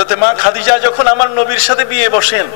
হযরত মা খাদিজা যখন আমার নবীর সাথে বিয়ে বসেন,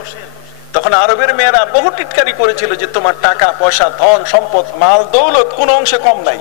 তখন আরবের মেয়েরা বহু টিটকারি করেছিল যে তোমার টাকা পয়সা ধন সম্পদ মাল দৌলত কোন অংশে কম নাই,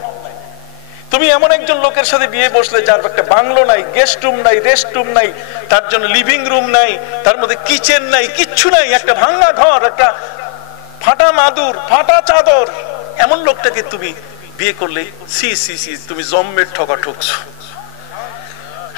তুমি এমন একজন লোকের সাথে বিয়ে বসলে যার একটা বাংলো নাই, গেস্ট রুম নাই, রেস্ট রুম নাই, তার জন্য লিভিং রুম নাই, তার মধ্যে কিচেন নাই, কিচ্ছু নাই, একটা ভাঙা ঘর, একটা ফাটা মাদুর, ফাটা চাদর, এমন লোকটাকে তুমি বিয়ে করলে সি সি সি তুমি জম্মের ঠকা ঠকছো।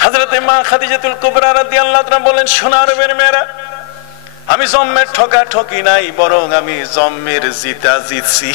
হযরত মা খাদিজাতুল কুবরা রাদিয়াল্লাহু তাআলা বলেন, সোনা আরবের মেয়েরা, আমি জম্মের ঠকা ঠকি নাই, বরং আমি জম্মের জিতা জিতছি।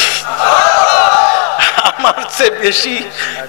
আমার চেয়ে বেশি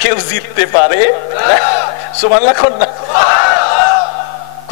কেউ জিততে পারে সুবহানাল্লাহ না।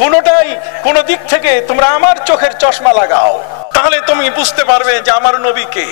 কোনটাই কোন দিক থেকে তোমরা আমার চোখের চশমা লাগাও, তাহলে তুমি বুঝতে পারবে যে আমার নবী কে।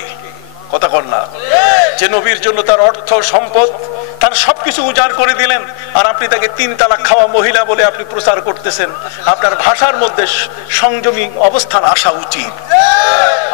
কথা কর না, যে নবীর জন্য তার অর্থ সম্পদ তার সবকিছু উজাড় করে দিলেন, আর আপনি তাকে 3 তালাক খাওয়া মহিলা বলে আপনি প্রচার করতেছেন। আপনার ভাষার মধ্যে সংযমী অবস্থান আসা উচিত।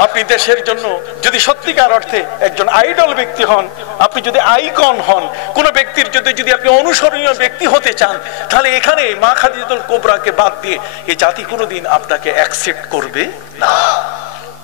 আপনি দেশের জন্য যদি সত্যিকার অর্থে একজন আইডল ব্যক্তি হন, আপনি যদি আইকন হন, কোন ব্যক্তির যদি আপনি অনুসরণীয় ব্যক্তি হতে চান, তাহলে এখানে মা খাদিজাতুল কুবরাকে বাদ দিয়ে এই জাতি কোনোদিন আপনাকে অ্যাকসেপ্ট করবে না।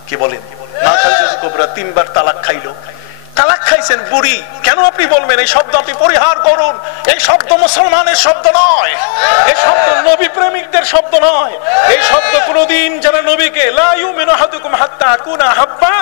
কি বলেন? মা খাদিজাতুল কুবরা 3 বার তালাক খাইলো। তালাক খাইছেন বুড়ি, কেন আপনি বলবেন? এই শব্দ আপনি পরিহার করুন। এই শব্দ মুসলমানের শব্দ নয়, এই শব্দ নবী প্রেমিকদের শব্দ নয়। এই শব্দ কোনদিন যারা নবীকে লা ইউমিনু আহাদুকুম হাত্তা আকুনা হাব্বা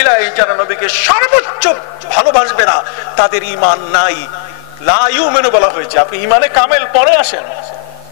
ইলাইহি, যারা নবীকে সর্বোচ্চ ভালোবাসবে না তাদের ঈমান নাই। লা ইউমিনু বলা হয়েছে, আপনি ঈমানে কামেল পরে আসেন।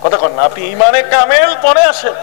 কথা কন না, আপনি ঈমানে কামেল পরে আসেন।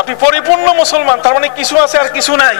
আপনি পরিপূর্ণ মুসলমান, তার মানে কিছু আছে আর কিছু নাই,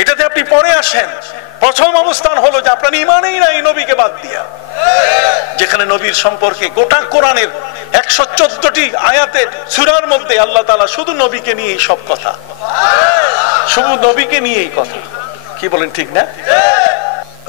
এটাতে আপনি পরে আসেন। প্রথম অবস্থান হলো যে আপনার ঈমানেই নাই নবীকে বাদ দিয়া। যেখানে নবীর সম্পর্কে গোটা কোরআনের 114টি আয়াতের সূরার মধ্যে আল্লাহ তাআলা শুধু নবীকে নিয়েই সব কথা, শুধু নবীকে নিয়েই কথা। কি বলেন, ঠিক না?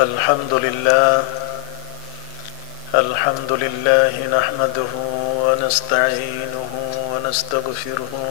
আলহামদুলিল্লাহ আলহামদুলিল্লাহ নাহমাদুহু ওয়া নাস্তাঈনুহু ওয়া নাস্তাগফিরুহু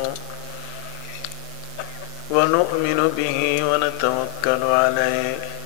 ওয়া নু'মিনু বিহি ওয়া নাতাওয়াক্কালু আলাইহি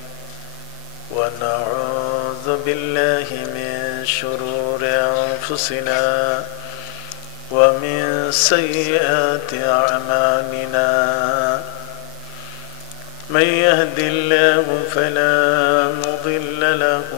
ওয়া নাউযু বিল্লাহি মিন শুরুরি আনফুসিনা ওয়া মিন সাইয়্যাতি আ'মালিনা। من يهد الله فلا مضل له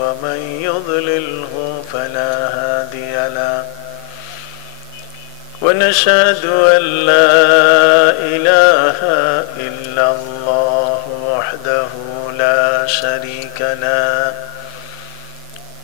ومن يضلله فلا هادي له ونشهد أن لا إله إلا الله وحده لا شريك له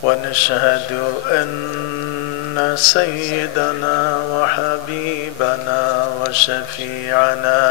ونشهد أن سيدنا وحبيبنا وشفيعنا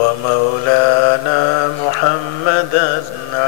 ومولانا محمدا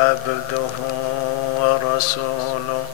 عبده ورسوله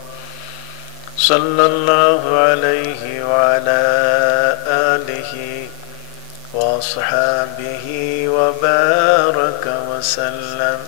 صلى الله عليه وعلى آله وأصحابه وبارك وسلم.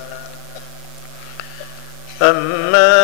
أما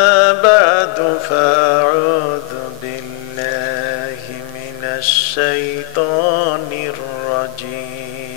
بعد فأعوذ بالله من الشيطان الرجيم.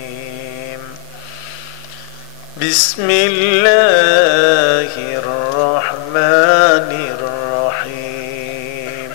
بسم الله الرحمن الرحيم.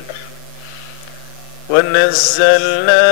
ونزلنا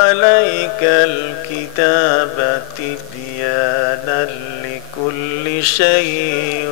عليك الكتاب تبيانا لكل شيء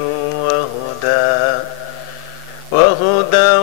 وهدى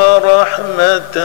ورحمة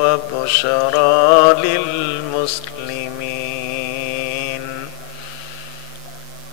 وبشرى للمسلمين.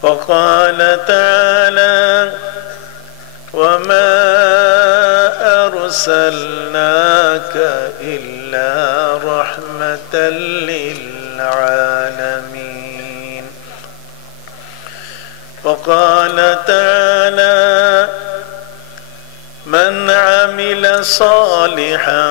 وقال تعالى: وما أرسلناك إلا رحمة للعالمين. وقال تعالى: من عمل صالحا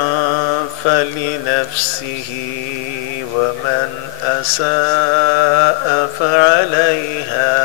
فلنفسه ومن أساء فعليها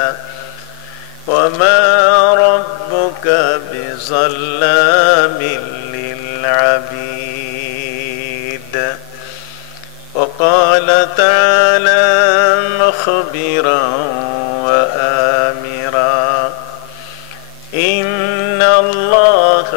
وما ربك بظلام للعبيد. وقال تعالى مخبرا وآمرا: إن الله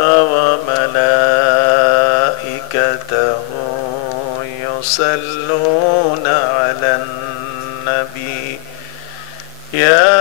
وملائكته يصلون على النبي يا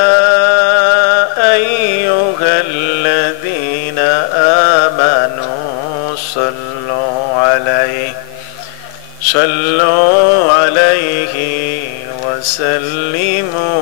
أيها الذين آمنوا صلوا عليه وسلموا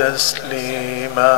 تسليما।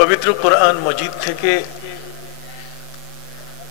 পবিত্র কোরআন মজিদ থেকে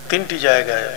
তিনটি জায়গায়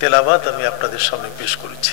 তেলাওয়াত আমি আপনাদের সামনে পেশ করেছি।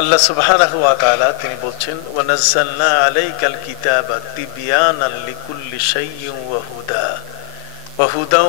আল্লাহ সুবহানাহু ওয়া তাআলা তিনি বলছেন, ওয়া নাযালনা আলাইকাল কিতাবা তিবয়ানান লিকুল্লি শাইইন ওয়া হুদা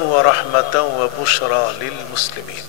ওয়া রাহমাতাও ওয়া বুশরা লিল মুসলিমিন।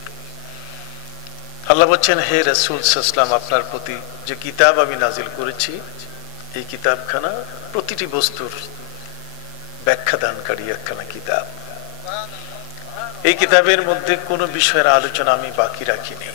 আল্লাহ বলছেন, হে রাসূল সাল্লাল্লাহু আলাইহি ওয়াসাল্লাম, আপনার প্রতি যে কিতাব আমি নাজিল করেছি, এই কিতাবখানা প্রতিটি বস্তুর ব্যাখ্যা দানকারী একখানা কিতাব। এই কিতাবের মধ্যে কোনো বিষয়ের আলোচনা আমি বাকি রাখিনি।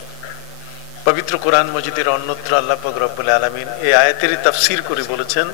পবিত্র কোরআন মজিদের অন্যত্র আল্লাহ পাক রব্বুল আলামিন এই আয়াতের তাফসীর করে বলেছেন,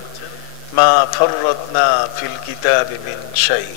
মা ফাররাতনা ফিল কিতাবি মিন শাই,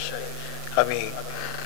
আমি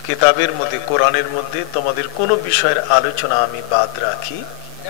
কিতাবের মধ্যে, কোরআনের মধ্যে তোমাদের কোনো বিষয়ের আলোচনা আমি বাদ রাখি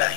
নাই।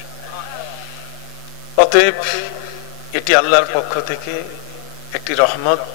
অতএব এটি আল্লাহর পক্ষ থেকে একটি রহমত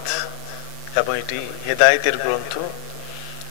এবং এটি হেদায়েতের গ্রন্থ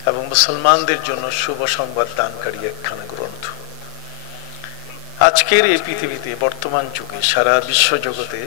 এবং মুসলমানদের জন্য শুভ সংবাদ দানকারী একখানা গ্রন্থ। আজকের এই পৃথিবীতে, বর্তমান যুগে, সারা বিশ্ব জগতে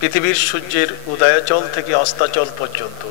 পৃথিবীর সূর্যের উদয়াচল থেকে অস্তাচল পর্যন্ত,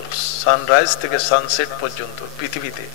সানরাইজ থেকে সানসেট পর্যন্ত পৃথিবীতে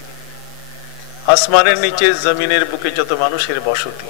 আসমানের নিচে, জমিনের বুকে যত মানুষের বসতি,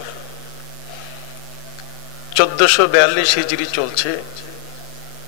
1442 হিজরি চলছে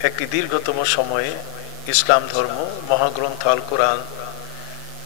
একটি দীর্ঘতম সময়ে ইসলাম ধর্ম, মহাগ্রন্থ আল কোরআন,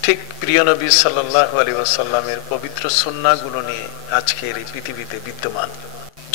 ঠিক প্রিয় নবী সাল্লাল্লাহু আলাইহি ওয়াসাল্লামের পবিত্র সুন্নাহগুলো নিয়ে আজকের এই পৃথিবীতে বিদ্যমান।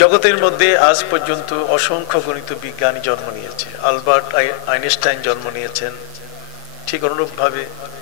জগতের মধ্যে আজ পর্যন্ত অসংখ্য গণিত বিজ্ঞানী জন্ম নিয়েছে। আলবার্ট আইনস্টাইন জন্ম নিয়েছেন, ঠিক অনুরূপভাবে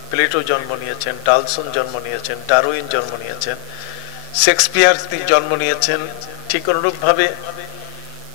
প্লেটো জন্ম নিয়েছেন, ডালসন জন্ম নিয়েছেন, ডারউইন জন্ম নিয়েছেন, শেক্সপিয়ার তিনি জন্ম নিয়েছেন। ঠিক অনুরূপভাবে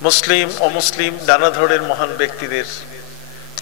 মুসলিম অমুসলিম নানা ধরনের মহান ব্যক্তিদের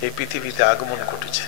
এই পৃথিবীতে আগমন ঘটেছে।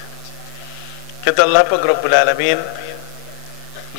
কিন্তু আল্লাহ পাক রব্বুল আলামিন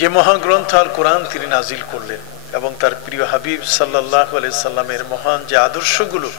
যে মহাগ্রন্থ আল কোরআন তিনি নাজিল করলেন এবং তার প্রিয় হাবিব সাল্লাল্লাহু আলাইহি সাল্লামের মহান যে আদর্শগুলো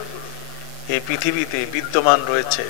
এই পৃথিবীতে বিদ্যমান রয়েছে,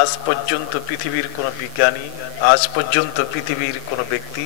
আজ পর্যন্ত পৃথিবীর কোনো বিজ্ঞানী, আজ পর্যন্ত পৃথিবীর কোনো ব্যক্তি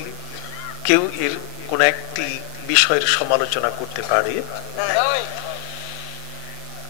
কেউ এর কোন একটি বিষয়ের সমালোচনা করতে পারে না।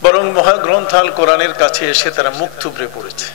বরং মহাগ্রন্থ আল কোরআনের কাছে এসে তারা মুখ থুবড়ে পড়েছে।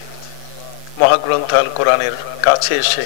মহাগ্রন্থ আল কোরআনের কাছে এসে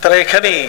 তারা এখানেই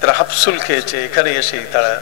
তারা হাফসুল খেয়েছে। এখানে এসে তারা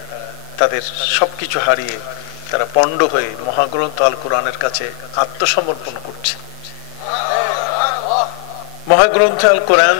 তাদের সবকিছু হারিয়ে তারা পণ্ড হয়ে মহাগ্রন্থ আল কোরআনের কাছে আত্মসমর্পণ করছে। মহাগ্রন্থ আল কোরআন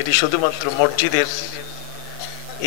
এটি শুধুমাত্র মসজিদের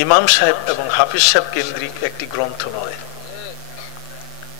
ইমাম সাহেব এবং হাফিজ সাহেব কেন্দ্রিক একটি গ্রন্থ নয়।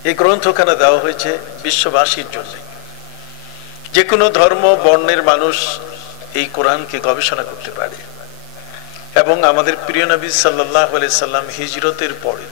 এই গ্রন্থখানা দেওয়া হয়েছে বিশ্ববাসীর জন্য। যে কোনো ধর্ম বর্ণের মানুষ এই কোরআনকে গবেষণা করতে পারে। এবং আমাদের প্রিয় নবী সাল্লাল্লাহু আলাইহি সাল্লাম হিজরতের পরে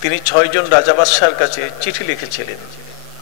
তিনি 6 জন রাজা বাদশার কাছে চিঠি লিখেছিলেন,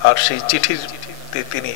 আর সেই চিঠিতে তিনি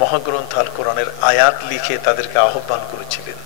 মহাগ্রন্থ আল কোরআনের আয়াত লিখে তাদেরকে আহ্বান করেছিলেন,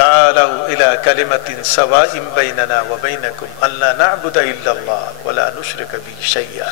তাআলাউ ইলা কালিমাতিন সাওয়াইন বাইনানা ওয়া বাইনাকুম আল্লা না'বুদা ইল্লাল্লাহ ওয়া লা নুশরিকা বিহি শাইয়্যা।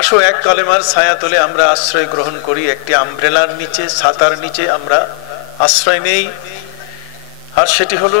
আসো এক কালেমার ছায়াতলে আমরা আশ্রয় গ্রহণ করি, একটি আমব্রেলার নিচে, ছাতার নিচে আমরা আশ্রয় নেই। আর সেটি হলো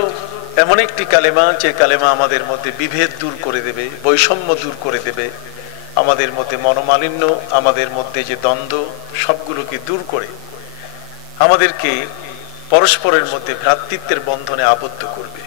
এমন একটি কালেমা যে কালেমা আমাদের মধ্যে বিভেদ দূর করে দেবে, বৈষম্য দূর করে দেবে, আমাদের মধ্যে মনোমালিন্য, আমাদের মধ্যে যে দ্বন্দ্ব সবগুলোকে দূর করে আমাদেরকে পরস্পরের মধ্যে ভ্রাতৃত্বের বন্ধনে আবদ্ধ করবে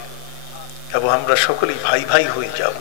এবং আমরা সকলেই ভাই ভাই হয়ে যাব।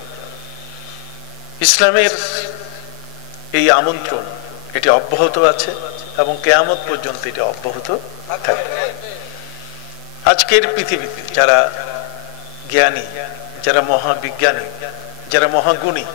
ইসলামের এই আমন্ত্রণ এটি অব্যাহত আছে এবং কিয়ামত পর্যন্ত এটি অব্যাহত থাকবে। আজকের পৃথিবীতে যারা জ্ঞানী, যারা মহাবিজ্ঞানী, যারা মহাগুণী,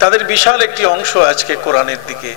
তাদের বিশাল একটি অংশ আজকে কোরআনের দিকে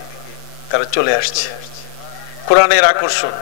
তারা চলে আসছে। কোরআনের আকর্ষণ,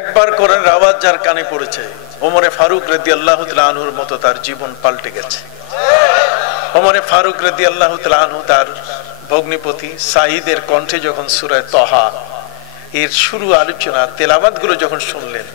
একবার কোরআনের আওয়াজ যার কানে পড়েছে, ওমরে ফারুক রাদিয়াল্লাহু তাআলা আনহুর মতো তার জীবন পাল্টে গেছে। ওমরে ফারুক রাদিয়াল্লাহু তাআলা আনহু তার ভগ্নিপতি সাঈদের কণ্ঠে যখন সূরা তাহা এর শুরু আলোচনা তেলাওয়াতগুলো যখন শুনলেন,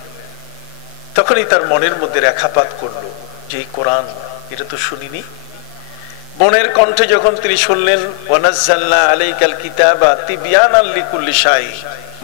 তখনই তার মনের মধ্যে রেখাপাত করলো যে কোরআন, এটা তো শুনিনি। বোনের কণ্ঠে যখন তিনি শুনলেন, ওয়ানাজ্জালনা আলাইকাল কিতাবা তিবয়ানাল লিকুল্লি শাই,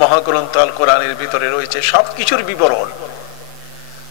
মহাগ্রন্থ আল কোরআনের ভিতরে রয়েছে সবকিছুর বিবরণ।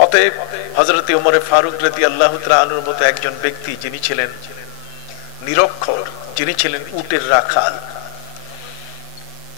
অতএব হযরত ওমর ফারুক রাদিয়াল্লাহু তাআলা আনহুর মতো একজন ব্যক্তি, যিনি ছিলেন নিরক্ষর, যিনি ছিলেন উটের রাখাল,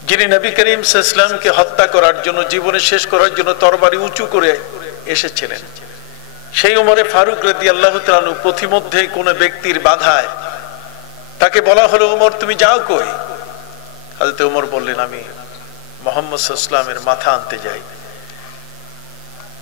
যিনি নবী করিম সাল্লাল্লাহু আলাইহি ওয়াসাল্লামকে হত্যা করার জন্য, জীবনে শেষ করার জন্য তরবারি উঁচু করে এসেছিলেন, সেই ওমরে ফারুক রাদিয়াল্লাহু তাআলা আনহু পথিমধ্যে কোন ব্যক্তির বাধায় তাকে বলা হলো, ওমর তুমি যাও কই? হযরত ওমর বললেন, আমি মুহাম্মদ সাল্লাল্লাহু আলাইহি ওয়াসাল্লামের মাথা আনতে যাই।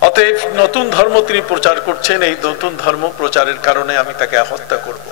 অতএব নতুন ধর্ম তিনি প্রচার করছেন, এই নতুন ধর্ম প্রচারের কারণে আমি তাকে হত্যা করব।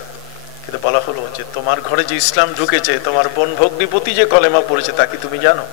কিন্তু বলা হলো যে তোমার ঘরে যে ইসলাম ঢুকেছে, তোমার বোন ভগ্নিপতি যে কলেমা পড়েছে, তা কি তুমি জানো?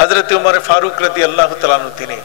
হযরত ওমর ফারুক রাদিয়াল্লাহু তাআলা আনহু তিনি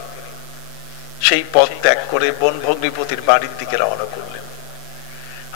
সেই পথ ত্যাগ করে বোন ভগ্নিপতির বাড়ির দিকে রওনা করলেন।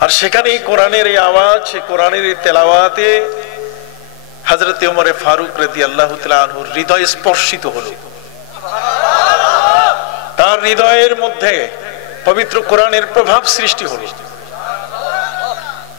আর সেখানে কোরআনের এই আওয়াজ, কোরআনের এই তেলাওয়াতে হযরত ওমর ফারুক রাদিয়াল্লাহু তাআলা আনহুর হৃদয় স্পর্শিত হলো। তার হৃদয়ের মধ্যে পবিত্র কোরআনের প্রভাব সৃষ্টি হলো।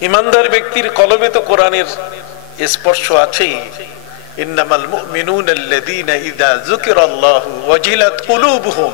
ইমানদার ব্যক্তির কলবে তো কোরআনের স্পর্শ আছেই। ইন্নামাল মুমিনুনা আল্লাযীনা ইযা যুকিরাল্লাহু ওয়াজিলাত কুলুবুহুম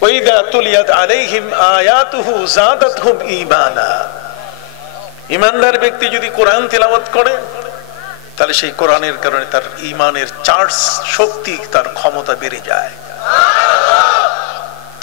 ওয়া ইযা তুলিয়াত আলাইহিম আয়াতুহু যাদাতহুম ঈমানা। ইমানদার ব্যক্তি যদি কোরআন তেলাওয়াত করে, তাহলে সেই কোরআনের কারণে তার ঈমানের চার্জ, শক্তি, তার ক্ষমতা বেড়ে যায়।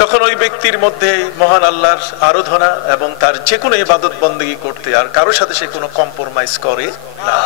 তখন ওই ব্যক্তির মধ্যে মহান আল্লাহর আরাধনা এবং তার যে কোনো ইবাদত বন্দেগী করতে আর কারোর সাথে সে কোনো কম্প্রোমাইজ করে না।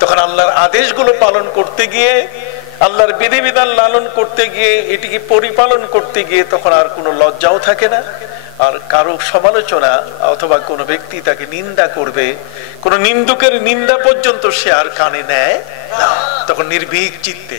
তখন আল্লাহর আদেশগুলো পালন করতে গিয়ে, আল্লাহর বিধিবিধান লালন করতে গিয়ে, এটিকে পরিপালন করতে গিয়ে তখন আর কোনো লজ্জাও থাকে না। আর কারো সমালোচনা অথবা কোনো ব্যক্তি তাকে নিন্দা করবে, কোনো নিন্দুকের নিন্দা পর্যন্ত সে আর কানে নেয় না। তখন নির্ভীক চিত্তে,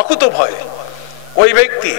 অকুত ভয়ে ওই ব্যক্তি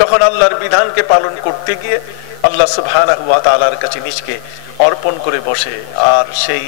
তখন আল্লাহর বিধানকে পালন করতে গিয়ে আল্লাহ সুবহানাহু ওয়া তাআলার কাছে নিজকে অর্পণ করে বসে। আর সেই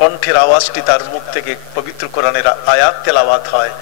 কণ্ঠের আওয়াজটি তার মুখ থেকে পবিত্র কোরআনের আয়াত তেলাওয়াত হয়,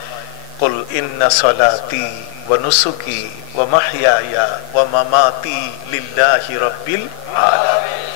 কুল ইন্না সলাতি ওয়া নুসুকি ওয়া মাহইয়ায়া ওয়া মামাতি লিল্লাহি রাব্বিল আলামিন।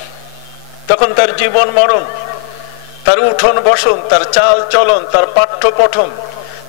তখন তার জীবন মরণ, তার উঠন বসন, তার চাল চলন, তার পাঠ্য পঠন,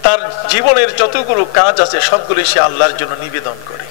তার জীবনের যতগুলো কাজ আছে সবগুলো সে আল্লাহর জন্য নিবেদন করে।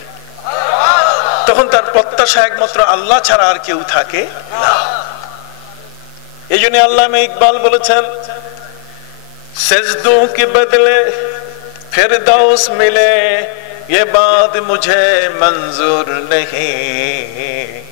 তখন তার প্রত্যাশা একমাত্র আল্লাহ ছাড়া আর কেউ থাকে না। এই জন্য আল্লামা ইকবাল বলেছেন, সেজদোं के बदले फिरदौस मिले ये बात मुझे मंजूर नहीं,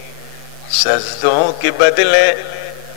सजदों के बदले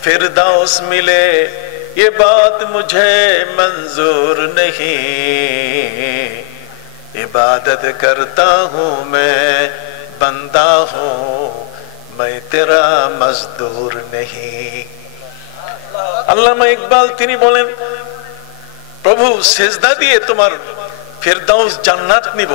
फिरदौस मिले ये बात मुझे मंजूर नहीं, इबादत करता हूँ मैं बंदा हूँ मैं तेरा मजदूर नहीं। আল্লামা ইকবাল তিনি বলেন, প্রভু সেজদা দিয়ে তোমার ফেরদাউস জান্নাত নিব,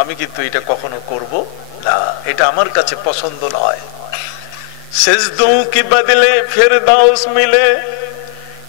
আমি কিন্তু এটা কখনো করব না, এটা আমার কাছে পছন্দ নয়। সেজদোं के बदले फिरदौस मिले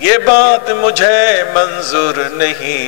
ये बात मुझे मंजूर नहीं,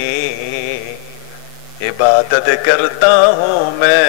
इबादत करता हूँ मैं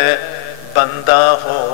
बंदा हूँ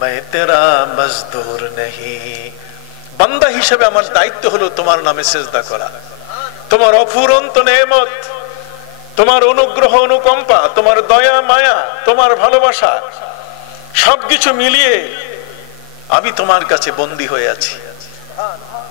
मैं तेरा मजदूर नहीं। বান্দা হিসেবে আমার দায়িত্ব হলো তোমার নামে সেজদা করা। তোমার অফুরন্ত নেয়ামত, তোমার অনুগ্রহ অনুকম্পা, তোমার দয়া মায়া, তোমার ভালোবাসা সবকিছু মিলিয়ে আমি তোমার কাছে বন্দী হয়ে আছি।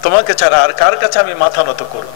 তোমাকে ছাড়া আর কার কাছে আমি মাথা নত করব?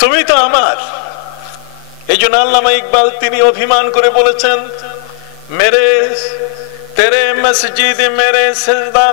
তুমি তো আমার। এই জন্য আল্লামা ইকবাল তিনি অভিমান করে বলেছেন, মেরে তেরে মসজিদ মেরে সেজদা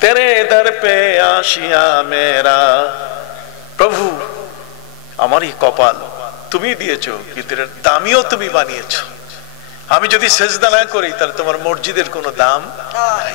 তেরে দর পে আশিয়া মেরা। প্রভু আমারই কপাল তুমি দিয়েছো, কিন্তু এর দামিও তুমি বানিয়েছো। আমি যদি সেজদা না করি তাহলে তোমার মসজিদের কোনো দাম নাই।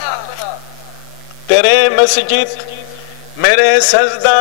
তেরে মসজিদ মেরে সেজদা,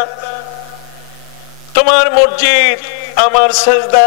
তোমার মসজিদ আমার সেজদা।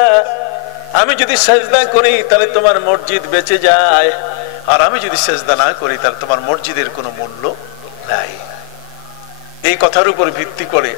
আমি যদি সেজদা করি তাহলে তোমার মসজিদ বেঁচে যায়, আর আমি যদি সেজদা না করি তাহলে তোমার মসজিদের কোনো মূল্য নাই। এই কথার উপর ভিত্তি করে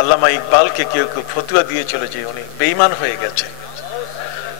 আল্লামা ইকবালকে কেউ কেউ ফতুয়া দিয়েছিল যে উনি বেঈমান হয়ে গেছে।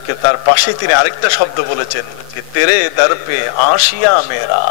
কে তার পাশে তিনি আরেকটা শব্দ বলেছেন যে তেরে দর পে আশিয়া মেরা।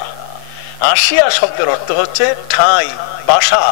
আশিয়া শব্দের অর্থ হচ্ছে ঠাঁই, বাসা।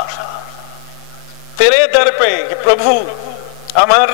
তেরে দর পে, প্রভু আমার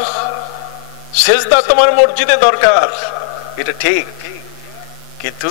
সেজদা তোমার মসজিদে দরকার, এটা ঠিক, কিন্তু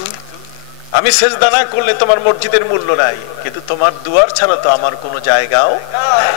আমি সেজদা না করলে তোমার মসজিদের মূল্য নাই, কিন্তু তোমার দুয়ার ছাড়া তো আমার কোনো জায়গাও নাই।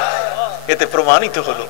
এতে প্রমাণিত হলো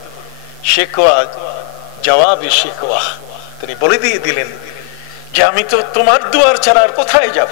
শিকওয়া জবাবে শিকওয়া। তিনি বলে দিয়ে দিলেন যে আমি তো তোমার দুয়ার ছাড়া আর কোথায় যাব।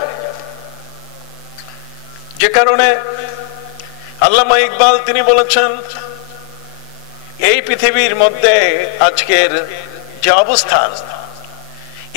যে কারণে আল্লামা ইকবাল তিনি বলেছেন এই পৃথিবীর মধ্যে আজকের যে অবস্থান,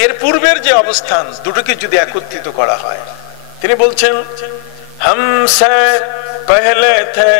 এর পূর্বের যে অবস্থান, দুটোকে যদি একত্রিত করা হয়, তিনি বলছেন হামসে পহলে থে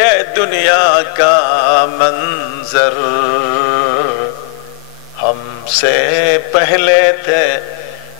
ये दुनिया का मंजर, हमसे पहले थे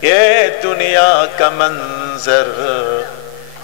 ये दुनिया का मंजर,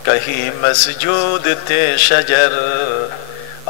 कहीं मस्जूद थे शजर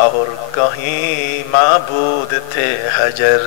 और कहीं माबूद थे हजर।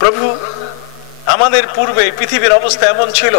প্রভু আমাদের পূর্বে পৃথিবীর অবস্থা এমন ছিল,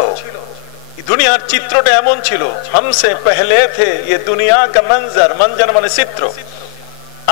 দুনিয়ার চিত্রটা এমন ছিল, হামসে পহলে থে ये दुनिया का मंजर, मंजर মানে চিত্র।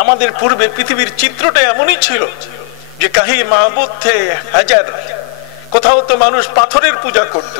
আমাদের পূর্বে পৃথিবীর চিত্রটা এমনই ছিল যে কাহি মাহবুদ থে হাজার, কোথাও তো মানুষ পাথরের পূজা করত,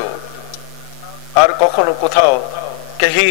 আর কখনো কোথাও কাহি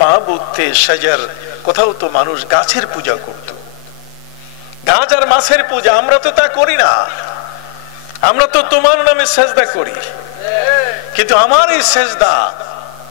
মাহবুদ থে শাজার, কোথাও তো মানুষ গাছের পূজা করত। গাছ আর মাছের পূজা আমরা তো তা করি না, আমরা তো তোমার নামে সেজদা করি। কিন্তু আমার এই সেজদা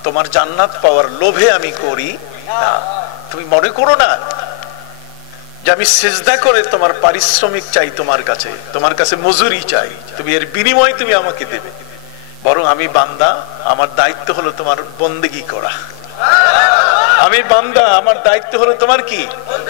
তোমার জান্নাত পাওয়ার লোভে আমি করি না। তুমি মনে করো না যে আমি সেজদা করে তোমার পারিশ্রমিক চাই, তোমার কাছে মজুরি চাই, তুমি এর বিনিময়ে তুমি আমাকে দেবে। বরং আমি বান্দা, আমার দায়িত্ব হলো তোমার বন্দেগী করা। আমি বান্দা, আমার দায়িত্ব হলো তোমার কি?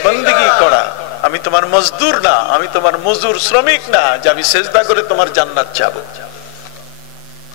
বন্দেগী করা। আমি তোমার মজদুর না, আমি তোমার মজুর শ্রমিক না যে আমি সেজদা করে তোমার জান্নাত চাবো।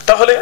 তাহলে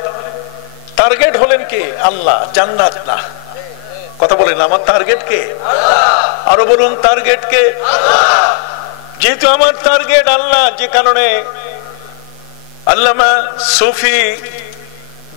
টার্গেট হলেন কে? আল্লাহ, জান্নাত না। কথা বলেন, আমার টার্গেট কে? আরো বলুন, টার্গেট কে? যেহেতু আমার টার্গেট আল্লাহ, যে কারণে আল্লামা সুফি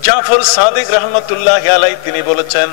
জাফর সাদিক রহমতুল্লাহ আলাইহি তিনি বলেছেন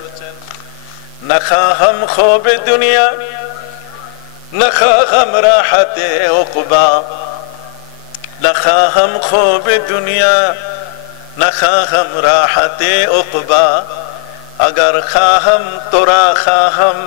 না খাহাম খোবে দুনিয়া না খাহাম রাহাতে উকবা, না খাহাম খোবে দুনিয়া না খাহাম রাহাতে উকবা, अगर खाहम तोरा खाहम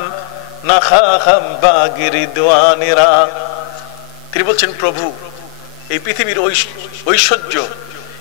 ना खाहम बागिरी दुआनिरा। তিনি বলছেন প্রভু এই পৃথিবীর ঐশ্বর্য,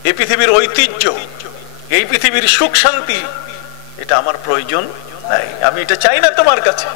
এই পৃথিবীর ঐতিহ্য, এই পৃথিবীর সুখ শান্তি, এটা আমার প্রয়োজন নাই, আমি এটা চাই না তোমার কাছে।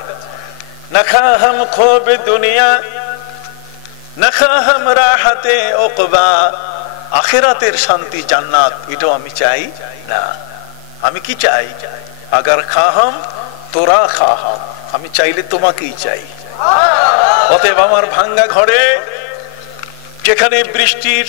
না খাহাম খোবে দুনিয়া না খাহাম রাহাতে উকবা, আখিরাতের শান্তি জান্নাত এটাও আমি চাই না। আমি কি চাই? আগার খাহাম তোরা খাহাম, আমি চাইলে তোমাকেই চাই। অতএব আমার ভাঙ্গা ঘরে যেখানে বৃষ্টির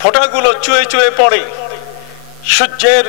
ফোঁটাগুলো চুয়ে চুয়ে পড়ে, সূর্যের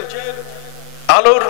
আলোর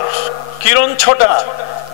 কিরণ ছোটা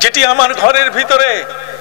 যেটি আমার ঘরের ভিতরে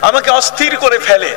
আমাকে অস্থির করে ফেলে,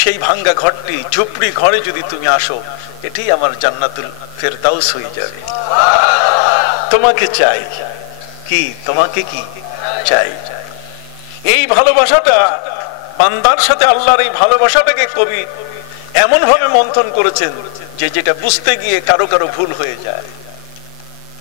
সেই ভাঙ্গা ঘরটি, ঝুপড়ি ঘরে যদি তুমি আসো, এটাই আমার জান্নাতুল ফেরদাউস হয়ে যাবে। তোমাকে চাই কি? তোমাকে কি চাই? এই ভালোবাসাটা, বান্দার সাথে আল্লাহর এই ভালোবাসাটাকে কবি এমন ভাবে মন্থন করেছেন যে যেটা বুঝতে গিয়ে কারো কারো ভুল হয়ে যায়।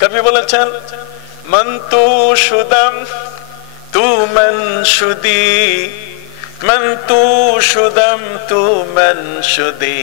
কবি বলেছেন মন তু শুদম তু মন শুদি, মন তু শুদম তু মন শুদি,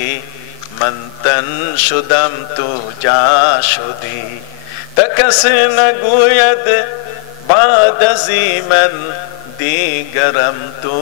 মন তন শুদম তু যা শুদি, তকস নগুয়দ বাদ জিমন দিগরম তু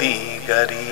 দিগরি।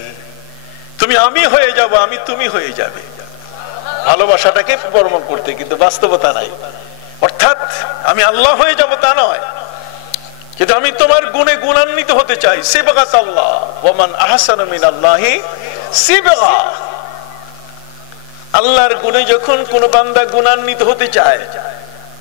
তুমি আমি হয়ে যাব, আমি তুমি হয়ে যাবে, ভালোবাসাটাকে বর্ণন করতে, কিন্তু বাস্তবতা নাই। অর্থাৎ আমি আল্লাহ হয়ে যাব তা নয়, কিন্তু আমি তোমার গুণে গুণান্বিত হতে চাই। সিবগাত আল্লাহ ওয়া মান আহসানু মিনাল্লাহি সিবগা। আল্লাহর গুণে যখন কোন বান্দা গুণান্বিত হতে চায়,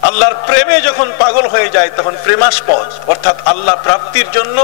আল্লাহর প্রেমে যখন পাগল হয়ে যায়, তখন প্রেমাস্পদ, অর্থাৎ আল্লাহ প্রাপ্তির জন্য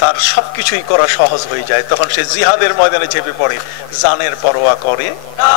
তার সবকিছুই করা সহজ হয়ে যায়। তখন সে জিহাদের ময়দানে ঝেঁপে পড়ে, জানের পরোয়া করে না।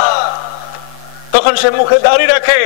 তখন সে মুখে দাড়ি রাখে,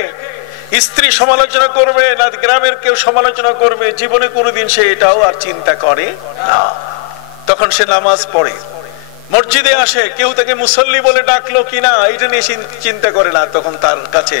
স্ত্রী সমালোচনা করবে না গ্রামের কেউ সমালোচনা করবে, জীবনে কোনোদিন সে এটাও আর চিন্তা করে না। তখন সে নামাজ পড়ে, মসজিদে আসে, কেউ তাকে মুসল্লি বলে ডাকলো কিনা এটা নিয়ে চিন্তা করে না। তখন তার কাছে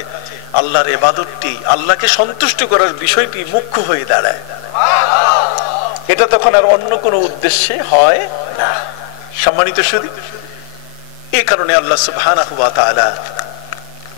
আল্লাহর ইবাদতটি, আল্লাহকে সন্তুষ্ট করার বিষয়টি মুখ্য হয়ে দাঁড়ায়। এটা তখন আর অন্য কোনো উদ্দেশ্যে হয় না। সম্মানিত সুধী, এই কারণে আল্লাহ সুবহানাহু ওয়া তাআলা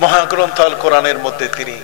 মহাগ্রন্থ আল কোরআনের মধ্যে তিনি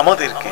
আমাদেরকে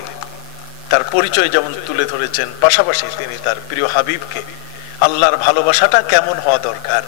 তার পরিচয় যেমন তুলে ধরেছেন, পাশাপাশি তিনি তার প্রিয় হাবিবকে আল্লাহর ভালোবাসাটা কেমন হওয়া দরকার,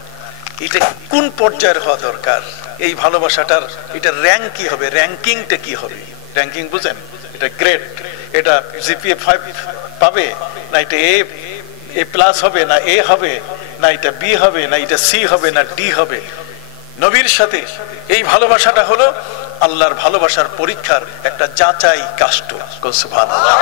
এটা কোন পর্যায়ের হওয়া দরকার, এই ভালোবাসাটার এটা র্যাঙ্ক কি হবে, র্যাঙ্কিংটা কি হবে। র্যাঙ্কিং বুঝেন? এটা গ্রেড, এটা জিপিএ 5 পাবে না, এটা এ প্লাস হবে না এ হবে না, এটা বি হবে না, এটা সি হবে না ডি হবে। নবীর সাথে এই ভালোবাসাটা হলো আল্লাহর ভালোবাসার পরীক্ষার একটা যাচাই কাষ্ট, সুবহানাল্লাহ,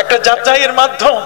একটা যাচাইয়ের মাধ্যম।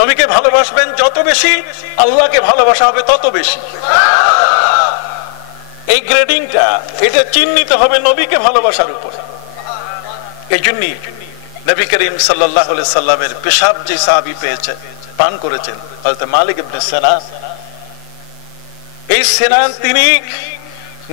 নবীকে ভালোবাসবেন যত বেশি, আল্লাহকে ভালোবাসা হবে তত বেশি। এই গ্রেডিংটা এটা চিহ্নিত হবে নবীকে ভালোবাসার উপর। এই জন্যই নবী করিম সাল্লাল্লাহু আলাইহি সাল্লামের পেশাব যে সাহাবী পেয়েছে, পান করেছেন, হযরত মালিক ইবনে সিনান, এই সিনান তিনি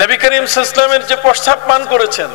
নবী করিম সাল্লাল্লাহু আলাইহি সাল্লামের যে প্রস্রাব পান করেছেন,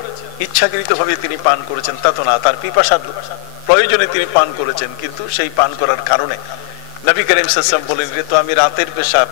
ইচ্ছাকৃতভাবে তিনি পান করেছেন তা তো না, তার পিপাসার প্রয়োজনে তিনি পান করেছেন। কিন্তু সেই পান করার কারণে নবী করিম সাল্লাল্লাহু আলাইহি ওয়াসাল্লাম বলেন, রে তো আমি রাতের পেশাব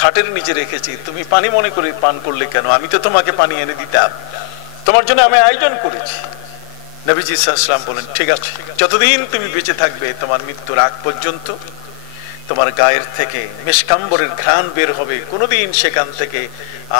খাটের নিচে রেখেছি, তুমি পানি মনে করে পান করলে কেন? আমি তো তোমাকে পানি এনে দিতাম, তোমার জন্য আমি আয়োজন করেছি। নবীজি সাল্লাল্লাহু আলাইহি ওয়াসাল্লাম বলেন, ঠিক আছে, যতদিন তুমি বেঁচে থাকবে, তোমার মৃত্যুর আগ পর্যন্ত তোমার গায়ের থেকে মেশকাম্বরের ঘ্রাণ বের হবে, কোনোদিন সেখান থেকে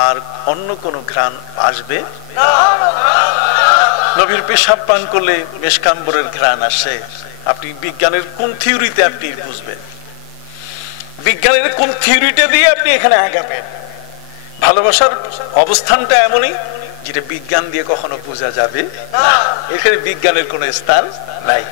আর অন্য কোনো ঘ্রাণ আসবে না। নবীর পেশাব পান করলে মেশকাম্বরের ঘ্রাণ আসে। আপনি বিজ্ঞানের কোন থিওরিতে আপনি বুঝবেন? বিজ্ঞানের কোন থিওরিটা দিয়ে আপনি এখানে আগাবেন? ভালোবাসার অবস্থানটা এমনই যেটা বিজ্ঞান দিয়ে কখনো বোঝা যাবে না। এখানে বিজ্ঞানের কোনো স্থান নাই।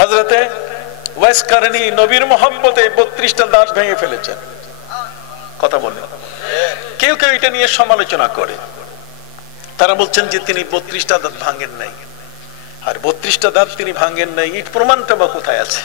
হযরতে ওয়াইস কারনী নবীর মহব্বতে 32টা দাঁত ভেঙে ফেলেছেন। কথা বলেন, কেউ কেউ এটা নিয়ে সমালোচনা করে, তারা বলছেন যে তিনি 32টা দাঁত ভাঙেন নাই। আর 32টা দাঁত তিনি ভাঙেন নাই, এর প্রমাণটা বা কোথায় আছে?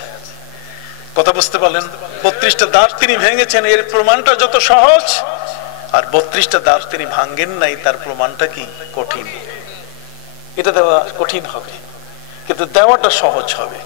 কথা বুঝতে পারলেন? 32টা দাঁত তিনি ভেঙেছেন, এর প্রমাণটা যত সহজ, আর 32টা দাঁত তিনি ভাঙেন নাই তার প্রমাণটা কি কঠিন। এটা দেওয়া কঠিন হবে, কিন্তু দেওয়াটা সহজ হবে।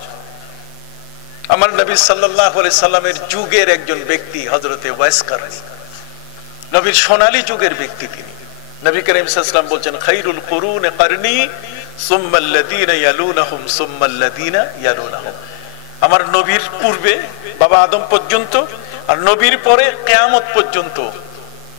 আমার নবী সাল্লাল্লাহু আলাইহি সাল্লামের যুগের একজন ব্যক্তি হযরতে ওয়াইস কারনী, নবীর সোনালী যুগের ব্যক্তি তিনি। নবী করিম সাল্লাল্লাহু আলাইহি ওয়াসাল্লাম বলেন, খায়রুল কুরুন কারনী সুম্মা আল্লাযীনা ইয়ালুনহুম সুম্মা আল্লাযীনা ইয়ালুনহুম। আমার নবীর পূর্বে বাবা আদম পর্যন্ত, আর নবীর পরে কিয়ামত পর্যন্ত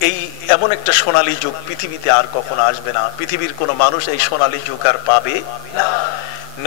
এই এমন একটা সোনালী যুগ পৃথিবীতে আর কখনো আসবে না। পৃথিবীর কোনো মানুষ এই সোনালী যুগ আর পাবে না।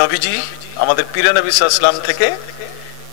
নবীজি আমাদের প্রিয় নবী সাল্লাল্লাহু আলাইহি ওয়াসাল্লাম থেকে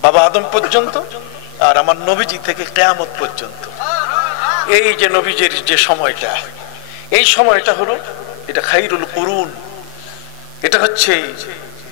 বাবা আদম পর্যন্ত, আর আমার নবীজি থেকে কিয়ামত পর্যন্ত, এই যে নবীজির যে সময়টা, এই সময়টা হলো এটা খায়রুল কুরুন। এটা হচ্ছে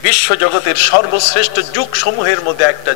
বিশ্ব জগতের সর্বশ্রেষ্ঠ যুগ সমূহের মধ্যে একটা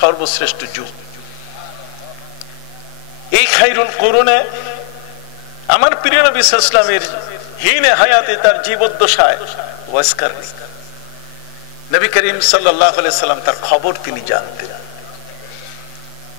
সর্বশ্রেষ্ঠ যুগ। এই খায়রুল কুরুনে আমার প্রিয় নবী সাল্লাল্লাহু আলাইহি ওয়াসাল্লামের হিনে হায়াতে, তার জীবদ্দশায় ওয়াইস কারনী, নবী করিম সাল্লাল্লাহু আলাইহি সাল্লাম তার খবর তিনি জানতেন।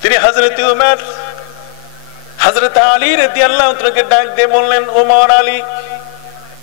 তিনি হযরত উমর, হযরত আলী রাদিয়াল্লাহু তাআলাকে ডাক দিয়ে বললেন, ওমর, আলী,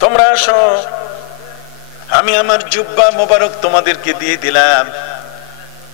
তোমরা আসো, আমি আমার জুব্বা মোবারক তোমাদেরকে দিয়ে দিলাম,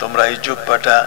তোমরা এই জুব্বাটা,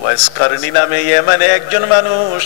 ওয়াইস কারনী নামে ইয়েমেনে একজন মানুষ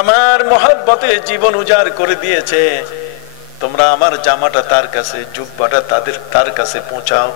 আমার মহব্বতে জীবন উজাড় করে দিয়েছে, তোমরা আমার জামাটা তার কাছে, জুব্বাটা তার কাছে পৌঁছাও।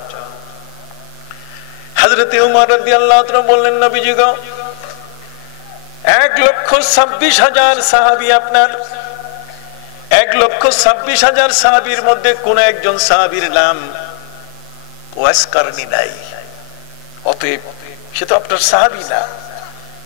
হযরত উমর রাদিয়াল্লাহু তাআলা বললেন, নবীজি গো, 1,26,000 সাহাবী, আপনার 1,26,000 সাহাবীর মধ্যে কোন একজন সাহাবীর নাম ওয়াইস কারনী নাই। অতএব সে তো আপনার সাহাবী না,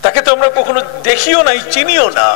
তাকে তো আমরা কখনো দেখিও নাই, চিনিও না।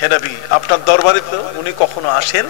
হে নবী, আপনার দরবারে তো উনি কখনো আসেন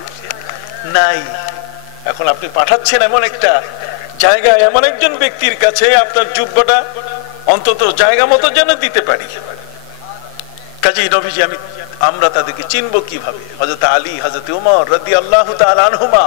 নাই। এখন আপনি পাঠাচ্ছেন এমন একটা জায়গায়, এমন একজন ব্যক্তির কাছে, আপনার জুব্বাটা অন্তত জায়গা মতো যেন দিতে পারি। কাজেই নবীজি, আমরা তাদেরকে চিনবো কিভাবে? হযরত আলী, হযরত উমর রাদিয়াল্লাহু তাআলা আনহুমা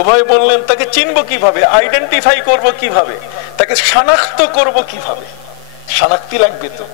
উভয় বললেন তাকে চিনবো কিভাবে, আইডেন্টিফাই করব কিভাবে, তাকে শনাক্ত করব কিভাবে? শনাক্তি লাগবে তো,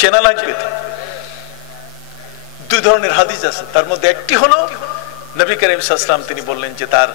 চেনা লাগবে তো। দুই ধরনের হাদিস আছে, তার মধ্যে একটি হলো নবী করিম সাল্লাল্লাহু আলাইহি ওয়াসাল্লাম তিনি বললেন যে তার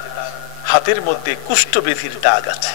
হাতের মধ্যে কুষ্ঠব্যাধির দাগ আছে।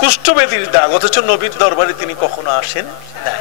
কুষ্ঠব্যাধির দাগ, অথচ নবীর দরবারে তিনি কখনো আসেন নাই।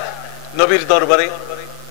নবীর দরবারে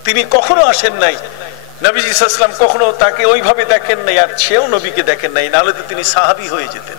তিনি কখনো আসেন নাই। নবীজি সাল্লাল্লাহু আলাইহি ওয়াসাল্লাম কখনো তাকে ওইভাবে দেখেন নাই, আর সেও নবীকে দেখেন নাই, নাহলে তো তিনি সাহাবী হয়ে যেতেন।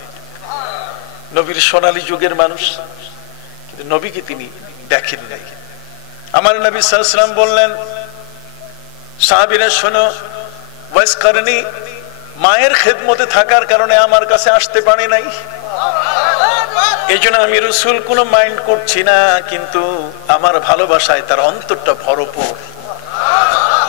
নবীর সোনালী যুগের মানুষ, কিন্তু নবীকে তিনি দেখেন নাই। আমার নবী সাল্লাল্লাহু আলাইহি ওয়াসাল্লাম বললেন, সাহাবীরা শোনো, ওয়াইস করনি মায়ের খেদমতে থাকার কারণে আমার কাছে আসতে পারে নাই, এই জন্য আমি রাসূল কোনো মাইন্ড করছি না, কিন্তু আমার ভালোবাসায় তার অন্তরটা ভরপুর,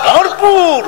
ভরপুর।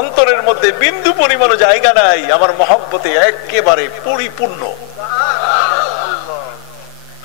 অন্তরের মধ্যে বিন্দু পরিমাণ জায়গা নাই, আমার মহব্বতে একেবারে পরিপূর্ণ।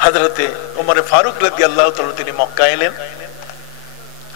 হযরতে ওমর ফারুক রাদিয়াল্লাহু তাআলা তিনি মক্কা এলেন,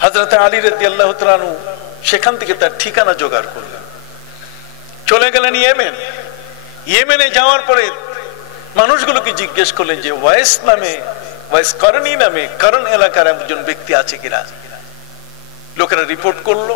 হযরতে আলী রাদিয়াল্লাহু তাআলা সেখান থেকে তার ঠিকানা জোগাড় করলেন, চলে গেলেন ইয়েমেন। ইয়েমেনে যাওয়ার পরে মানুষগুলোকে জিজ্ঞেস করলেন যে ওয়াইস নামে, ওয়াইস করনি নামে করন এলাকার একজন ব্যক্তি আছে কিনা। লোকেরা রিপোর্ট করলো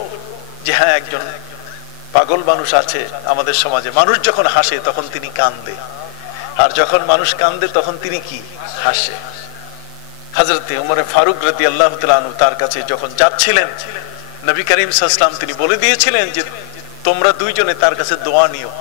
যে হ্যাঁ, একজন পাগল মানুষ আছে আমাদের সমাজে। মানুষ যখন হাসে তখন তিনি কান্দে, আর যখন মানুষ কান্দে তখন তিনি কি হাসে। হযরতে ওমর ফারুক রাদিয়াল্লাহু তাআলা আনহু তার কাছে যখন যাচ্ছিলেন, নবী করিম সাল্লাল্লাহু আলাইহি ওয়াসাল্লাম তিনি বলে দিয়েছিলেন যে তোমরা দুইজনে তার কাছে দোয়া নিও।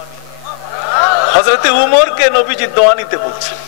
হযরতে উমরকে নবীজি দোয়া নিতে বলছেন,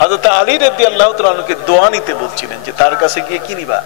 হযরতে আলী রাদিয়াল্লাহু তাআলা আনহুকে দোয়া নিতে বলছিলেন যে তার কাছে গিয়ে কি নিবা,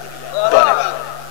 দোয়া নিবা।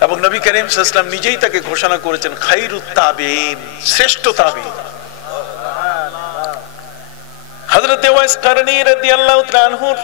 এবং নবী করিম সাল্লাল্লাহু আলাইহি ওয়াসাল্লাম নিজেই তাকে ঘোষণা করেছেন খায়রুত তাবিঈন, শ্রেষ্ঠ তাবিঈন। হযরতে ওয়াইস করনি রাদিয়াল্লাহু তাআলা আনহুর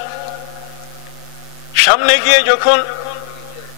সামনে গিয়ে যখন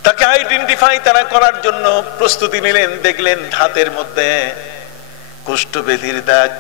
তাকে আইডেন্টিফাই তারা করার জন্য প্রস্তুতি নিলেন, দেখলেন হাতের মধ্যে কুষ্ঠব্যাধির দাগ।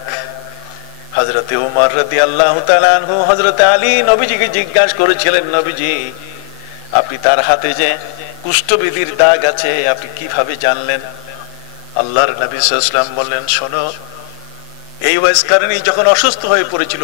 হযরতে ওমর রাদিয়াল্লাহু তাআলা আনহু হযরতে আলী নবীজিকে জিজ্ঞাসা করেছিলেন, নবীজি আপনি তার হাতে যে কুষ্ঠব্যাধির দাগ আছে আপনি কিভাবে জানলেন? আল্লাহর নবী সাল্লাল্লাহু আলাইহি ওয়াসাল্লাম বললেন, শোনো, এই ওয়াইস করনি যখন অসুস্থ হয়ে পড়েছিল,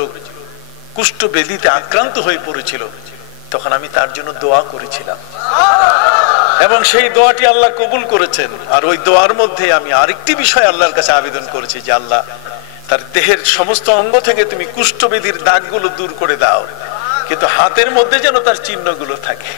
কুষ্ঠব্যাধিতে আক্রান্ত হয়ে পড়েছিল, তখন আমি তার জন্য দোয়া করেছিলাম এবং সেই দোয়াটি আল্লাহ কবুল করেছেন। আর ওই দোয়ার মধ্যে আমি আরেকটি বিষয় আল্লাহর কাছে আবেদন করেছি যে আল্লাহ তার দেহের সমস্ত অঙ্গ থেকে তুমি কুষ্ঠব্যাধির দাগগুলো দূর করে দাও, কিন্তু হাতের মধ্যে যেন তার চিহ্নগুলো থাকে।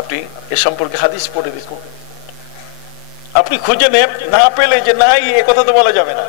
আপনি এ সম্পর্কে হাদিস পড়ে দেখুন, আপনি খুঁজে না পেলে যে নাই এ কথা তো বলা যাবে না।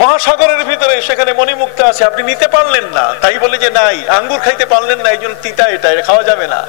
মহাসাগরের ভিতরে সেখানে মণিমুক্তা আছে, আপনি নিতে পারলেন না তাই বলে যে নাই। আঙ্গুর খাইতে পারলেন না এই জন্য তিতা, এটা খাওয়া যাবে না,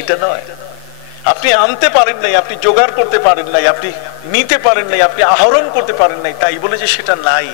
এটা নয়। আপনি আনতে পারেন নাই, আপনি জোগাড় করতে পারেন নাই, আপনি নিতে পারেন নাই, আপনি আহরণ করতে পারেন নাই, তাই বলে যে সেটা নাই,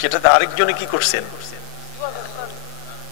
সেটাতে আরেকজনে কি করছেন,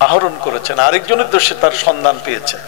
আহরণ করেছেন, আরেকজনের দোষে তার সন্ধান পেয়েছেন।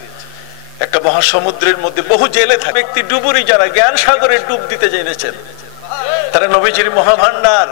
একটা মহাসমুদ্রের মধ্যে বহু জেলে থাকে ব্যক্তি, ডুবুরি যারা জ্ঞান সাগরে ডুব দিতে জেনেছেন, তারা নবীজির মহাভান্ডার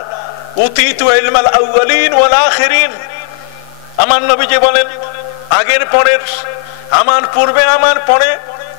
উতীতু ইলমাল আউয়ালিন ওয়াল আখিরিন। আমার নবীজি বলেন, আগের পরের, আমার পূর্বে আমার পরে,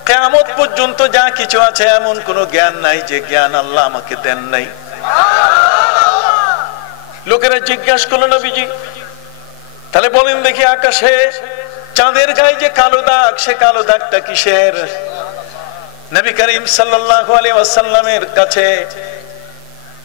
কিয়ামত পর্যন্ত যা কিছু আছে এমন কোন জ্ঞান নাই যে জ্ঞান আল্লাহ আমাকে দেন নাই। লোকেরা জিজ্ঞাসা করলো, নবীজি তাহলে বলেন দেখি, আকাশে চাঁদের গায়ে যে কালো দাগ, সে কালো দাগটা কিসের? নবী করিম সাল্লাল্লাহু আলাইহি ওয়াসাল্লামের কাছে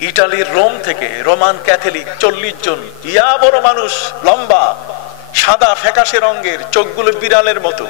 ইতালির রোম থেকে রোমান ক্যাথলিক 40 জন ইয়া বড় মানুষ, লম্বা, সাদা ফ্যাকাশে রঙের, চোখগুলো বিড়ালের মতো,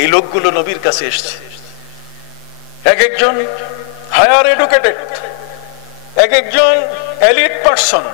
এই লোকগুলো নবীর কাছে এসেছে। এক একজন হায়ার এডুকেটেড, এক একজন এলিট পারসন,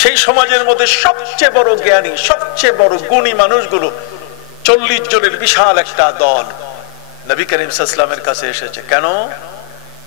সেই সমাজের মধ্যে সবচেয়ে বড় জ্ঞানী, সবচেয়ে বড় গুণী মানুষগুলো 40 জনের বিশাল একটা দল নবী করিম সাল্লাল্লাহু আলাইহি ওয়াসাল্লামের কাছে এসেছে। কেন?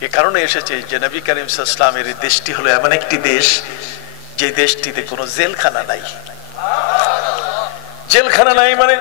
এ কারণে এসেছে যে নবী করিম সাল্লাল্লাহু আলাইহি ওয়াসাল্লামের এই দেশটি হলো এমন একটি দেশ যে দেশটিতে কোনো জেলখানা নাই। জেলখানা নাই মানে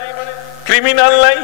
ক্রিমিনাল নাই,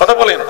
কথা বলেন।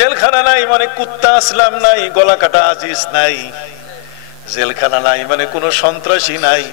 জেলখানা নাই মানে কুত্তা আসলাম নাই, গলা কাটা আজিজ নাই। জেলখানা নাই মানে কোনো সন্ত্রাসী নাই।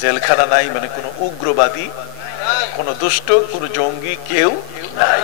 জেলখানা নাই মানে কোনো উগ্রবাদী, কোনো দুষ্ট, কোনো জঙ্গি কেউ নাই।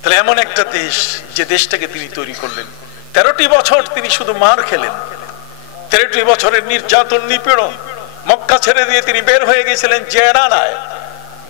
তাহলে এমন একটা দেশ, যে দেশটাকে তিনি তৈরি করলেন, 13টি বছর তিনি শুধু মার খেলেন, 63 বছরের নির্যাতন নিপীড়ন, মক্কা ছেড়ে দিয়ে তিনি বের হয়ে গেছিলেন জেরানায়।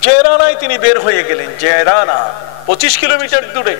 জেরানায় তিনি বের হয়ে গেলেন, জেরানা 25 কিলোমিটার দূরে।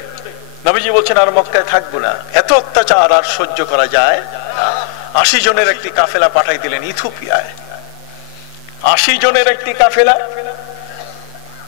নবীজি বলছেন আর মক্কায় থাকবো না, এত অত্যাচার আর সহ্য করা যায় না। 80 জনের একটি কাফেলা পাঠাই দিলেন ইথিওপিয়ায়। 80 জনের একটি কাফেলা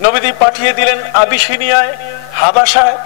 নবীজি পাঠিয়ে দিলেন আবিসিনিয়ায়, হাবাসায়।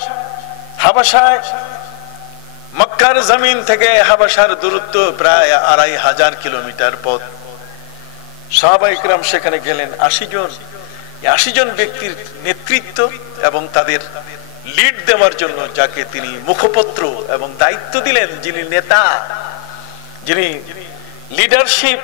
হাবাসায় মক্কার জমিন থেকে হাবাসার দূরত্ব প্রায় 2500 কিলোমিটার পথ। সাহাবায়ে কেরাম সেখানে গেলেন 80 জন। 80 জন ব্যক্তির নেতৃত্ব এবং তাদের লিড দেওয়ার জন্য যাকে তিনি মুখপত্র এবং দায়িত্ব দিলেন, যিনি নেতা, যিনি লিডারশিপ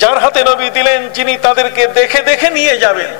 যার হাতে নবী দিলেন, যিনি তাদেরকে দেখে দেখে নিয়ে যাবেন,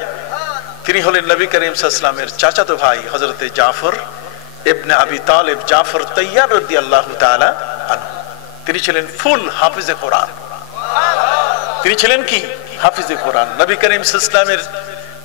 তিনি হলেন নবী করিম সাল্লাল্লাহু আলাইহি ওয়াসাল্লামের চাচাতো ভাই হযরতে জাফর ইবনে আবি তালেব, জাফর তাইয়ার রাদিয়াল্লাহু তাআলা আনহু। তিনি ছিলেন ফুল হাফিজে কোরআন। তিনি ছিলেন কি? হাফিজে কোরআন। নবী করিম সাল্লাল্লাহু আলাইহি ওয়াসাল্লামের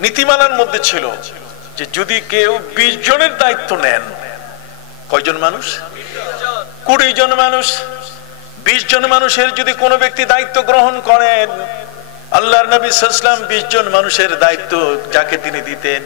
নীতিমালার মধ্যে ছিল যে যদি কেউ 20 জনের দায়িত্ব নেন, কয়জন মানুষ? 20 জন মানুষ। 20 জন মানুষের যদি কোনো ব্যক্তি দায়িত্ব গ্রহণ করেন, আল্লাহর নবী সাল্লাল্লাহু আলাইহি ওয়াসাল্লাম 20 জন মানুষের দায়িত্ব যাকে তিনি দিতেন,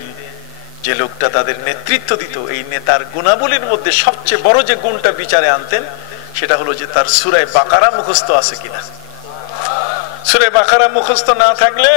যে লোকটা তাদের নেতৃত্ব দিত, এই নেতার গুণাবলীর মধ্যে সবচেয়ে বড় যে গুণটা বিচারে আনতেন সেটা হলো যে তার সূরা বাকারা মুখস্থ আছে কিনা। সূরা বাকারা মুখস্থ না থাকলে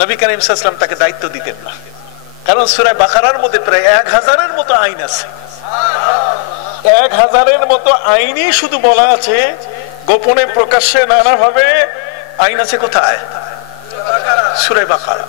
নবী করিম সাল্লাল্লাহু আলাইহি ওয়াসাল্লাম তাকে দায়িত্ব দিতেন না। কারণ সূরা বাকারার মধ্যে প্রায় 1000-এর মতো আইন আছে। 1000-এর মতো আইনই শুধু বলা আছে, গোপনে প্রকাশ্যে নানাভাবে আইন আছে। কোথায়? সূরা বাকারা।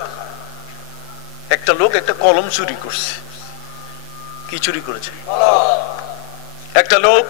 একটা লোক একটা কলম চুরি করছে। কি চুরি করেছে? একটা লোক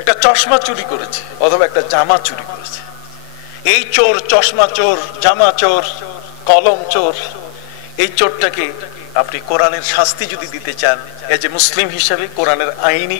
একটা চশমা চুরি করেছে, অথবা একটা জামা চুরি করেছে। এই চোর, চশমা চোর, জামা চোর, কলম চোর, এই চোরটাকে আপনি কোরআনের শাস্তি যদি দিতে চান, এজ এ মুসলিম হিসেবে কোরআনের আইনি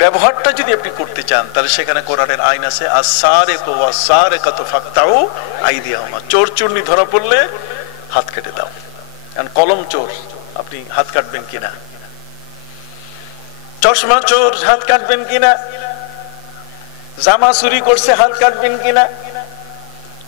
ব্যবহারটা যদি আপনি করতে চান, তাহলে সেখানে কোরআনের আইন আছে, আস-সারিকু ওয়াস-সারিকাতু ফাকতাউ আইদিয়াহুমা। চোর চুরনি ধরা পড়লে হাত কেটে দাও। কারণ কলম চোর, আপনি হাত কাটবেন কিনা? চশমা চোর, হাত কাটবেন কিনা? জামা চুরি করছে, হাত কাটবেন কিনা?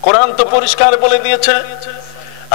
কোরআন তো পরিষ্কার বলে দিয়েছে,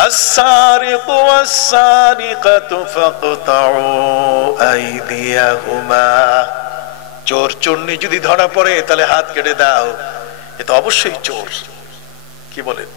আস-সারিকু ওয়াস-সারিকাতু ফাকতাউ আইদিয়াহুমা। চোর চোরনি যদি ধরা পড়ে তাহলে হাত কেটে দাও। এটা অবশ্যই চোর। কি বলেন?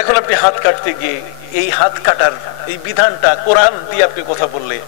এখন আপনি হাত কাটতে গিয়ে এই হাত কাটার এই বিধানটা কোরআন দিয়ে আপনি কথা বললে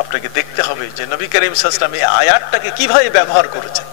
আপনাকে দেখতে হবে যে নবী করিম সাল্লাল্লাহু আলাইহি ওয়াসাল্লাম এই আয়াতটাকে কিভাবে ব্যবহার করেছেন।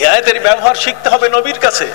এই আয়াতের ব্যবহার শিখতে হবে নবীর কাছে।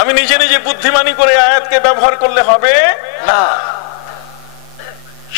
আমি নিজে নিজে বুদ্ধিমানি করে আয়াতকে ব্যবহার করলে হবে না।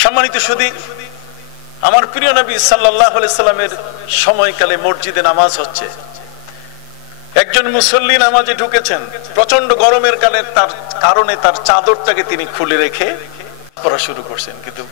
সম্মানিত সুধী, আমার প্রিয় নবী সাল্লাল্লাহু আলাইহি সাল্লামের সময়কালে মসজিদে নামাজ হচ্ছে। একজন মুসল্লি নামাজে ঢুকেছেন, প্রচন্ড গরমের কারণে তার চাদরটাকে তিনি খুলে রেখে পড়া শুরু করছেন। কিন্তু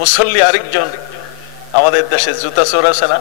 মুসল্লি আরেকজন, আমাদের দেশে জুতা চোর আছে না?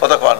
কথা কন।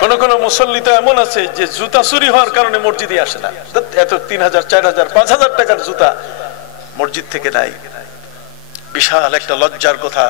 কোন কোন মুসল্লি তো এমন আছে যে জুতা চুরি হওয়ার কারণে মসজিদে আসে না। এত 3000, 4000, 5000 টাকার জুতা মসজিদ থেকে নাই। বিশাল একটা লজ্জার কথা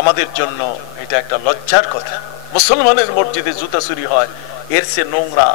আমাদের জন্য। এটা একটা লজ্জার কথা। মুসলমানের মসজিদে জুতা চুরি হয়, এর চেয়ে নোংরা,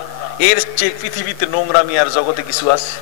এর চেয়ে পৃথিবীতে নোংরামি আর জগতে কিছু আছে?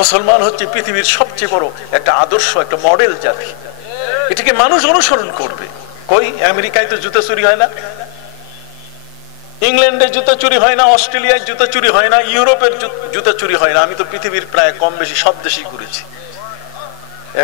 মুসলমান হচ্ছে পৃথিবীর সবচেয়ে বড় একটা আদর্শ, একটা মডেল জাতি। এটাকে মানুষ অনুসরণ করবে। কই আমেরিকায় তো জুতা চুরি হয় না, ইংল্যান্ডে জুতা চুরি হয় না, অস্ট্রেলিয়ায় জুতা চুরি হয় না, ইউরোপের জুতা চুরি হয় না। আমি তো পৃথিবীর প্রায় কম বেশি সব দেশেই ঘুরেছি।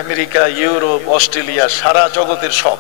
আমেরিকা, ইউরোপ, অস্ট্রেলিয়া, সারা জগতের সব।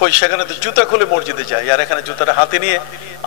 কই সেখানে তো জুতা খুলে মসজিদে যায়, আর এখানে জুতাটা হাতে নিয়ে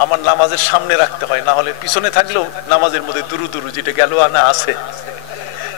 আমার নামাজের সামনে রাখতে হয়, না হলে পিছনে থাকলেও নামাজের মধ্যে দুরু দুরু যেটা গেল না আছে।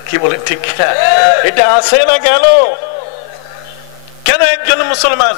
কি বলেন ঠিক কিনা? এটা আছে না গেল? কেন একজন মুসলমান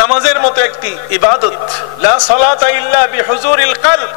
নামাজের মতো একটি ইবাদত, লা সালাতা ইল্লা বিহুজুরিল কলব,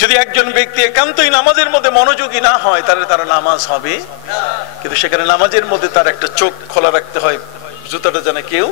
যদি একজন ব্যক্তি একান্তই নামাজের মধ্যে মনোযোগী না হয় তাহলে তার নামাজ হবে। কিন্তু সেখানে নামাজের মধ্যে তার একটা চোখ খোলা রাখতে হয়, জুতাটা যেন কেউ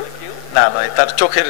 না নয়। তার চোখের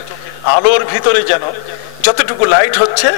আলোর ভিতরে যেন যতটুকু লাইট হচ্ছে,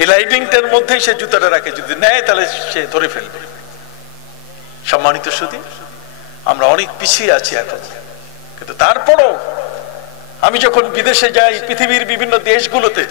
এই লাইটিংটার মধ্যেই সে জুতাটা রাখে। যদি নেয় তাহলে সে ধরে ফেলবে। সম্মানিত সুধী, আমরা অনেক পিছিয়ে আছি এখন। কিন্তু তারপরও আমি যখন বিদেশে যাই, পৃথিবীর বিভিন্ন দেশগুলোতে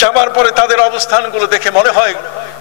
যাবার পরে তাদের অবস্থানগুলো দেখে মনে হয়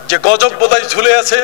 যে গজব বোধহয় ঝুলে আছে,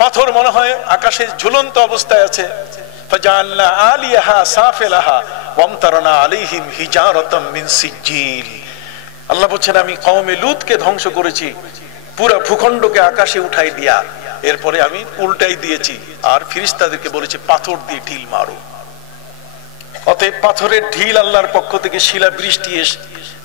পাথর মনে হয় আকাশে ঝুলন্ত অবস্থায় আছে। ফাজাআলনা আলিয়াহা সাফিলাহা ওয়ামতারনা আলাইহিম হিজারাতাম মিন সিজিল। আল্লাহ বলছেন আমি কওমে লূতকে ধ্বংস করেছি পুরো ভূখণ্ডকে আকাশে উঠাই দিয়া, এরপরে আমি উল্টাই দিয়েছি আর ফেরেশতাদেরকে বলেছি পাথর দিয়ে ঢিল মারো। অতএব পাথরের ঢিল আল্লাহর পক্ষ থেকে শিলা বৃষ্টি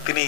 তিনি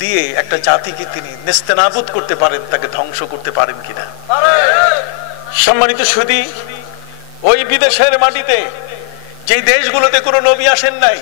দিয়ে একটা জাতিকে তিনি নেস্তেনাবুদ করতে পারেন, তাকে ধ্বংস করতে পারেন কিনা। সম্মানিত সুধী, ওই বিদেশের মাটিতে যেই দেশগুলোতে কোনো নবী আসেন নাই,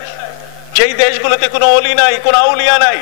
যেই দেশগুলোতে কোনো অলি নাই, কোনো আউলিয়া নাই,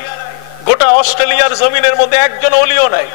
গোটা অস্ট্রেলিয়ার জমিনের মধ্যে একজন অলিও নাই।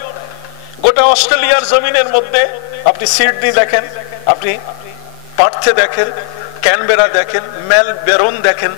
গোটা অস্ট্রেলিয়ার জমিনের মধ্যে আপনি সিডনি দেখেন, আপনি পার্থে দেখেন, ক্যানবেরা দেখেন, মেলবোর্ন দেখেন,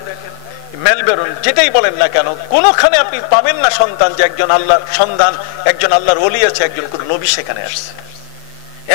মেলবোর্ন যেটাই বলেন না কেন, কোনখানে আপনি পাবেন না সন্তান যে একজন আল্লাহর সন্তান, একজন আল্লাহর ওলি আছে, একজন কোন নবী সেখানে আসছে।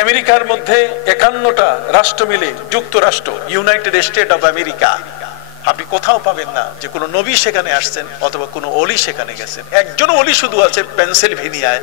আমেরিকার মধ্যে 51টা রাষ্ট্র মিলে যুক্তরাষ্ট্র, ইউনাইটেড স্টেট অফ আমেরিকা, আপনি কোথাও পাবেন না যে কোনো নবী সেখানে আসছেন অথবা কোনো অলি সেখানে গেছেন। একজন অলি শুধু আছে পেনসিলভেনিয়ায়,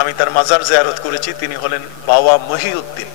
আমি তার মাজার জিয়ারত করেছি, তিনি হলেন বাবা মহিউদ্দিন।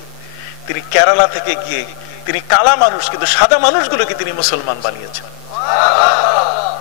তিনি কেরালা থেকে গিয়ে, তিনি কালা মানুষ কিন্তু সাদা মানুষগুলোকে তিনি মুসলমান বানিয়েছেন।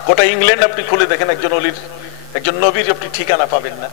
গোটা ইংল্যান্ড আপনি খুলে দেখেন একজন অলির, একজন নবীর আপনি ঠিকানা পাবেন না।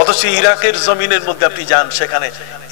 অথচ ইরাকের জমিনের মধ্যে আপনি যান, সেখানে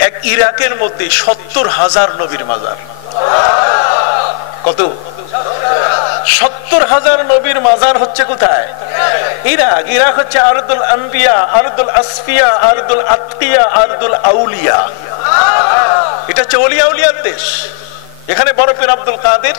এক ইরাকের মধ্যে 70,000 নবীর মাজার। কত? 70,000 নবীর মাজার হচ্ছে কোথায়? ইরাক। ইরাক হচ্ছে আরদুল আম্বিয়া, আরদুল আসফিয়া, আরদুল আতকিয়া, আরদুল আউলিয়া। এটা হচ্ছে ওলিয়া উলিয়ার দেশ। এখানে বরফের আব্দুল কাদের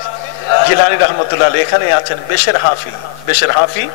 জিলানী রহমতুল্লাহ আলাইহি এখানে আছেন। বেশের হাফি, বেশের হাফি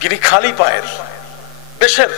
যিনি খালি পায়ের, বেশের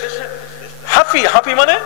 হাফি, হাফি মানে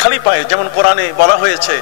খালি পায়ে, যেমন কোরআনে বলা হয়েছে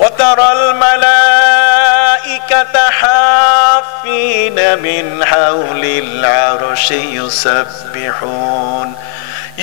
ওয়াতারাল মালাইকাতা হাফিনা মিন হাউলিল আরশি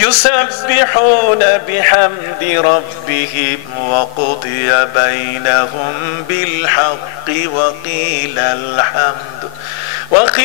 ইউসাব্বিহুনা বিহামদি রাব্বিহিম ওয়া কুদিয়া বাইনাহুম বিল হাক্কি ওয়া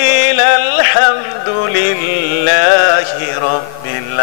কিলাল হামদু লিল্লাহি রাব্বিল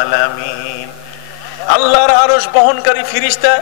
আলামিন। আল্লাহর আরশ বহনকারী ফেরেশতা,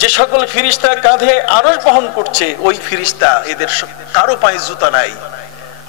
যে সকল ফেরেশতা কাঁধে আরশ বহন করছে, ওই ফেরেশতা এদের কারো পায়ে জুতা নাই।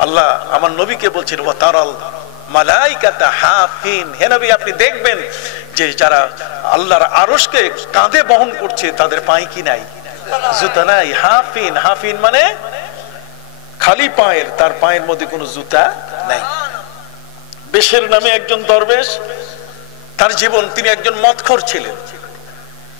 আল্লাহ আমার নবীকে বলছেন ওয়াতারাল মালাইকাতা হাফিন, হে নবী আপনি দেখবেন যে যারা আল্লাহর আরশকে কাঁধে বহন করছে তাদের পায়ে কি নাই? জুতা নাই। হাফিন, হাফিন মানে খালি পায়ের, তার পায়ের মধ্যে কোনো জুতা নাই। বেশের নামে একজন দরবেশ, তার জীবন, তিনি একজন মদখোর ছিলেন,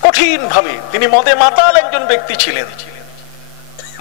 কঠিন ভাবে তিনি মদে মাতাল একজন ব্যক্তি ছিলেন।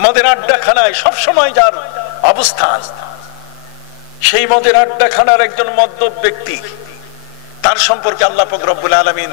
মদের আড্ডাখানায় সবসময় যার অবস্থান, সেই মদের আড্ডাখানার একজন মদ্যপ ব্যক্তি, তার সম্পর্কে আল্লাহ পাক রব্বুল আলামিন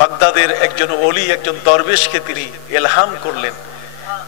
বাগদাদের একজন ওলি, একজন দরবেশকে তিনি ইলহাম করলেন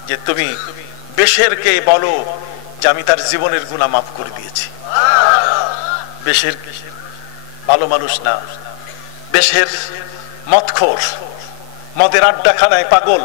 যে তুমি বেশেরকে বলো যে আমি তার জীবনের গুনাহ মাফ করে দিয়েছি। বেশের ভালো মানুষ না, বেশের মদখোর, মদের আড্ডাখানায় পাগল,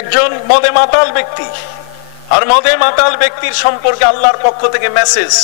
একজন মদে মাতাল ব্যক্তি। আর মদে মাতাল ব্যক্তির সম্পর্কে আল্লাহর পক্ষ থেকে মেসেজ,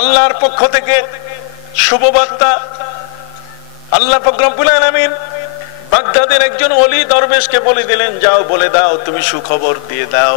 আল্লাহর পক্ষ থেকে শুভবার্তা। আল্লাহ পাক রব্বুল আলামিন বাগদাদের একজন ওলি দরবেশকে বলে দিলেন, যাও বলে দাও, তুমি সুখবর দিয়ে দাও,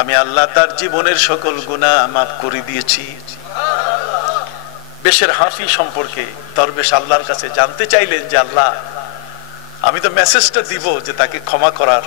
আমি আল্লাহ তার জীবনের সকল গুনাহ মাফ করে দিয়েছি। বেশের হাফি সম্পর্কে দরবেশ আল্লাহর কাছে জানতে চাইলেন যে আল্লাহ আমি তো মেসেজটা দিব যে তাকে ক্ষমা করার,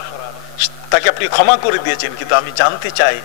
তাকে আপনি ক্ষমা করে দিয়েছেন, কিন্তু আমি জানতে চাই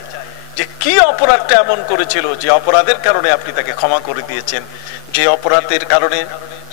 যে কি অপরাধটা এমন করেছিল যে অপরাধের কারণে আপনি তাকে ক্ষমা করে দিয়েছেন। যে অপরাধের কারণে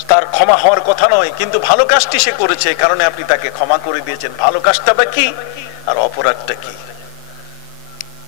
তার ক্ষমা হওয়ার কথা নয়, কিন্তু ভালো কাজটি সে করেছে, এই কারণে আপনি তাকে ক্ষমা করে দিয়েছেন। ভালো কাজটা বা কি আর অপরাধটা কি?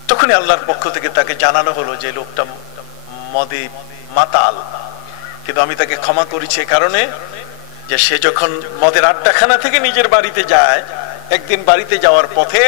তখনই আল্লাহর পক্ষ থেকে তাকে জানানো হলো যে লোকটা মদে মাতাল, কিন্তু আমি তাকে ক্ষমা করেছি কারণে যে সে যখন মদের আড্ডাখানা থেকে নিজের বাড়িতে যায়, একদিন বাড়িতে যাওয়ার পথে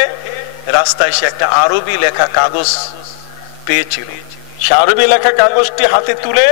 রাস্তায় সে একটা আরবি লেখা কাগজ পেয়েছিল। সে আরবি লেখা কাগজটি হাতে তুলে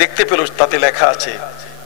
দেখতে পেল, তাতে লেখা আছে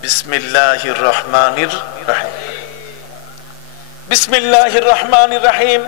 বিসমিল্লাহির রহমানির রহিম, বিসমিল্লাহির রহমানির রহিম।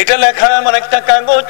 এটা লেখা এমন একটা কাগজ,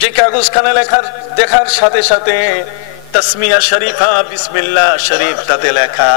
যে কাগজখানে লেখার দেখার সাথে সাথে তাসমিয়া শরীফা বিসমিল্লাহ শরীফ তাতে লেখা।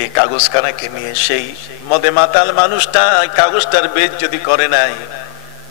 এই কাগজখানাকে নিয়ে সেই মদে মাতাল মানুষটা কাগজটার বেইজ্জতি করে নাই,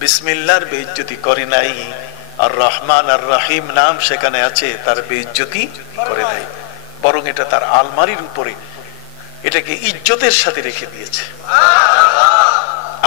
বিসমিল্লাহর বেইজ্জতি করে নাই, আর রহমান আর রহিম নাম সেখানে আছে তার বেইজ্জতি করে নাই, বরং এটা তার আলমারির উপরে এটাকে ইজ্জতের সাথে রেখে দিয়েছে।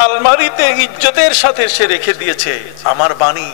আলমারিতে ইজ্জতের সাথে সে রেখে দিয়েছে আমার বাণী,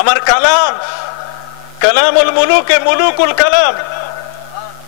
আমার কালাম, কালামুল মুলুকে মুলুকুল কালাম।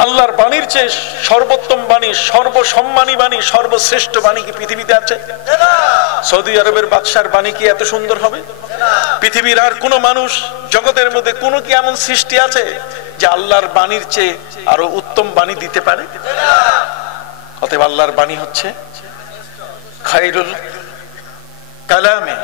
আল্লাহর বাণীর চেয়ে সর্বোত্তম বাণী, সর্বসম্মানী বাণী, সর্বশ্রেষ্ঠ বাণী কি পৃথিবীতে আছে? সৌদি আরবের বাদশার বাণী কি এত সুন্দর হবে? পৃথিবীর আর কোন মানুষ জগতের মধ্যে কোন কি এমন সৃষ্টি আছে যে আল্লাহর বাণীর চেয়ে আরো উত্তম বাণী দিতে পারে? অতএব আল্লাহর বাণী হচ্ছে খায়রুল কালামে,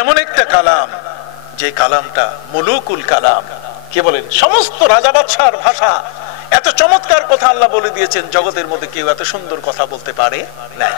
এমন একটা কালাম যে কালামটা মুলুকুল কালাম। কে বলেন? সমস্ত রাজা বাদশার ভাষা। এত চমৎকার কথা আল্লাহ বলে দিয়েছেন, জগতের মধ্যে কেউ এত সুন্দর কথা বলতে পারে না।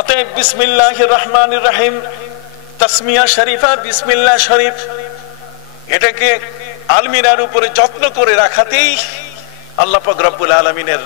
অতএব বিসমিল্লাহির রহমানির রহিম, তাসমিয়া শরীফা বিসমিল্লাহ শরীফ, এটাকে আলমিরার উপরে যত্ন করে রাখাতেই আল্লাহ পাক রব্বুল আলামিনের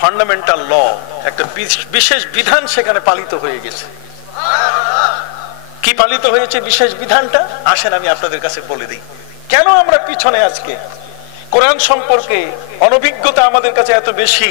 ফান্ডামেন্টাল ল, একটা বিশেষ বিধান সেখানে পালিত হয়ে গেছে। কি পালিত হয়েছে বিশেষ বিধানটা? আসেন আমি আপনাদের কাছে বলে দিই। কেন আমরা পিছনে আজকে কোরআন সম্পর্কে অনভিজ্ঞতা আমাদের কাছে এত বেশি,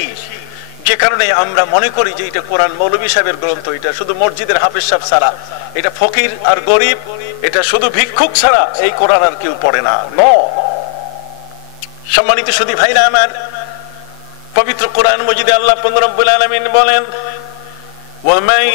যে কারণে আমরা মনে করি যে এটা কোরআন মৌলভী সাহেবের গ্রন্থ, এটা শুধু মসজিদের হাফেজ সাহেব ছাড়া, এটা ফকির আর গরিব, এটা শুধু ভিক্ষুক ছাড়া এই কোরআন আর কেউ পড়ে না। সম্মানিত সুধী ভাইরা আমার, পবিত্র কোরআন মজিদে আল্লাহ রব্বুল আলামিন বলেন, وَمَن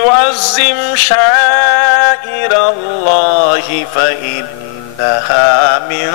يُعَظِّمْ شَعَائِرَ اللَّهِ فَإِنَّهَا مِن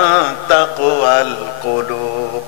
تَقْوَى الْقُلُوبِ।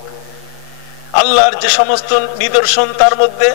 আল্লাহর যে সমস্ত নিদর্শন তার মধ্যে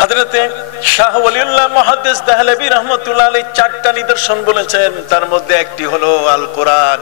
হযরতে শাহ ওয়ালিউল্লাহ মুহাদ্দিস দেহলভী রাহমাতুল্লাহ আলাইহি 4টা নিদর্শন বলেছেন, তার মধ্যে একটি হলো আল কোরআন।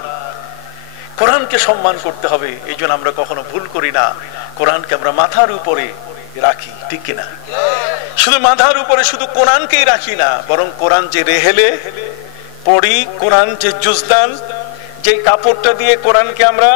কোরআনকে সম্মান করতে হবে। এইজন্য আমরা কখনো ভুল করি না, কোরআনকে আমরা মাথার উপরে রাখি, ঠিক কিনা? শুধু মাথার উপরে শুধু কোরআনকেই রাখি না, বরং কোরআন যে রেহেলে পড়ি, কোরআন যে জুজদান, যে কাপড়টা দিয়ে কোরআনকে আমরা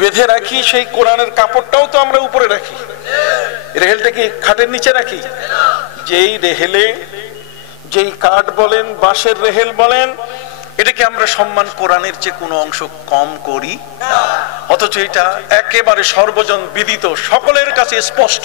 বেঁধে রাখি, সেই কোরআনের কাপড়টাও তো আমরা উপরে রাখি। রেহেলটা কি খাটের নিচে রাখি? যেই রেহেলে, যেই কাঠ বলেন, বাঁশের রেহেল বলেন, এটাকে আমরা সম্মান কোরআনের চেয়ে কোনো অংশ কম করি না। অথচ এটা একেবারে সর্বজন বিদিত, সকলের কাছে স্পষ্ট।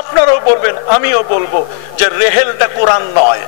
আপনারাও বলবেন, আমিও বলবো যে রেহেলটা কোরআন নয়,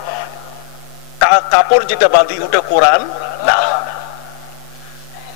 কাপড় যেটা বাঁধি ওটা কোরআন না।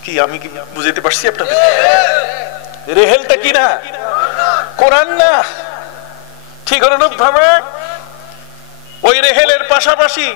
কি আমি কি বুঝাতে পারছি আপনাদের? রেহেলটা কি না? কোরআন না। ঠিক অনুরূপ ভাবে ওই রেহেলের পাশাপাশি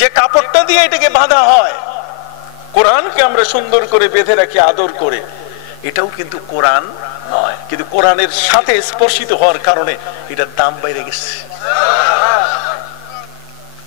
যে কাপড়টা দিয়ে এটাকে বাঁধা হয়, কোরআনকে আমরা সুন্দর করে বেঁধে রাখি আদর করে, এটাও কিন্তু কোরআন নয়। কিন্তু কোরআনের সাথে স্পর্শিত হওয়ার কারণে এটার দাম বেড়ে গেছে।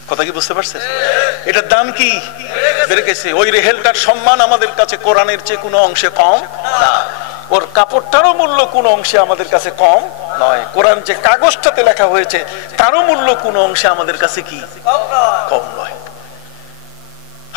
কথা কি বুঝতে পারছেন? এটার দাম কি বেড়ে গেছে। ওই রেহেলটার সম্মান আমাদের কাছে কোরআনের চেয়ে কোনো অংশে কম না, ওর কাপড়টারও মূল্য কোনো অংশে আমাদের কাছে কম নয়। কোরআন যে কাগজটাতে লেখা হয়েছে তারও মূল্য কোনো অংশে আমাদের কাছে কি কম নয়।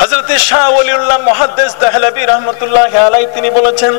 হযরতে শাহ ওয়ালিউল্লাহ মুহাদ্দিস দেহলভী রাহমাতুল্লাহি আলাইহি তিনি বলেছেন,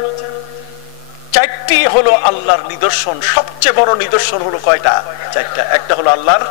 4টি হলো আল্লাহর নিদর্শন। সবচেয়ে বড় নিদর্শন হলো কয়টা? 4টা। একটা হলো আল্লাহর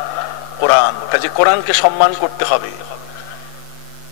কোরআন, কাজে কোরআনকে সম্মান করতে হবে।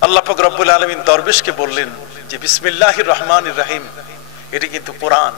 আল্লাহ পাক রব্বুল আলামিন দরবেশকে বললেন যে বিসমিল্লাহির রহমানির রহিম, এটি কিন্তু কোরআন,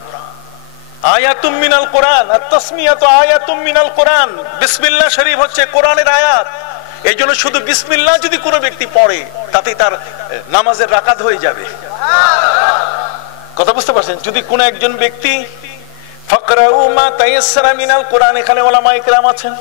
আয়াতুম মিনাল কোরআন, আত-তাসমিয়াতু আয়াতুম মিনাল কোরআন। বিসমিল্লাহ শরীফ হচ্ছে কোরআনের আয়াত। এইজন্য শুধু বিসমিল্লাহ যদি কোনো ব্যক্তি পড়ে তাতেই তার নামাজের রাকাত হয়ে যাবে। কথা বুঝতে পারছেন? যদি কোনো একজন ব্যক্তি ফাকরাউ মা তায়াসসারা মিনাল কোরআন, এখানে উলামায়ে কেরাম আছেন,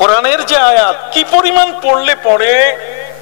কোরআনের যে আয়াত কি পরিমাণ পড়লে পড়ে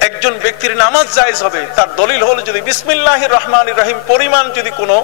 একজন ব্যক্তির নামাজ জায়েজ হবে, তার দলিল হলো যদি বিসমিল্লাহির রহমানির রহিম পরিমাণ যদি কোনো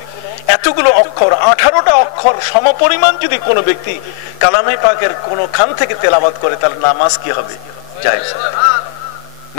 এতগুলো অক্ষর 18টা অক্ষর সমপরিমাণ যদি কোনো ব্যক্তি কালামে পাকের কোনো খান থেকে তেলাওয়াত করে, তার নামাজ কি হবে? জায়েজ।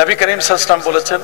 নবী করিম সাল্লাল্লাহু আলাইহি ওয়াসাল্লাম বলেছেন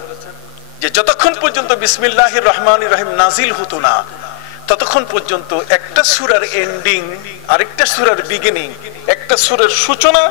যে যতক্ষণ পর্যন্ত বিসমিল্লাহির রহমানির রহিম নাজিল হতো না, ততক্ষণ পর্যন্ত একটা সূরার এন্ডিং আরেকটা সূরার বিগিনিং, একটা সূরার সূচনা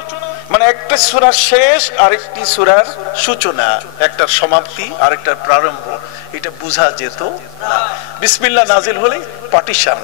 মানে একটা সূরার শেষ আরেকটি সূরার সূচনা, একটার সমাপ্তি আরেকটার প্রারম্ভ, এটা বোঝা যেত না। বিসমিল্লাহ নাজিল হলে পার্টিশন,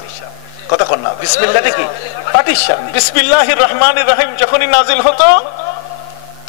কথা কন না, বিসমিল্লাহটা কি পার্টিশন। বিসমিল্লাহির রহমানির রহিম যখনই নাজিল হতো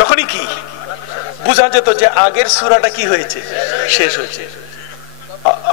তখনই কি বোঝা যেত যে আগের সূরাটা কি হয়েছে, শেষ হয়েছে।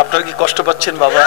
আপনারা কি কষ্ট পাচ্ছেন বাবা?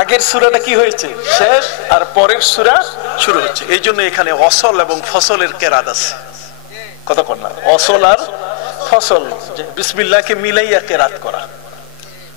আগের সূরাটা কি হয়েছে, শেষ, আর পরের সূরা শুরু হচ্ছে। এই জন্য এখানে অসল এবং ফসলের কেরাত আছে, কথা কন না, অসল আর ফসল, বিসমিল্লাহকে মিলাইয়া কেরাত করা,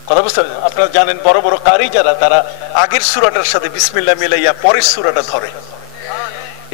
কথা বুঝতে পারছেন? আপনারা জানেন বড় বড় কারি যারা, তারা আগের সূরাটার সাথে বিসমিল্লাহ মিলাইয়া পরের সূরাটা ধরে।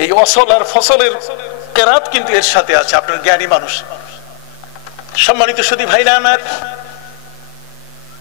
এই অসল আর ফসলের কেরাত কিন্তু এর সাথে আছে। আপনার জ্ঞানী মানুষ। সম্মানিত সুধী ভাইরা আমার,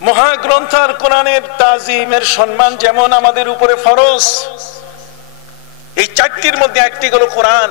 মহাগ্রন্থ আর কোরআনের তাজিমের সম্মান যেমন আমাদের উপরে ফরজ, এই চারটির মধ্যে একটি হলো কোরআন,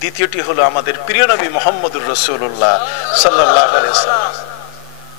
দ্বিতীয়টি হলো আমাদের প্রিয় নবী মুহাম্মদুর রাসূলুল্লাহ সাল্লাল্লাহু আলাইহি ওয়াসাল্লাম।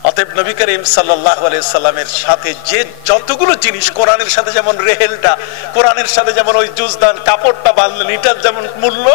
অতএব নবী করিম সাল্লাল্লাহু আলাইহি সাল্লামের সাথে যে যতগুলো জিনিস, কোরআনের সাথে যেমন রেহেলটা, কোরআনের সাথে যেমন ওই জুজদান কাপড়টা বাঁধলেন, এটার যেমন মূল্য,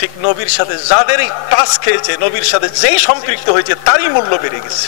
ঠিক নবীর সাথে যাদের এই টাচ খেয়েছে, নবীর সাথে যেই সম্পৃক্ত হয়েছে তারই মূল্য বেড়ে গেছে।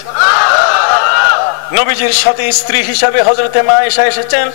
নবীজির সাথে স্ত্রী হিসাবে হযরতে মা আয়েশা এসেছেন,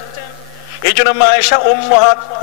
এই জন্য মা আয়েশা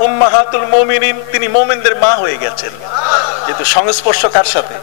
উম্মাহাতুল মুমিনিন, তিনি মুমিনদের মা হয়ে গেছেন, যেহেতু সংস্পর্শ কার সাথে,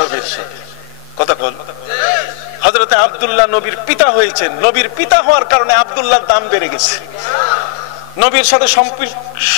নবীর সাথে, কথা বল। হযরতে আব্দুল্লাহ নবীর পিতা হয়েছেন, নবীর পিতা হওয়ার কারণে আব্দুল্লাহর দাম বেড়ে গেছে। নবীর সাথে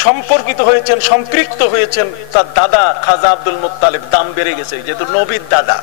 সম্পর্কিত হয়েছেন, সম্পৃক্ত হয়েছেন তার দাদা খাজা আব্দুল মুত্তালিব, দাম বেড়ে গেছে, যেহেতু নবীর দাদা।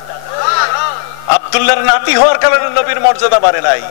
আব্দুল্লাহর নাতি হওয়ার কারণে নবীর মর্যাদা বাড়ে নাই,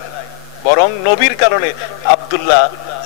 বরং নবীর কারণে আব্দুল্লাহ,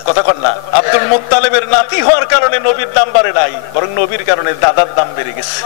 কথা কন না, আব্দুল মুত্তালিবের নাতি হওয়ার কারণে নবীর দাম বাড়ে নাই, বরং নবীর কারণে দাদার দাম বেড়ে গেছে।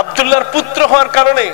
আব্দুল্লাহর পুত্র হওয়ার কারণে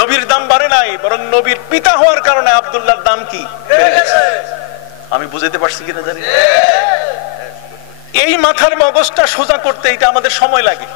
নবীর দাম বাড়ে নাই, বরং নবীর পিতা হওয়ার কারণে আব্দুল্লাহর দাম কি বেড়ে গেছে। আমি বুঝাতে পারছি কিনা জানি। এই মাথার মগজটা সোজা করতে এটা আমাদের সময় লাগে।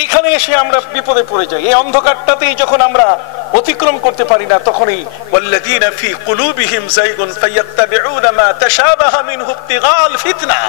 এইখানে এসে আমরা বিপদে পড়ে যাই। এই অন্ধকারটাতেই যখন আমরা অতিক্রম করতে পারি না, তখনই ওয়াল্লাযীনা ফী কুলূবিহিম যায়গুন ফায়াত্তাবিউনা মা তাশাবাহা মিনহু ইবতিগাল ফিতনা,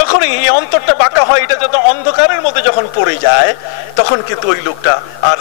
তখনই এই অন্তরটা বাঁকা হয়। এটা যত অন্ধকারের মধ্যে যখন পড়ে যায়, তখন কিন্তু ওই লোকটা আর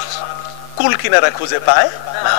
কুল কিনারা খুঁজে পায় না।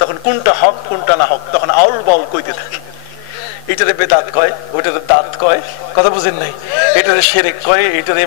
তখন কোনটা হক কোনটা না হক, তখন আউল বাউল কইতে থাকে। এটারে বেদাত কয়, ওইটারে দাঁত কয়, কথা বুঝেন নাই, এটারে শিরক কয়, এটারে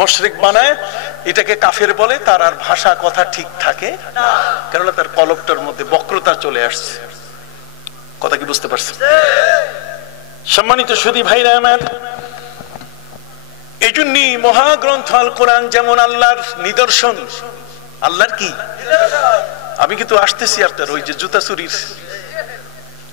মুশরিক বানায়, এটাকে কাফের বলে। তার আর ভাষা কথা ঠিক থাকে না, কেননা তার কলবটার মধ্যে বক্রতা চলে আসছে। কথা কি বুঝতে পারছেন? সম্মানিত সুধী ভাইরা আমার, এই জন্যই মহাগ্রন্থ আল কোরআন যেমন আল্লাহর নিদর্শন, আল্লাহর কি, আমি কিন্তু আসতেছি আপনার ওই যে জুতা চুরির,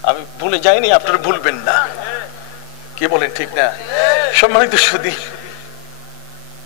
আমি ভুলে যাইনি, আপনারা ভুলবেন না, কি বলেন ঠিক না? সম্মানিত সুধী,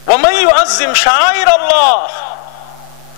ওয়ামান ইউআযযিম শাআইরাল্লাহ,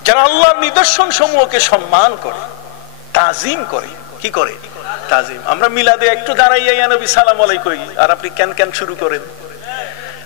যারা আল্লাহর নিদর্শন সমূহকে সম্মান করে, তাজিম করে, কি করে, তাজিম। আমরা মিলাদে একটু দাঁড়াইয়া ইয়া নবী সালাম আলাইকুম কই, আর আপনি কেন কেন শুরু করেন,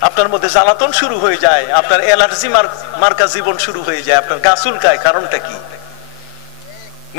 আপনার মধ্যে জ্বালাতন শুরু হয়ে যায়, আপনার অ্যালার্জি মার্কা জীবন শুরু হয়ে যায়, আপনার গা চুলকায়, কারণটা কি?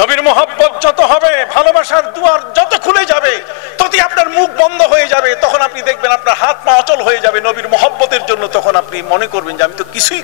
নবীর মহব্বত যত হবে, ভালোবাসার দুয়ার যত খুলে যাবে, ততই আপনার মুখ বন্ধ হয়ে যাবে। তখন আপনি দেখবেন আপনার হাত পা অচল হয়ে যাবে নবীর মহব্বতের জন্য। তখন আপনি মনে করবেন যে আমি তো কিছুই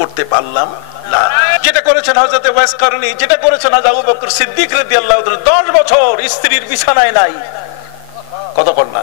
করতে পারলাম না। যেটা করেছেন হযরত ওয়াইস করনী, যেটা করেছেন হযরত আবু বকর সিদ্দিক রাদিয়াল্লাহু তাআলা, 10 বছর স্ত্রীর বিছানায় নাই, কত কর না,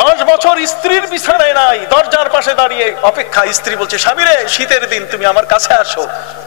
10 বছর স্ত্রীর বিছানায় নাই, দরজার পাশে দাঁড়িয়ে অপেক্ষা। স্ত্রী বলছে, স্বামী রে, শীতের দিন তুমি আমার কাছে আসো।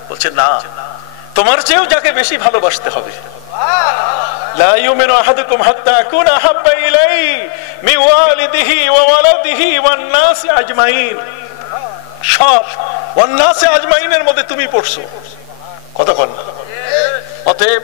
বলছে, না, তোমার চেয়েও যাকে বেশি ভালোবাসতে হবে। লা ইউমিনু আহাদুকুম হাত্তা আকুনা আহাব্বা ইলাইহি মিন ওয়ালিদিহি ওয়া ওয়ালাদিহি ওয়ান নাসি আজমাইন। সব ওয়ান নাসি আজমাইনের মধ্যে তুমি পড়ছো, কত কর না। অতএব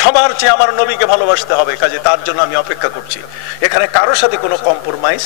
সবার চেয়ে আমার নবীকে ভালোবাসতে হবে, কাজে তার জন্য আমি অপেক্ষা করছি। এখানে কারোর সাথে কোনো কম্প্রোমাইজ,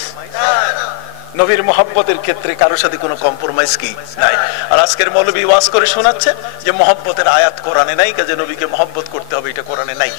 নবীর মহব্বতের ক্ষেত্রে কারোর সাথে কোনো কম্প্রোমাইজ কি নাই। আর আজকের মৌলবী ওয়াজ করে শোনাচ্ছে যে মহব্বতের আয়াত কোরআনে নাই, কাজে নবীকে মহব্বত করতে হবে, এটা কোরআনে নাই।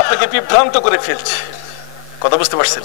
আপনাকে বিভ্রান্ত করে ফেলছে, কথা বুঝতে পারছেন?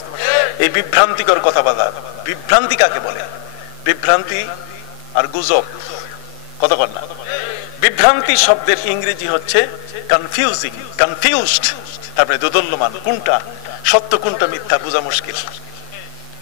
এই বিভ্রান্তিকর কথা বলা, বিভ্রান্তি কাকে বলে? বিভ্রান্তি আর গুজব, কথা বল না। বিভ্রান্তি শব্দের ইংরেজি হচ্ছে কনফিউজিং, কনফিউজড, তারপরে দোদুল্যমান, কোনটা সত্য কোনটা মিথ্যা বোঝা মুশকিল।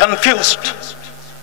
কনফিউজড,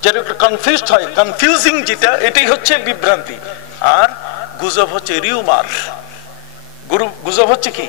যেটা কনফিউজড হয়, কনফিউজিং যেটা, এটাই হচ্ছে বিভ্রান্তি। আর গুজব হচ্ছে রিউমার। গুজব হচ্ছে কি?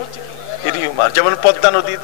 রিউমার। যেমন পদ্মা নদীর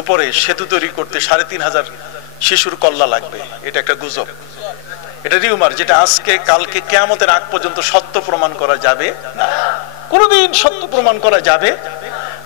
উপরে সেতু তৈরি করতে ৩৫০০ শিশুর কল্লা লাগবে, এটা একটা গুজব, এটা রিউমার, যেটা আজকে কালকে কিয়ামতের আগ পর্যন্ত সত্য প্রমাণ করা যাবে না, কোনোদিন সত্য প্রমাণ করা যাবে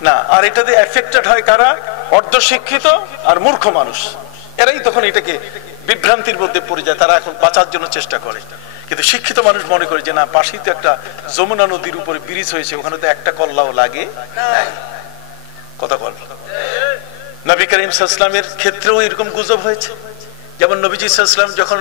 না। আর এটাতে এফেক্টেড হয় কারা? অর্ধশিক্ষিত আর মূর্খ মানুষ, এরাই তখন এটাকে বিভ্রান্তির মধ্যে পড়ে যায়, তারা এখন বাঁচার জন্য চেষ্টা করে। কিন্তু শিক্ষিত মানুষ মনে করে যে না, পাশেই তো একটা যমুনা নদীর উপরে ব্রিজ হয়েছে, ওখানে তো একটা কল্লাও লাগে নাই। কথা বল। নবী করিম সাল্লাল্লাহু আলাইহি ওয়াসাল্লামের ক্ষেত্রেও এরকম গুজব হয়েছে। যেমন নবীজি সাল্লাল্লাহু আলাইহি ওয়াসাল্লাম যখন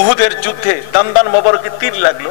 উহুদের যুদ্ধে দান্দান মোবারকে তীর লাগলো,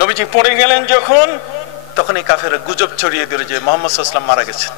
নবীজি পড়ে গেলেন যখন, তখন এই কাফেররা গুজব ছড়িয়ে দিল যে মুহাম্মদ সাল্লাল্লাহু আলাইহি ওয়াসাল্লাম মারা গেছেন।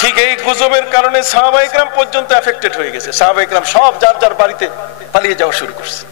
ঠিক এই গুজবের কারণে সাহাবায়ে কেরাম পর্যন্ত এফেক্টেড হয়ে গেছে। সাহাবায়ে কেরাম সব যার যার বাড়িতে পালিয়ে যাওয়া শুরু করছে।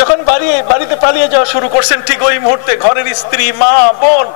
যখন বাড়িতে পালিয়ে যাওয়া শুরু করছেন, ঠিক ওই মুহূর্তে ঘরের স্ত্রী, মা, বোন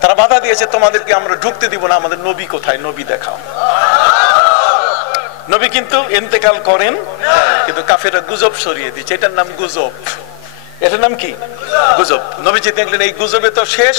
তারা বাধা দিয়েছে, তোমাদেরকে আমরা ঢুকতে দিব না, আমাদের নবী কোথায়, নবী দেখাও। নবী কিন্তু ইন্তেকাল করেন, কিন্তু কাফেররা গুজব ছড়িয়ে দিচ্ছে, এটার নাম গুজব। এটার নাম কি? গুজব। নবীজি দেখলেন এই গুজবে তো শেষ,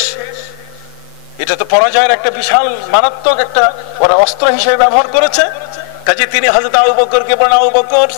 এটা তো পরাজয়ের একটা বিশাল মারাত্মক একটা ওরা অস্ত্র হিসেবে ব্যবহার করেছে। কাজে তিনি হযরত আবু বকরকে বলেন, আবু বকর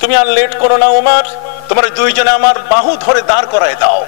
তুমি আর লেট করো না, ওমর তোমরা দুইজনে আমার বাহু ধরে দাঁড় করায় দাও।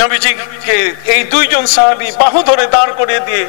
নবীজিকে এই দুইজন সাহাবী বাহু ধরে দাঁড় করিয়ে দিয়ে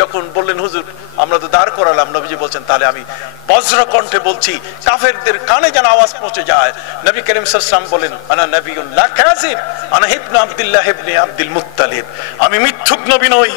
যখন বললেন, হুজুর আমরা তো দাঁড় করালাম, নবীজি বলছেন তাহলে আমি বজ্র কণ্ঠে বলছি, কাফেরদের কানে যেন আওয়াজ পৌঁছে যায়। নবী করিম সাল্লাল্লাহু আলাইহি ওয়াসাল্লাম বলেন, আনা নবিয়্যুন লা কাযিব, আনা ইবনু আব্দুল্লাহ ইবনে আব্দুল মুত্তালিব, আমি মিথ্যুক নবী নই,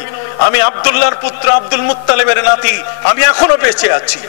আমি আব্দুল্লাহর পুত্র আব্দুল মুত্তালিবের নাতি, আমি এখনো বেঁচে আছি।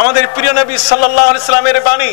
আমাদের প্রিয় নবী সাল্লাল্লাহু আলাইহি সাল্লামের বাণী।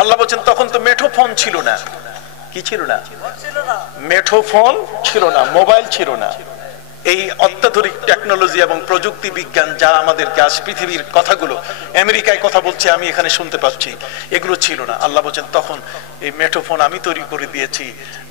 আল্লাহ বলেন তখন তো মেঠোফোন ছিল না। কি ছিল না? মেঠোফোন ছিল না, মোবাইল ছিল না। এই অত্যাধুনিক টেকনোলজি এবং প্রযুক্তি বিজ্ঞান যা আমাদেরকে আজ পৃথিবীর কথাগুলো, আমেরিকায় কথা বলছে আমি এখানে শুনতে পাচ্ছি, এগুলো ছিল না। আল্লাহ বলেন তখন এই মেঠোফোন আমি তৈরি করে দিয়েছি।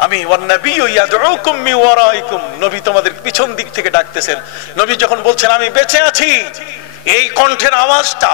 আমি ওয়ান্নাবিয়্যু ইয়াদউকুম মিন ওয়ারাইকুম, নবী তোমাদের পিছন দিক থেকে ডাকতেছেন। নবী যখন বলছেন আমি বেঁচে আছি, এই কণ্ঠের আওয়াজটা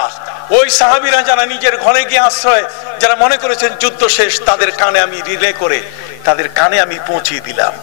ওই সাহাবীরা যারা নিজের ঘরে গিয়ে আশ্রয়, যারা মনে করেছেন যুদ্ধ শেষ, তাদের কানে আমি রিলে করে তাদের কানে আমি পৌঁছে দিলাম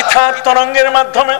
ইথার তরঙ্গের মাধ্যমে।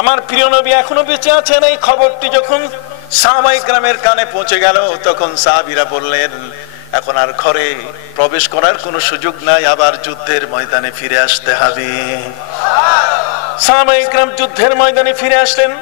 আমার প্রিয় নবী এখনো বেঁচে আছেন, এই খবরটি যখন সাহাবায়ে কেরামের কানে পৌঁছে গেল, তখন সাহাবীরা বললেন এখন আর ঘরে প্রবেশ করার কোনো সুযোগ নাই, আবার যুদ্ধের ময়দানে ফিরে আসতে হবে। সাহাবায়ে কেরাম যুদ্ধের ময়দানে ফিরে আসলেন।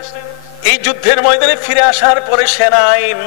এই যুদ্ধের ময়দানে ফিরে আসার পরে সেনা আইন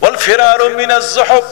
ওয়াল ফিরারু মিনাজ যুহুফ,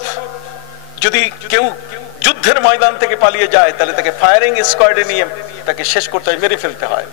যদি কেউ যুদ্ধের ময়দান থেকে পালিয়ে যায় তাহলে তাকে ফায়ারিং স্কোয়াডে নিয়ে তাকে শেষ করতে হয়, মেরে ফেলতে হয়।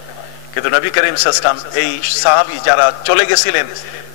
কিন্তু নবী করিম সাল্লাল্লাহু আলাইহি ওয়াসাল্লাম এই সাহাবী যারা চলে গেছিলেন,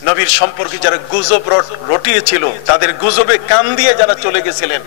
নবীর সম্পর্কে যারা গুজব রটিয়েছিল, তাদের গুজবে কান দিয়ে যারা চলে গেছিলেন,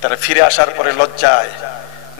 তারা ফিরে আসার পরে লজ্জায়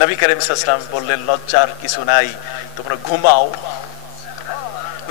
নবী করিম সাল্লাল্লাহু আলাইহি ওয়াসাল্লাম বললেন লজ্জার কিছু নাই, তোমরা ঘুমাও।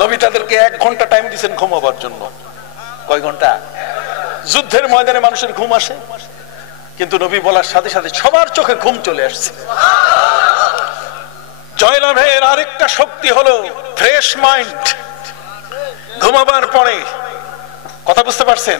নবী তাদেরকে 1 ঘন্টা টাইম দিয়েছেন ঘুমাবার জন্য। কয় ঘন্টা? যুদ্ধের ময়দানে মানুষের ঘুম আসে, কিন্তু নবী বলার সাথে সাথে সবার চোখে ঘুম চলে আসছে। জয়লাভের আরেকটা শক্তি হলো ফ্রেশ মাইন্ড। ঘুমাবার পরে, কথা বুঝতে পারছেন?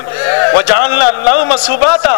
ওয়াজআলনা নাওমা সুবাতা,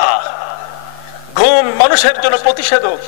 ঘুম মানুষের জন্য প্রতিষেধক।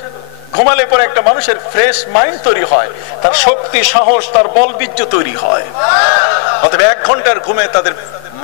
ঘুমালে পরে একটা মানুষের ফ্রেশ মাইন্ড তৈরি হয়, তার শক্তি, সাহস, তার বলবীর্য তৈরি হয়। অতএব 1 ঘন্টার ঘুমে তাদের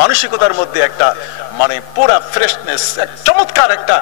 মানসিকতার মধ্যে একটা মানে পুরা ফ্রেশনেস, এক চমৎকার একটা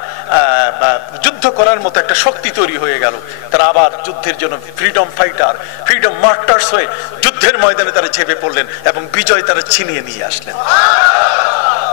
যুদ্ধ করার মতো একটা শক্তি তৈরি হয়ে গেল। তারা আবার যুদ্ধের জন্য ফ্রিডম ফাইটার, ফ্রিডম মার্টার্স হয়ে যুদ্ধের ময়দানে তারা ঝেঁপে পড়লেন এবং বিজয় তারা ছিনিয়ে নিয়ে আসলেন।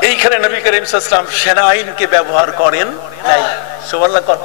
এইখানে নবী করিম সাল্লাল্লাহু আলাইহি ওয়াসাল্লাম সেনা আইনকে ব্যবহার করেন নাই। সুবহানাল্লাহ।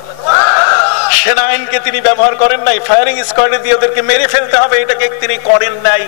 সেনা আইনকে তিনি ব্যবহার করেন নাই, ফায়ারিং স্কোয়াডে দিয়ে ওদেরকে মেরে ফেলতে হবে এটাকে তিনি করেন নাই।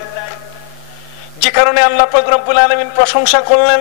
যে কারণে আল্লাহ পাক রব্বুল আলামিন প্রশংসা করলেন,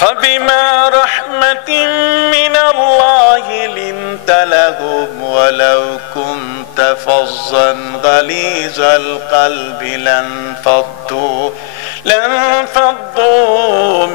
ফাবিমা রাহমাতিন মিনাল্লাহি লিনতা লাহুম ওয়ালাউ কুনতা ফাযযান গালিজাল কলবি লানফাদ্দু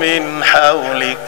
মিন হাওলিক।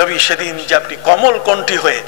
নবী সেদিন যে আপনি কমল কণ্ঠী হয়ে,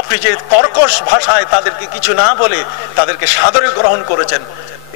আপনি যে কর্কশ ভাষায় তাদেরকে কিছু না বলে তাদেরকে সাদরে গ্রহণ করেছেন,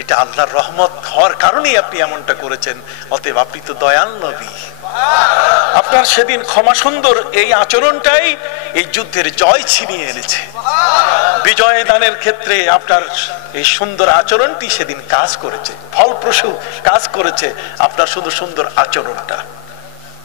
এটা আল্লাহর রহমত হওয়ার কারণেই আপনি এমনটা করেছেন, অতএব আপনি তো দয়াল নবী। আপনার সেদিন ক্ষমা সুন্দর এই আচরণটাই এই যুদ্ধের জয় ছিনিয়ে এনেছে। বিজয় দানের ক্ষেত্রে আপনার এই সুন্দর আচরণটি সেদিন কাজ করেছে, ফলপ্রসূ কাজ করেছে আপনার সুন্দর সুন্দর আচরণটা।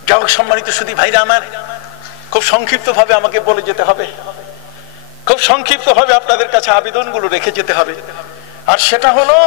যাও সম্মানিত সুধী ভাইরা আমার, খুব সংক্ষিপ্ত ভাবে আমাকে বলে যেতে হবে, খুব সংক্ষিপ্ত ভাবে আপনাদের কাছে আবেদনগুলো রেখে যেতে হবে। আর সেটা হলো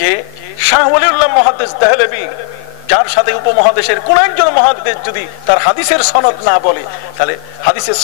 যে শাহ ওলিউল্লাহ মুহাদ্দিস দেহলভী, যার সাথে উপমহাদেশের কোন একজন মুহাদ্দিস যদি তার হাদিসের সনদ না বলে, তাহলে হাদিসের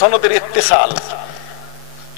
সনদের ইত্তিসাল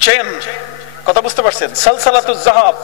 চেন, কথা বুঝতে পারছেন, সালসালাতুজ যাহাব,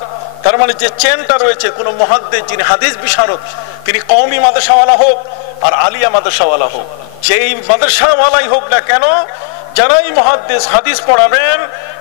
তার মানে যে চেনটা রয়েছে, কোন মুহাদ্দিস যিনি হাদিস বিশারদ, তিনি কওমি মাদ্রাসাওয়ালা হোক আর আলিয়া মাদ্রাসাওয়ালা হোক, যেই মাদ্রাসাওয়ালাই হোক না কেন, যারাই মুহাদ্দিস হাদিস পড়াবেন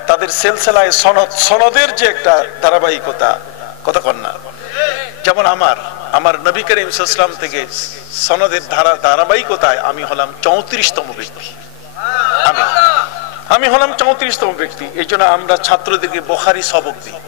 তাদের সিলসিলায় সনদের যে একটা ধারাবাহিকতা, কথা কন না, যেমন আমার নবী করিম সাল্লাল্লাহু আলাইহি ওয়াসাল্লাম থেকে সনদের ধারাবাহিকতায় আমি হলাম 34তম ব্যক্তি। আমি হলাম 34তম ব্যক্তি। এই জন্য আমরা ছাত্রদেরকে বুখারী সবক দিই।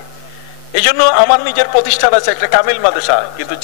এই জন্য আমার নিজের প্রতিষ্ঠান আছে একটা কামিল মাদ্রাসা, কিন্তু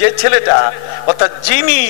যে ছেলেটা অর্থাৎ যিনি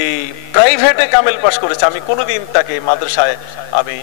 এই প্রাইভেটে কামিল পাস করেছে, আমি কোনোদিন তাকে মাদ্রাসায় আমি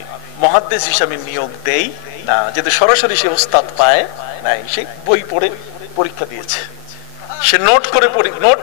মুহাদ্দিস হিসেবে নিয়োগ দেই না, যেহেতু সরাসরি সে উস্তাদ পায় নাই, সে বই পড়ে পরীক্ষা দিয়েছে, সে নোট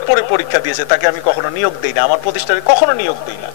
পড়ে পরীক্ষা দিয়েছে, তাকে আমি কখনো নিয়োগ দেই না, আমার প্রতিষ্ঠানে কখনো নিয়োগ দেই না।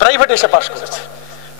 প্রাইভেটে এসে পাস করেছে,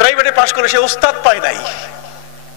প্রাইভেটে পাস করে সে উস্তাদ পায় নাই,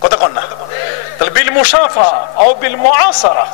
কথা কন না। তাহলে বিল মুসাফা ও বিল মুআসারা,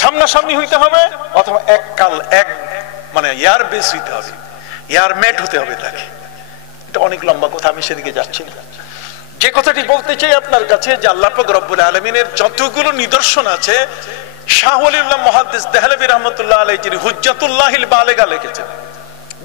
সামনাসামনি হইতে হবে, অথবা এক মানে ইয়ার বেস হইতে হবে, ইয়ার মেট হতে হবে তাকে। এটা অনেক লম্বা কথা, আমি সেদিকে যাচ্ছি না। যে কথাটি বলতে চাই আপনার কাছে, যে আল্লাহ পাক রব্বুল আলামিনের যতগুলো নিদর্শন আছে, শাহ ওলিউল্লাহ মুহাদ্দিস দেহলভী রাহমাতুল্লাহ আলাইহি যিনি হুজ্জাতুল্লাহিল বালেগা লিখেছেন,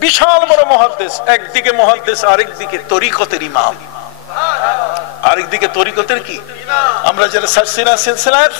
বিশাল বড় মুহাদ্দিস, একদিকে মুহাদ্দিস, আরেকদিকে তরিকতের ইমাম, আরেকদিকে তরিকতের কি, আমরা যারা সারসিনা সিলসিলার,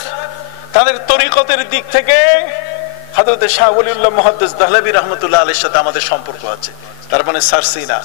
তাদের তরিকতের দিক থেকে হযরত শাহ ওলিউল্লাহ মুহাদ্দিস দেহলভী রাহমাতুল্লাহ আলাইহির সাথে আমাদের সম্পর্ক আছে। তার মানে সারসিনা,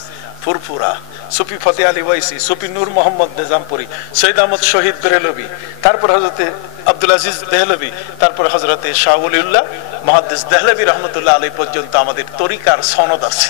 ফুরফুরা, সুফি ফতেহ আলী ওয়াইসি, সুফি নূর মোহাম্মদ নিজামপুরি, সৈয়দ আহমদ শহীদ বেরেলভী, তারপর হযরতে আব্দুল আজিজ দেহলভী, তারপর হযরতে শাহ ওলিউল্লাহ মুহাদ্দিস দেহলভী রাহমাতুল্লাহ আলাইহি পর্যন্ত আমাদের তরিকার সনদ আছে।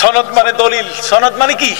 সনদ মানে দলিল, সনদ মানে কি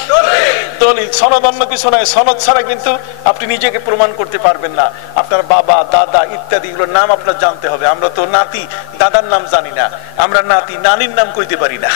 দলিল, সনদ অন্য কিছু নয়। সনদ ছাড়া কিন্তু আপনি নিজেকে প্রমাণ করতে পারবেন না। আপনার বাবা, দাদা ইত্যাদি এগুলোর নাম আপনার জানতে হবে। আমরা তো নাতি দাদার নাম জানি না, আমরা নাতি নানির নাম কইতে পারি না,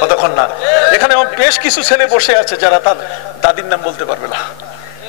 কতক্ষণ না। এখানে বেশ কিছু ছেলে বসে আছে যারা তার দাদির নাম বলতে পারবে না,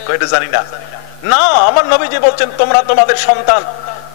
কয়টা জানি না। না, আমার নবীজি বলছেন তোমরা তোমাদের সন্তান,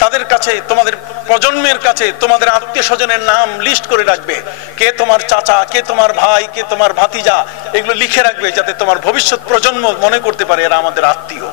তাদের কাছে, তোমাদের প্রজন্মের কাছে তোমাদের আত্মীয় স্বজনের নাম লিস্ট করে রাখবে, কে তোমার চাচা, কে তোমার ভাই, কে তোমার ভাতিজা, এগুলো লিখে রাখবে, যাতে তোমার ভবিষ্যৎ প্রজন্ম মনে করতে পারে এরা আমাদের আত্মীয়।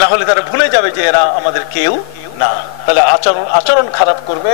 না হলে তারা ভুলে যাবে যে এরা আমাদের কেউ না। তাহলে আচরণ খারাপ করবে,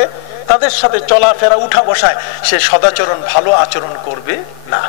তাদের সাথে চলাফেরা উঠা বসায় সে সদাচরণ ভালো আচরণ করবে না।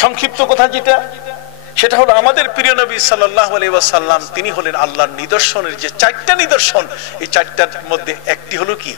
সংক্ষিপ্ত কথা যেটা, সেটা হলো আমাদের প্রিয় নবী সাল্লাল্লাহু আলাইহি ওয়াসাল্লাম, তিনি হলেন আল্লাহর নিদর্শনের যে 4টা নিদর্শন, এই 4টার মধ্যে একটি হলো কি,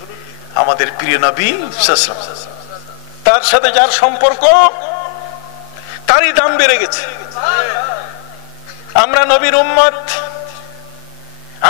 আমাদের প্রিয় নবী সাল্লাল্লাহু আলাইহি ওয়াসাল্লাম। তার সাথে যার সম্পর্ক, তারই দাম বেড়ে গেছে। আমরা নবীর উম্মত,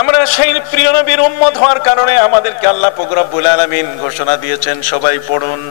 আমরা সেই প্রিয় নবীর উম্মত হওয়ার কারণে আমাদেরকে আল্লাহ পাক রব্বুল আলামিন ঘোষণা দিয়েছেন, সবাই পড়ুন,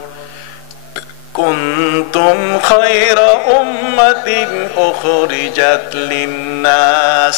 কুনতুম খায়রা উম্মাতিন উখরিজাত লিন-নাস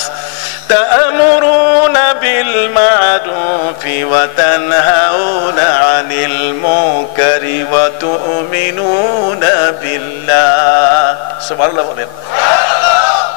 তা'মুরুনা বিল মা'রুফি ওয়া তানহাউনা আনিল মুনকারি ওয়া তু'মিনুনা বিল্লাহ। সুবহানাল্লাহ বলেন।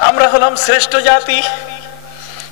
আমরা হলাম শ্রেষ্ঠ জাতি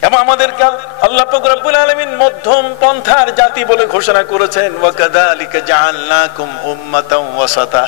এবং আমাদেরকে আল্লাহ পাক রব্বুল আলামিন মধ্যম পন্থার জাতি বলে ঘোষণা করেছেন, ওয়া কাযালিকা জাআলনাকুম উম্মাতান ওয়াসাতা।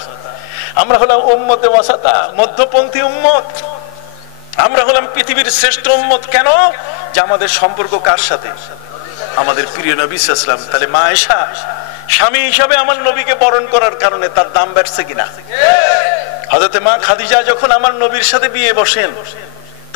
আমরা হলাম উম্মতে ওয়াসাতা, মধ্যপন্থী উম্মত। আমরা হলাম পৃথিবীর শ্রেষ্ঠ উম্মত। কেন? যে আমাদের সম্পর্ক কার সাথে? আমাদের প্রিয় নবী সাল্লাল্লাহু আলাইহি ওয়াসাল্লাম। তাহলে মা আয়েশা স্বামী হিসাবে আমার নবীকে বরণ করার কারণে তার দাম বাড়ছে কিনা? হযরতে মা খাদিজা যখন আমার নবীর সাথে বিয়ে বসেন,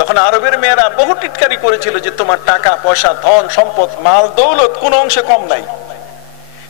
তখন আরবের মেয়েরা বহু টিটকারি করেছিল যে তোমার টাকা পয়সা, ধন সম্পদ, মাল দৌলত কোন অংশে কম নাই।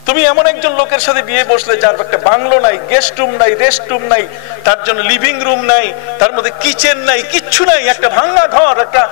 তুমি এমন একজন লোকের সাথে বিয়ে বসলে যার একটা বাংলো নাই, গেস্ট রুম নাই, রেস্ট রুম নাই, তার জন্য লিভিং রুম নাই, তার মধ্যে কিচেন নাই, কিচ্ছু নাই, একটা ভাঙা ঘর, একটা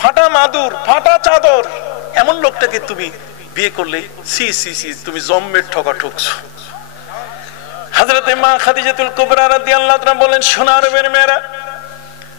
ফাটা মাদুর, ফাটা চাদর, এমন লোকটাকে তুমি বিয়ে করলে সি সি সি, তুমি জম্মের ঠকা ঠকছো। হযরতে মা খাদিজাতুল কুবরা রাদিয়াল্লাহু তাআলা বলেন, সোনার মেয়েরা,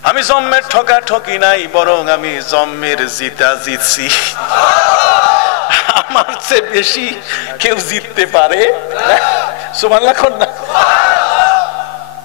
আমি জম্মের ঠকা ঠকি নাই, বরং আমি জম্মের জিতা জিতছি। আমার চেয়ে বেশি কেউ জিততে পারে সুবহানাল্লাহ না।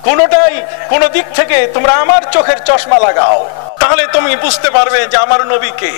কোনটাই কোন দিক থেকে তোমরা আমার চোখের চশমা লাগাও, তাহলে তুমি বুঝতে পারবে যে আমার নবী কে।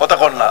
কথা কর না,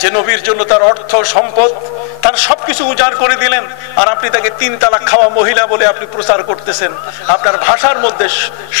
যে নবীর জন্য তার অর্থ সম্পদ তার সবকিছু উজাড় করে দিলেন, আর আপনি তাকে 3 তালাক খাওয়া মহিলা বলে আপনি প্রচার করতেছেন। আপনার ভাষার মধ্যে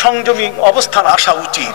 সংযমী অবস্থান আসা উচিত।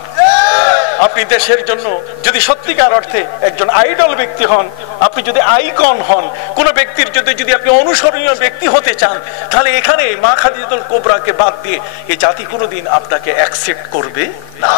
আপনি দেশের জন্য যদি সত্যিকার অর্থে একজন আইডল ব্যক্তি হন, আপনি যদি আইকন হন, কোন ব্যক্তির যদি আপনি অনুসরণীয় ব্যক্তি হতে চান, তাহলে এখানে মা খাদিজাতুল কুবরাকে বাদ দিয়ে এই জাতি কোনোদিন আপনাকে অ্যাকসেপ্ট করবে না।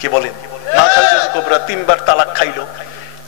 কি বলেন? মা খাদিজাতুল কুবরা 3 বার তালাক খাইলো।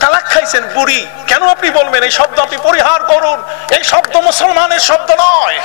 তালাক খাইছেন বুড়ি, কেন আপনি বলবেন? এই শব্দ আপনি পরিহার করুন। এই শব্দ মুসলমানের শব্দ নয়,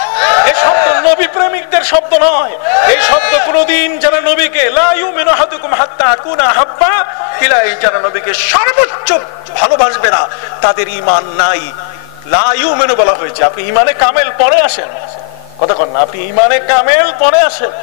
এই শব্দ নবী প্রেমিকদের শব্দ নয়। এই শব্দ কোনদিন যারা নবীকে লা ইউমিনু আহাদুকুম হাত্তা আকুনা হাব্বা ইলাইহি, যারা নবীকে সর্বোচ্চ ভালোবাসবে না তাদের ঈমান নাই। লা ইউমিনু বলা হয়েছে, আপনি ঈমানে কামেল পরে আসেন। কথা কন না, আপনি ঈমানে কামেল পরে আসেন।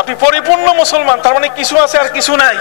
আপনি পরিপূর্ণ মুসলমান, তার মানে কিছু আছে আর কিছু নাই,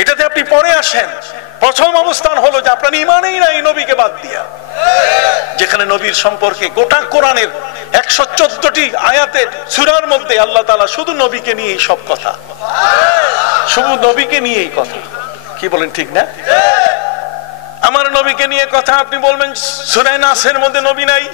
এটাতে আপনি পরে আসেন। প্রথম অবস্থান হলো যে আপনার ঈমানেই নাই নবীকে বাদ দিয়া। যেখানে নবীর সম্পর্কে গোটা কোরআনের 114টি আয়াতের সূরার মধ্যে আল্লাহ তাআলা শুধু নবীকে নিয়েই সব কথা, শুধু নবীকে নিয়েই কথা। কি বলেন, ঠিক না? আমার নবীকে নিয়ে কথা। আপনি বলবেন সূরা নাসের মধ্যে নবী নাই।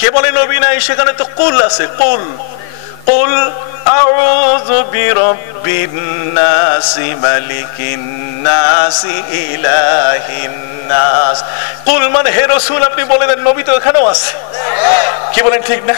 কে বলে নবী নাই? সেখানে তো কুল আছে। কুল কুল আউযু বিরাব্বিন নাসি মালিকিন নাসি ইলাহিন নাস। কুল মানে হে রাসূল, আপনি বলে দেন নবী তো এখানেও আছে। কি বলেন, ঠিক না?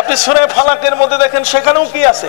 আপনি সূরা ফালাকের মধ্যে দেখেন, সেখানেও কি আছে?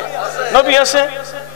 নবী আছে।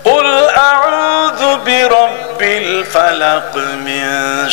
কুল আউযু বিরাব্বিল ফালাক মিন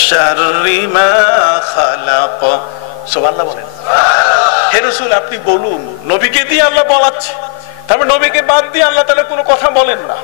শাররি মা খালাক। সুবহানাল্লাহ বলেন। হে রাসূল, আপনি বলুন। নবীকে দিয়ে আল্লাহ বলাচ্ছে, তারপর নবীকে বাদ দিয়ে আল্লাহ তাআলা কোনো কথা বলেন না।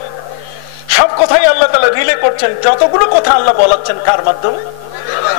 সব কথাই আল্লাহ তাআলা রিলে করছেন। যতগুলো কথা আল্লাহ বলাচ্ছেন কার মাধ্যমে?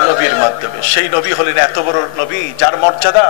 নবীর মাধ্যমে। সেই নবী হলেন এত বড় নবী যার মর্যাদা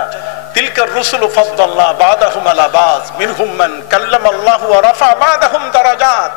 তিলকার রুসুলু ফাদদাল্লাহ বাদাহুম আলা বাজ মিনহুম মান কাল্লামাল্লাহু ওয়া রাফা বাদাহুম দারাজাত।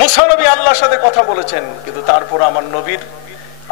মুসা নবী আল্লাহর সাথে কথা বলেছেন, কিন্তু তারপর আমার নবীর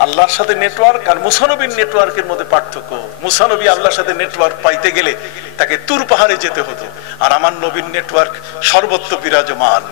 আল্লাহর সাথে নেটওয়ার্ক আর মুসা নবীর নেটওয়ার্কের মধ্যে পার্থক্য। মুসা নবী আল্লাহর সাথে নেটওয়ার্ক পাইতে গেলে তাকে তুর পাহাড়ে যেতে হতো, আর আমার নবীর নেটওয়ার্ক সর্বত্র বিরাজমান।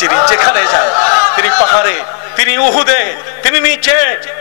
তিনি যেখানে যান, তিনি পাহাড়ে, তিনি উহুদে, তিনি নিচে,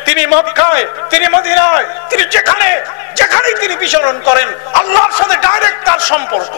তিনি মক্কায়, তিনি মদিনায়, তিনি যেখানে যেখানেই তিনি বিচরণ করেন, আল্লাহর সাথে ডাইরেক্ট তার সম্পর্ক।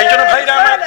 এই জন্য ভাইরা আমার,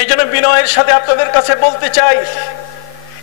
এই জন্য বিনয়ের সাথে আপনাদের কাছে বলতে চাই,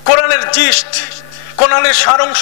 কোরআনের জিস্ট, কোরআনের সারাংশ,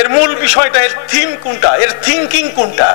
এর মূল বিষয়টা, এর থিম কোনটা, এর থিঙ্কিং কোনটা,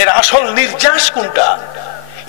এর আসল নির্যাস কোনটা,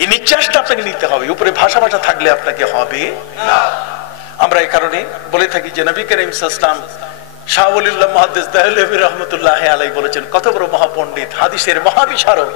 এই নির্যাসটা আপনাকে নিতে হবে। উপরে ভাষা ভাষা থাকলে আপনাকে হবে না। আমরা এই কারণে বলে থাকি যে নবী করিম সাল্লাল্লাহু আলাইহি ওয়াসাল্লাম, শাহ ওয়ালিউল্লাহ মুহাদ্দিস দেহলভী রাহমাতুল্লাহি আলাইহি বলেছেন, কত বড় মহাপণ্ডিত, হাদিসের মহাবিশারদ,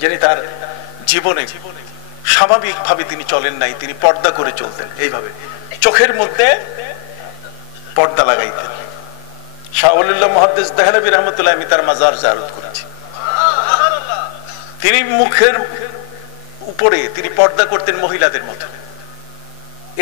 যিনি তার জীবনে স্বাভাবিক ভাবে তিনি চলেন নাই, তিনি পর্দা করে চলতেন। এইভাবে চোখের মধ্যে পর্দা লাগাইতেন। শাহ ওয়ালিউল্লাহ মুহাদ্দিস দেহলভী রাহমাতুল্লাহ, আমি তার মাজার জিয়ারত করেছি। তিনি মুখের উপরে তিনি পর্দা করতেন মহিলাদের মতো।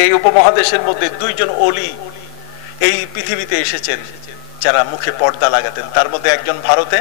এই উপমহাদেশের মধ্যে 2 জন ওলি এই পৃথিবীতে এসেছেন যারা মুখে পর্দা লাগাতেন। তার মধ্যে একজন ভারতে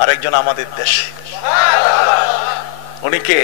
আর একজন আমাদের দেশে। উনি কে?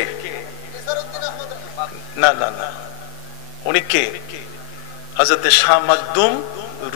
না না না, উনি কে? হযরত শাহ মাকদুম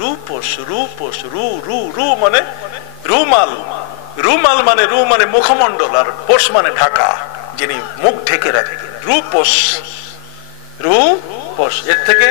রূপোস। রূপোস, রু রু রু মানে রুমাল, রুমাল মানে রু মানে মুখমণ্ডল, আর পোষ মানে ঢাকা, যিনি মুখ ঢেকে রাখেন। রূপোস, রূপোস। এর থেকে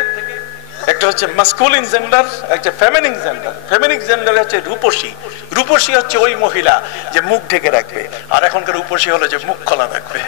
একটা হচ্ছে মাস্কুলিন জেন্ডার, একটা ফেমিনিন জেন্ডার। ফেমিনিন জেন্ডার হচ্ছে রূপসী। রূপসী হচ্ছে ওই মহিলা যে মুখ ঢেকে রাখবে, আর এখনকার রূপসী হলো যে মুখ খোলা রাখবে।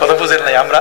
কথা বুঝেন নাই? আমরা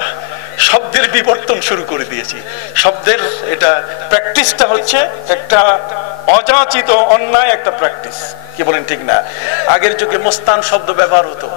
শব্দের বিবর্তন শুরু করে দিয়েছি। শব্দের এটা প্র্যাকটিসটা হচ্ছে একটা অযাচিত অন্যায় একটা প্র্যাকটিস। কি বলেন ঠিক না? আগের যুগে মোস্তান শব্দ ব্যবহার হতো,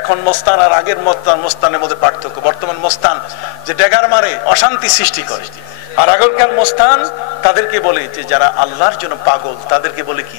এখন মোস্তান আর আগের মোস্তানের মধ্যে পার্থক্য। বর্তমান মোস্তান যে ডেগার মারে, অশান্তি সৃষ্টি করে, আর আগেরকার মোস্তান তাদেরকে বলে যে যারা আল্লাহর জন্য পাগল, তাদেরকে বলে কি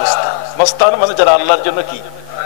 মোস্তান। মোস্তান মানে যারা আল্লাহর জন্য কি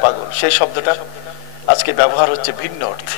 পাগল। সেই শব্দটা আজকে ব্যবহার হচ্ছে ভিন্ন অর্থে।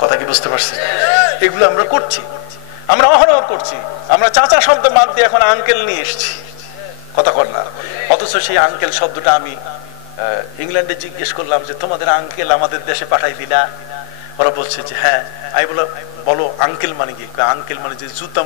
কথা কি বুঝতে পারছেন? এগুলো আমরা করছি, আমরা অহরহ করছি। আমরা চাচা শব্দ বাদ দিয়ে এখন আঙ্কেল নিয়ে এসেছি। কথা কর না। অথচ সেই আঙ্কেল শব্দটা আমি ইংল্যান্ডে জিজ্ঞেস করলাম যে তোমাদের আঙ্কেল আমাদের দেশে পাঠাই দিলা? ওরা বলছে যে হ্যাঁ। আমি বলো আঙ্কেল মানে কি? আঙ্কেল মানে যে জুতা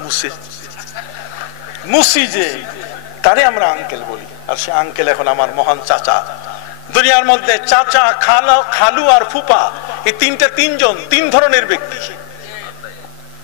মুসি যে, তারে আমরা আঙ্কেল বলি। আর সে আঙ্কেল এখন আমার মহান চাচা। দুনিয়ার মধ্যে চাচা, খালু আর ফুপা, এই তিনজন, তিন ধরনের ব্যক্তি।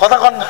কথা কন না।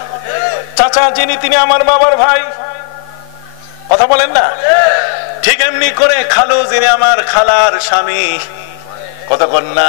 চাচা যিনি, তিনি আমার বাবার ভাই, কথা বলেন না? ঠিক এমনি করে খালু যিনি আমার খালার স্বামী, কথা কন না?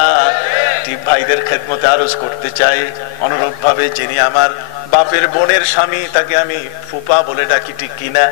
টিপ ভাইদের খেদমতে আরজ করতে চাই। অনুরূপ ভাবে যিনি আমার বাপের বোনের স্বামী, তাকে আমি ফুপা বলে ডাকি, ঠিক কিনা?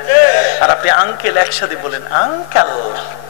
আর আপনি আঙ্কেল একসাথে বলেন আঙ্কেল,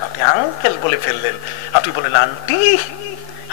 আপনি আঙ্কেল বলে ফেললেন। আপনি বলেন আন্টি,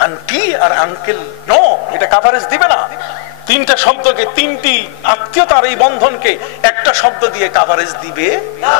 আন্টি আর আঙ্কেল, নো, এটা কভারেজ দিবে না। তিনটা শব্দকে, তিনটি আত্মীয়তার এই বন্ধনকে একটা শব্দ দিয়ে কভারেজ দিবে না।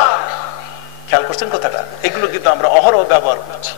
খেয়াল করছেন কথাটা? এগুলো কিন্তু আমরা অহরহ ব্যবহার করছি।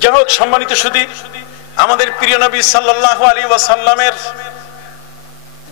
যাই হোক, সম্মানিত সুধী, আমাদের প্রিয় নবী সাল্লাল্লাহু আলাইহি ওয়াসাল্লামের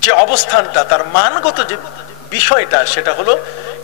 যে অবস্থানটা, তার মানগত যে বিষয়টা, সেটা হলো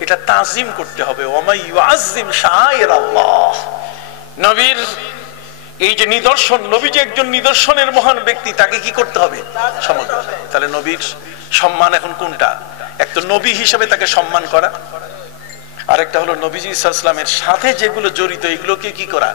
এটা তাজিম করতে হবে। ওয়া ইউআযযিম শাআইরাল্লাহ। নবীর এই যে নিদর্শন, নবী যে একজন নিদর্শনের মহান ব্যক্তি, তাকে কি করতে হবে? সম্মান করতে হবে। তাহলে নবীর সম্মান এখন কোনটা? এক তো নবী হিসেবে তাকে সম্মান করা, আরেকটা হলো নবীজি সাল্লাল্লাহু আলাইহি ওয়াসাল্লামের সাথে যেগুলো জড়িত, এগুলোকে কি করা।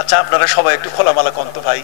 আচ্ছা, আপনারা সবাই একটু খোলামেলা কন্ত ভাই।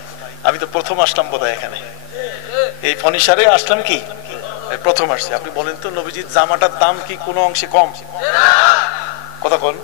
আমি তো প্রথম আসলাম বোধহয় এখানে, এই ফনিসারে আসলাম কি প্রথম আসছে। আপনি বলেন তো, নবীজির জামাটার দাম কি কোনো অংশে কম? কথা বল।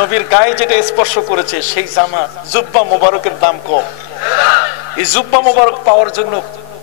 নবীর গায়ে যেটা স্পর্শ করেছে সেই জামা, জুব্বা মোবারকের দাম কম? এই জুব্বা মোবারক পাওয়ার জন্য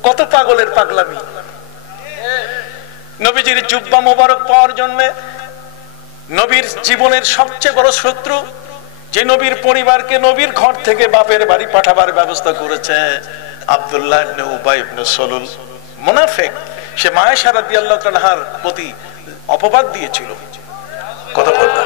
কত পাগলের পাগলামি। নবীজির জুব্বা মোবারক পাওয়ার জন্য নবীর জীবনের সবচেয়ে বড় শত্রু, যে নবীর পরিবারকে নবীর ঘর থেকে বাপের বাড়ি পাঠাবার ব্যবস্থা করেছে, আব্দুল্লাহ ইবনে উবাই ইবনে সলুল, মুনাফিক। সে মা আয়েশা রাদিয়াল্লাহু তাআলার প্রতি অপবাদ দিয়েছিল। কথা বল না।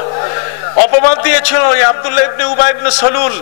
অপবাদ দিয়েছিল এই আব্দুল্লাহ ইবনে উবাই ইবনে সলুল।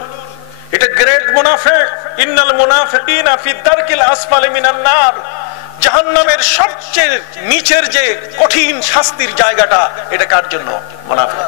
এটা গ্রেট মুনাফিক। ইন্নাল মুনাফিকিনা ফি দারকিল আসফালি মিনান নার। জাহান্নামের সবচেয়ে নিচের যে কঠিন শাস্তির জায়গাটা, এটা কার জন্য? মুনাফিক।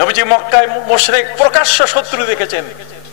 নবীজি মক্কায় মুশরিক প্রকাশ্য শত্রু দেখেছেন,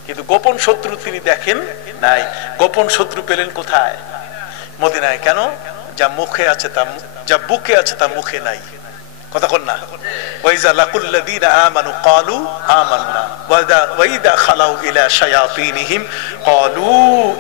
কিন্তু গোপন শত্রু তিনি দেখেন নাই। গোপন শত্রু পেলেন কোথায়? মদিনায়। কেন? যা মুখে আছে তা, যা বুকে আছে তা মুখে নাই। কথা কন না। ওয়াইজা লাকুল্লাযীনা আমানু ক্বালু আমান্না ওয়াইদা খালাউ ইলা শায়াতিনহিম ক্বালু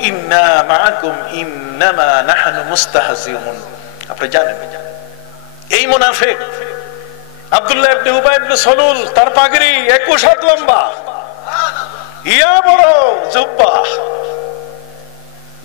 ইন্না মাআকুম ইন্নামা নাহনু মুস্তাহজিউন। আপনি জানেন এই মুনাফিক আব্দুল্লাহ ইবনে উবাই ইবনে সলুল, তার পাগড়ি 21 হাত লম্বা, ইয়া বড় জুব্বা,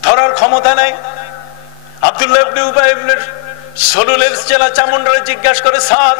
ধরার ক্ষমতা নাই। আব্দুল্লাহ ইবনে উবাই ইবনে সলুলের চেলা চামুন্ডারে জিজ্ঞাসা করে, স্যার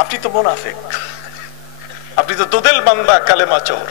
আপনি তো মুনাফিক, আপনি তো দোদেল বান্দা, কালেমা চোর,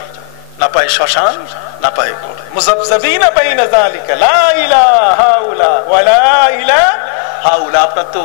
না পায় শ্মশান না পায় গোড়, মুযাবযাবিনা বাইনা যালিকা লা ইলাহা ইল্লা ওয়া লা ইলাহা ইল্লা। আপনার তো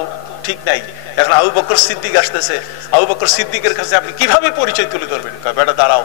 ঠিক নাই। এখন আবু বকর সিদ্দিক আসতেছে, আবু বকর সিদ্দিকের কাছে আপনি কিভাবে পরিচয় তুলে ধরবেন? বেটা দাঁড়াও,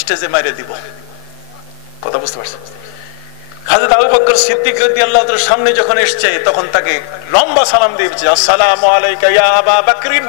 স্টেজে মাইরে দিব। কথা বুঝতে পারছেন? হযরত আবু বকর সিদ্দিক রাদিয়াল্লাহু তাআলার সামনে যখন এসেছে, তখন তাকে লম্বা সালাম দিয়েছে, আসসালামু আলাইকা ইয়া আবা বকরিন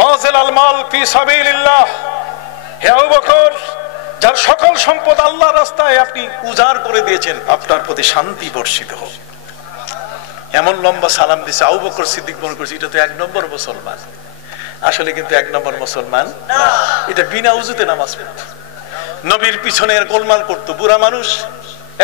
বাযিল আল মাল ফি সাবিলিল্লাহ। হে আবু বকর, যার সকল সম্পদ আল্লাহর রাস্তায় আপনি উজাড় করে দিয়েছেন, আপনার প্রতি শান্তি বর্ষিত হোক। এমন লম্বা সালাম দিয়েছে। আবু বকর সিদ্দিক মনে করছে এটা তো 1 নম্বর মুসলমান। আসলে কিন্তু 1 নম্বর মুসলমান না, এটা বিনা উযুতে নামাজ পড়তো, নবীর পিছনে গোলমাল করতো, বুড়া মানুষ,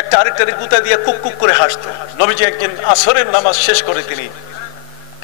একটা আরেকটারে গুতা দিয়ে কুক কুক করে হাসতো। নবীজি একদিন আসরের নামাজ শেষ করে তিনি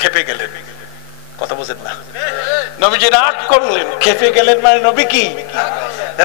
খেপে গেলেন। কথা বুঝেন না? নবীজি রাগ করলেন। খেপে গেলেন মানে নবী কি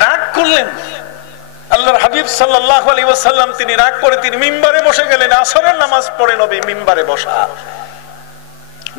রাগ করলেন? আল্লাহর হাবিব সাল্লাল্লাহু আলাইহি ওয়াসাল্লাম তিনি রাগ করে তিনি মিম্বারে বসে গেলেন। আসরের নামাজ পড়ে নবী মিম্বারে বসা।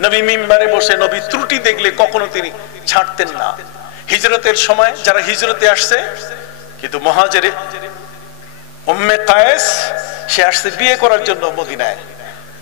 নবী মিম্বারে বসে নবী ত্রুটি দেখলে কখনো তিনি ছাড়তেন না। হিজরতের সময় যারা হিজরতে আসছে, কিন্তু মুহাজিরে উম্মে কায়েস সে আসছে বিয়ে করার জন্য মদিনায়,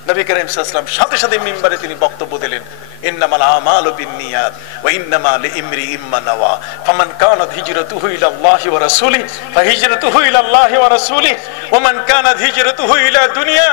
নবী করিম সাল্লাল্লাহু আলাইহি ওয়াসাল্লাম সাথে সাথে মিম্বারে তিনি বক্তব্য দিলেন, ইন্নামাল আমালু বিন্নিয়াত ওয়া ইন্নামা লিইমরিইম মা নাওয়া ফামান কানাত হিজরাতুহু ইলাল্লাহি ওয়া রাসূলিহি ফাহিজরাতুহু ইলাল্লাহি ওয়া রাসূলিহি ওয়া মান কানাত হিজরাতুহু ইলা দুনিয়া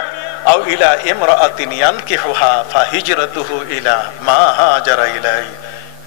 আও ইলা ইমরাআতিন ইয়ানকিহুহা ফাহিজরাতুহু ইলা মা হাজারা ইলাইহি।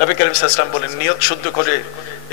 নবী করিম সাল্লাল্লাহু আলাইহি ওয়াসাল্লাম বলেন, নিয়ত শুদ্ধ করে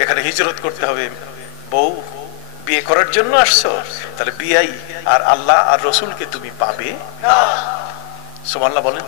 এখানে হিজরত করতে হবে। বউ বিয়ে করার জন্য আসছো, তাহলে বিয়াই আর আল্লাহ আর রাসূলকে তুমি পাবে না। সুবহানাল্লাহ বলেন।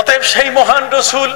অতএব সেই মহান রাসূল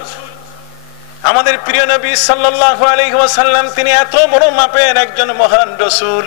আমাদের প্রিয় নবী সাল্লাল্লাহু আলাইহি ওয়াসাল্লাম, তিনি এত বড় মাপের একজন মহান রাসূল,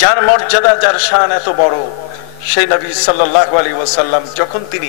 যার মর্যাদা যার শান এত বড়, সেই নবী সাল্লাল্লাহু আলাইহি ওয়াসাল্লাম যখন তিনি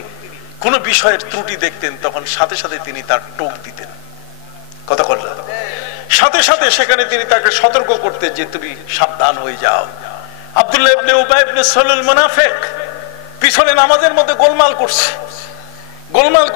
কোন বিষয়ের ত্রুটি দেখতেন তখন সাথে সাথে তিনি তার টোক দিতেন। কথা বললেন, সাথে সাথে সেখানে তিনি তাকে সতর্ক করতেন যে তুমি সাবধান হয়ে যাও। আব্দুল্লাহ ইবনে উবাই ইবনে সালুল মুনাফিক পিছনে নামাজের মধ্যে গোলমাল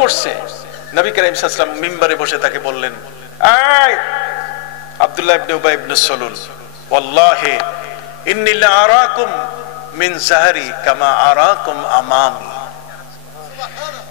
করছে। নবী করিম সাল্লাল্লাহু আলাইহি ওয়াসাল্লাম মিম্বারে বসে তাকে বললেন, এই আব্দুল্লাহ ইবনে উবাই ইবনে সালুল, ওয়াল্লাহি ইন্নী লা আরাকুম মিন যাহরি কামা আরাকুম আমামি।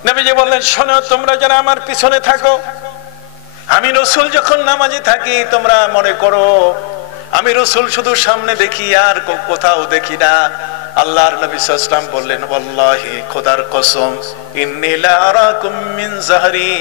নবীজি বললেন, শোনো, তোমরা যারা আমার পিছনে থাকো, আমি রাসূল যখন নামাজে থাকি তোমরা মনে করো আমি রাসূল শুধু সামনে দেখি আর কোথাও দেখি না। আল্লাহর নবী সাল্লাল্লাহু আলাইহি ওয়াসাল্লাম বললেন, ওয়াল্লাহি, খোদার কসম, ইন্নী লা আরাকুম মিন যাহরি,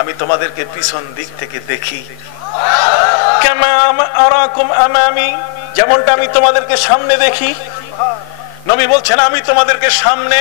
আমি তোমাদেরকে পিছন দিক থেকে দেখি, কামা আরাকুম আমামি, যেমনটা আমি তোমাদেরকে সামনে দেখি। নবী বলছেন, আমি তোমাদেরকে সামনে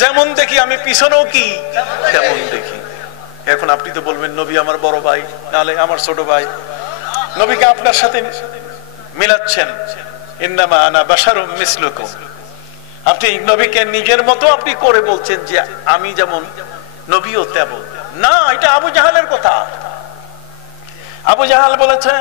যেমন দেখি আমি পিছনেও কি তেমন দেখি। এখন আপনি তো বলবেন, নবী আমার বড় ভাই, নালে আমার ছোট ভাই, নবীকে আপনার সাথে মিলাচ্ছেন। ইন্নামা আনা বাশারুম মিসলুকুম, আপনি নবীকে নিজের মতো আপনি করে বলছেন যে আমি যেমন নবীও তেমন না। এটা আবু জাহালের কথা। আবু জাহাল বলেছে,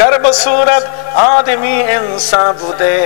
গর্ব সুরত আদমি ইনসান বুদে,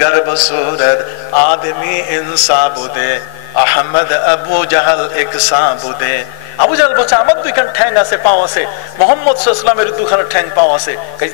গর্ব সুরত আদমি ইনসান বুদে, আহমদ আবু জাহাল এক সাবুদে। আবু জাহাল বলছে, আমার দুইখান ঠ্যাং আছে, পাও আছে, মুহাম্মদ সাল্লাল্লাহু আলাইহি ওয়াসাল্লামের দুখানা ঠ্যাং পাও আছে,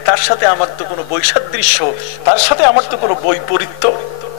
তার সাথে আমার তো কোনো বৈসাদৃশ্য, তার সাথে আমার তো কোনো বৈপরীত্য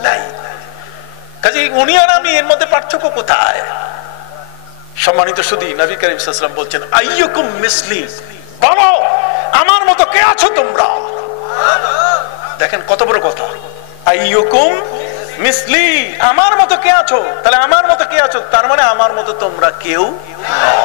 নাই, কাজে উনি আর আমি এর মধ্যে পার্থক্য কোথায়? সম্মানিত সুধী, নবী করিম সাল্লাল্লাহু আলাইহি ওয়াসাল্লাম বলছেন, আইয়ুকুম মিসলি, বলো আমার মতো কে আছো তোমরা? দেখেন কত বড় কথা, আইয়ুকুম মিসলি, আমার মতো কে আছো? তাহলে আমার মতো কে আছো, তার মানে আমার মতো তোমরা কেউ নও।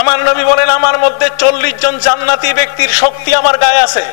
আমার নবী বলেন, আমার মধ্যে 40 জন জান্নাতি ব্যক্তির শক্তি আমার গায়ে আছে।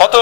কত?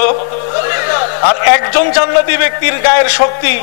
আর একজন জান্নাতি ব্যক্তির গায়ের শক্তি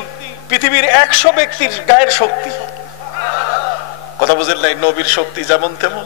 পৃথিবীর 100 ব্যক্তির গায়ের শক্তি। কথা বুঝেন নাই? নবীর শক্তি যেমন তেমন।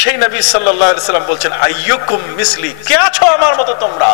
সেই নবী সাল্লাল্লাহু আলাইহি ওয়াসাল্লাম বলছেন, আইয়ুকুম মিসলি, কে আছো আমার মতো তোমরা?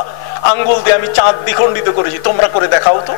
আঙ্গুল দিয়ে আমি চাঁদ দ্বিখণ্ডিত করেছি, তোমরা করে দেখাও তো।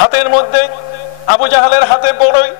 হাতের মধ্যে আবু জাহালের হাতে বড়ই।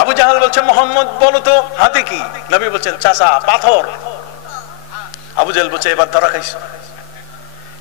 আবু জাহাল বলছে, মোহাম্মদ বলো তো হাতে কি? নবী বলছেন, চাচা পাথর। আবু জাহাল বলছে, এবার ধরা খাইছো,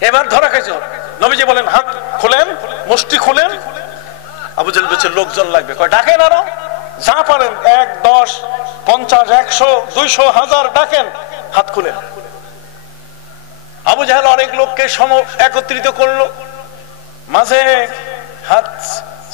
এবার ধরা খাইছো। নবীজি বলেন, হাত খুলেন, মুষ্টি খুলেন। আবু জাহাল বলছে, লোকজন লাগবে, কয় ডাকেন আরো, যা পারেন, 1, 10, 50, 100, 200, 1000 ডাকেন, হাত খুলেন। আবু জাহাল অনেক লোককে একত্রিত করলো, মাঝে হাত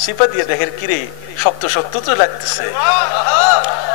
চিপা দিয়ে দেখেন, কিরে শক্ত শক্ত তো লাগতেছে,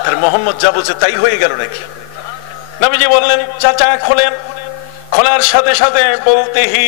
তার মোহাম্মদ যা বলছে তাই হয়ে গেল নাকি? নবীজি বললেন, চাচা খোলেন। খোলার সাথে সাথে বলতে হি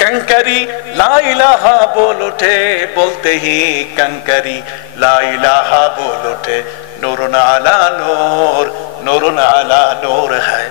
कंकरी ला इलाहा बोल उठे, बोलते ही कंकरी ला इलाहा बोल उठे, नूरुन आला नूर, नूरुन आला नूर है।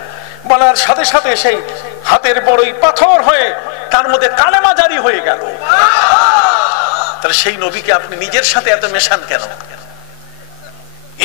বলার সাথে সাথে সেই হাতের বড়ই পাথর হয়ে তার মধ্যে কালেমা জারি হয়ে গেল। তাহলে সেই নবীকে আপনি নিজের সাথে এত মেশান কেন?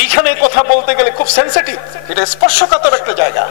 এইখানে কথা বলতে গেলে খুব সেনসিটিভ, এটা স্পর্শকাতর একটা জায়গা।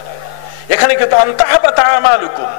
এখানে কিন্তু আনতাহাবাতা আমালুকুম,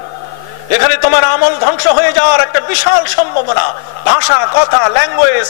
এখানে তোমার আমল ধ্বংস হয়ে যাওয়ার একটা বিশাল সম্ভাবনা। ভাষা, কথা, ল্যাঙ্গুয়েজ,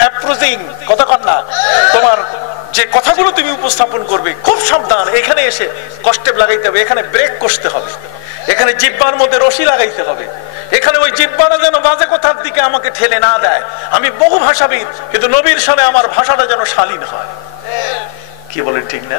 অ্যাপ্রোচিং, কথা কর না, তোমার যে কথাগুলো তুমি উপস্থাপন করবে খুব সাবধান। এখানে এসে কষ্টে লাগাইতে হবে, এখানে ব্রেক কষতে হবে, এখানে জিহ্বার মধ্যে রশি লাগাইতে হবে, এখানে ওই জিহ্বাটা যেন বাজে কথার দিকে আমাকে ঠেলে না দেয়। আমি বহু ভাষাবিদ, কিন্তু নবীর সামনে আমার ভাষাটা যেন শালীন হয়। কি বলেন, ঠিক না?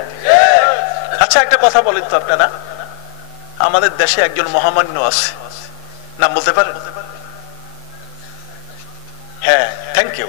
আচ্ছা, একটা কথা বলেন তো আপনারা, আমাদের দেশে একজন মহামান্য আছে, নাম বলতে পারেন? হ্যাঁ, থ্যাংক ইউ।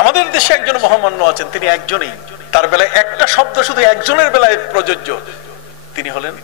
আমাদের দেশে একজন মহামান্য আছেন, তিনি একজনই, তার বেলায় একটা শব্দ শুধু একজনের বেলায় প্রযোজ্য, তিনি হলেন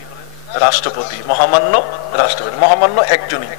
রাষ্ট্রপতি। মহামান্য রাষ্ট্রপতি, মহামান্য একজনই।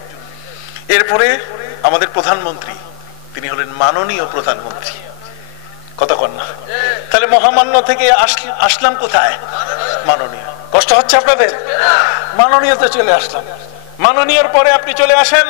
এরপরে আমাদের প্রধানমন্ত্রী, তিনি হলেন মাননীয় প্রধানমন্ত্রী। কথা কন না? তাহলে মহামান্য থেকে আসলাম কোথায়? মাননীয়। কষ্ট হচ্ছে আপনাদের? মাননীয়তে চলে আসলাম। মাননীয়র পরে আপনি চলে আসেন,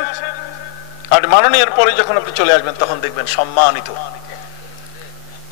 আর মাননীয়র পরে যখন আপনি চলে আসবেন তখন দেখবেন সম্মানিত।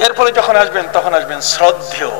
এরপরে যখন আসবেন তখন আসবেন শ্রদ্ধেয়।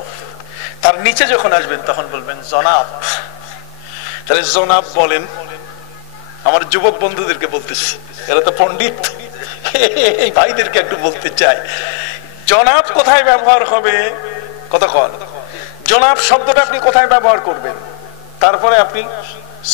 তার নিচে যখন আসবেন তখন বলবেন জনাব। তাহলে জনাব বলেন, আমার যুবক বন্ধুদেরকে বলতেছি, এরা তো পণ্ডিত, এই ভাইদেরকে একটু বলতে চাই, জনাব কোথায় ব্যবহার হবে? কতক্ষণ জনাব শব্দটা আপনি কোথায় ব্যবহার করবেন? তারপরে আপনি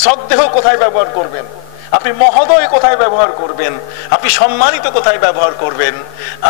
শ্রদ্ধেয় কোথায় ব্যবহার করবেন? আপনি মহোদয় কোথায় ব্যবহার করবেন? আপনি সম্মানিত কোথায় ব্যবহার করবেন?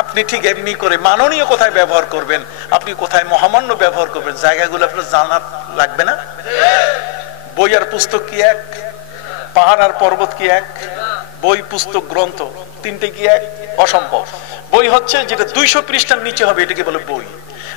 আপনি ঠিক এমনি করে মাননীয় কোথায় ব্যবহার করবেন? আপনি কোথায় মহামান্য ব্যবহার করবেন? জায়গাগুলো আপনার জানা লাগবে না? বই আর পুস্তক কি এক? পাহাড় আর পর্বত কি এক? বই, পুস্তক, গ্রন্থ তিনটে কি এক? অসম্ভব। বই হচ্ছে যেটা 200 পৃষ্ঠার নিচে হবে, এটাকে বলে বই।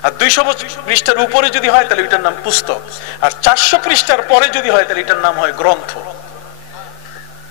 আর 200 পৃষ্ঠার উপরে যদি হয় তাহলে এটার নাম পুস্তক। আর 400 পৃষ্ঠার পরে যদি হয় তাহলে এটার নাম হয় গ্রন্থ।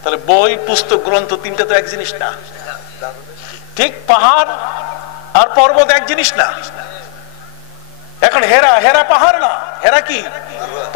তাহলে বই, পুস্তক, গ্রন্থ তিনটা তো এক জিনিস না। ঠিক পাহাড় আর পর্বত এক জিনিস না। এখন হেরা, হেরা পাহাড় না, হেরা কি?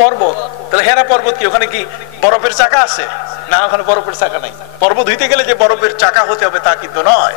পর্বত। তাহলে হেরা পর্বত কি? ওখানে কি বরফের চাকা আছে? না, ওখানে বরফের চাকা নাই। পর্বত হইতে গেলে যে বরফের চাকা হতে হবে তা কিন্তু নয়।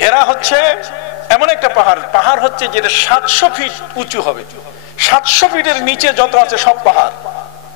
হেরা হচ্ছে এমন একটা পাহাড়, পাহাড় হচ্ছে যেটা 700 ফিট উঁচু হবে। 700 ফিটের নিচে যত আছে সব পাহাড়।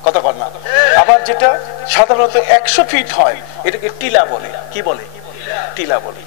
কথা বল না? আবার যেটা সাধারণত 100 ফিট হয় এটাকে টিলা বলে। কি বলে? টিলা বলে।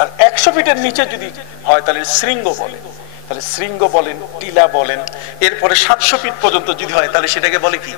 আর 100 ফিটের নিচে যদি হয় তাহলে শৃঙ্গ বলে। তাহলে শৃঙ্গ বলেন, টিলা বলেন। এরপরে 700 ফিট পর্যন্ত যদি হয় তাহলে সেটাকে বলে কি?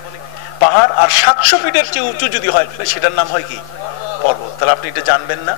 পাহাড়। আর 700 ফিটের চেয়ে উঁচু যদি হয় তাহলে সেটার নাম হয় কি? পর্বত। তাহলে আপনি এটা জানবেন না?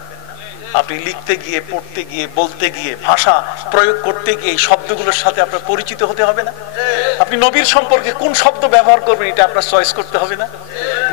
আপনি লিখতে গিয়ে, পড়তে গিয়ে, বলতে গিয়ে, ভাষা প্রয়োগ করতে গিয়ে এই শব্দগুলোর সাথে আপনার পরিচিত হতে হবে না? আপনি নবীর সম্পর্কে কোন শব্দ ব্যবহার করবেন এটা আপনার চয়েস করতে হবে না?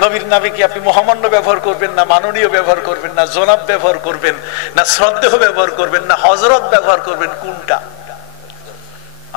নবীর নামে কি আপনি মহামান্য ব্যবহার করবেন, না মাননীয় ব্যবহার করবেন, না জনাব ব্যবহার করবেন, না শ্রদ্ধেয় ব্যবহার করবেন, না হযরত ব্যবহার করবেন? কোনটা?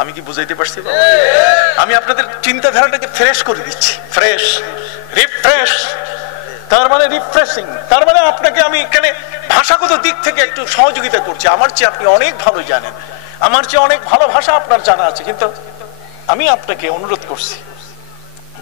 আমি কি বুঝাইতে পারছি? আমি আপনাদের চিন্তাধারাটাকে ফ্রেশ করে দিচ্ছি। Fresh, refresh. তার মানে রিফ্রেশিং। তার মানে আপনাকে আমি এখানে ভাষাগত দিক থেকে একটু সহযোগিতা করছি। আমার চেয়ে আপনি অনেক ভালো জানেন, আমার চেয়ে অনেক ভালো ভাষা আপনার জানা আছে, কিন্তু আমি আপনাকে অনুরোধ করছি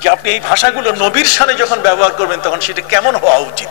যে আপনি এই ভাষাগুলো নবীর সাথে যখন ব্যবহার করবেন তখন সেটা কেমন হওয়া উচিত।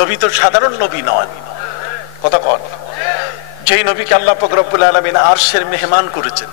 নবী তো সাধারণ নবী নন। কথা কন? যেই নবীকে আল্লাহ পাক রব্বুল আলামিন আরশের মেহমান করেছেন,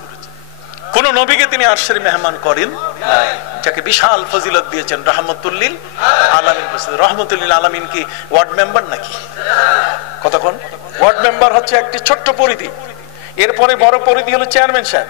কোন নবীকে তিনি আরশের মেহমান করেন নাই, যাকে বিশাল ফজিলত দিয়েছেন রাহমাতুল লিল আলামিন। রাহমাতুল লিল আলামিন কি ওয়ার্ড মেম্বার নাকি? কতক্ষণ? ওয়ার্ড মেম্বার হচ্ছে একটি ছোট্ট পরিধি, এরপরে বড় পরিধি হলো চেয়ারম্যান সাহেব,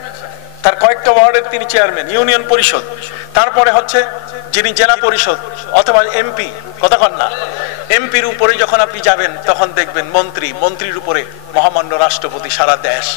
তার কয়েকটা ওয়ার্ডের তিনি চেয়ারম্যান, ইউনিয়ন পরিষদ, তারপরে হচ্ছে যিনি জেলা পরিষদ অথবা এমপি। কতক্ষণ না? এমপির উপরে যখন আপনি যাবেন তখন দেখবেন মন্ত্রী, মন্ত্রীর উপরে মহামান্য রাষ্ট্রপতি। সারা দেশ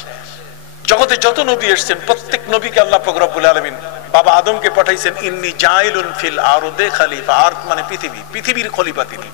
জগতে যত নবী এসেছেন প্রত্যেক নবীকে আল্লাহ পাক রব্বুল আলামিন বাবা আদমকে পাঠাইছেন ইন্নী জাইলুন ফিল আরদে খলিফা। আরদ মানে পৃথিবী, পৃথিবীর খলিফা তিনি।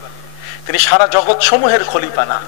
তিনি সারা জগৎ সমূহের খলিফা না।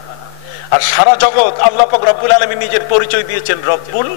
আর সারা জগৎ আল্লাহ পাক রব্বুল আলামিন নিজের পরিচয় দিয়েছেন রব্বুল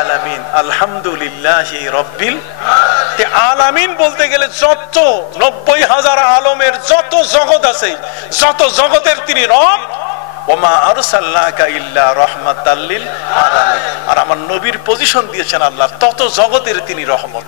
আলামিন, আলহামদুলিল্লাহি রব্বিল আলামিন। বলতে গেলে যত 90,000 আলমের যত জগৎ আছে, যত জগতের তিনি রব। ওমা আরসালনাকা ইল্লা রাহমাতাল লিল আলামিন। আর আমার নবীর পজিশন দিয়েছেন আল্লাহ, তত জগতের তিনি রহমত।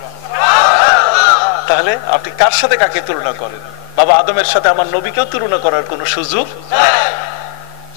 তাহলে আপনি কার সাথে কাকে তুলনা করেন? বাবা আদমের সাথে আমার নবীকেও তুলনা করার কোনো সুযোগ নাই।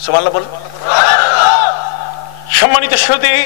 সুবহানাল্লাহ বল। সম্মানিত সুধী,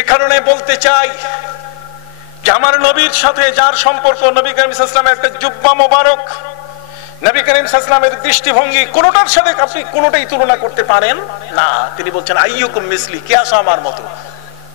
এ কারণে বলতে চাই যে আমার নবীর সাথে যার সম্পর্ক, নবী করিম সাল্লাল্লাহু আলাইহি ওয়াসাল্লামের একটা জুব্বা মোবারক, নবী করিম সাল্লাল্লাহু আলাইহি ওয়াসাল্লামের দৃষ্টিভঙ্গি, কোনটার সাথে আপনি কোনটাই তুলনা করতে পারেন না। তিনি বলছেন আইয়ুকুম মিসলি, কে আছে আমার মতো?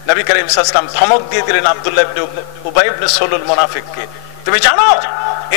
নবী করিম সাল্লাল্লাহু আলাইহি ওয়াসাল্লাম ধমক দিয়ে দিলেন আব্দুল্লাহ ইবনে উবাই ইবনে সালুল মুনাফিককে, তুমি জানো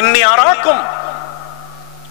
ইন্নী আরাকুম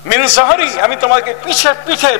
মিন যাহরি, আমি তোমাকে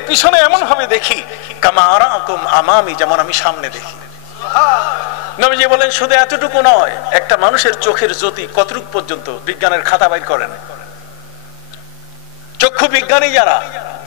পিছনে এমন ভাবে দেখি, কামা আরাকুম আমামি, যেমন আমি সামনে দেখি। নবীজি বলেন শুধু এতটুকু নয়, একটা মানুষের চোখের জ্যোতি কতটুকু পর্যন্ত, বিজ্ঞানের খাতা বাইর করেন, চক্ষু বিজ্ঞানী যারা,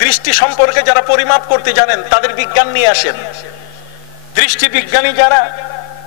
দৃষ্টি সম্পর্কে যারা পরিমাপ করতে জানেন তাদের বিজ্ঞান নিয়ে আসেন। দৃষ্টি বিজ্ঞানী যারা,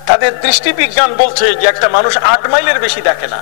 তাদের দৃষ্টি বিজ্ঞান বলছে যে একটা মানুষ 8 মাইলের বেশি দেখে না।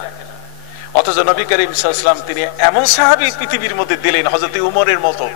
অথচ নবী করিম সাল্লাল্লাহু আলাইহি ওয়াসাল্লাম তিনি এমন সাহাবী পৃথিবীর মধ্যে দিলেন, হযরত উমরের মতো,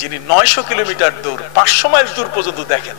যিনি 900 কিলোমিটার দূর, 500 মাইল দূর পর্যন্ত দেখেন।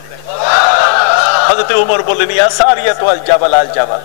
হযরত উমর বললেন, ইয়া সারিয়াতু আল জাবাল, আল জাবাল,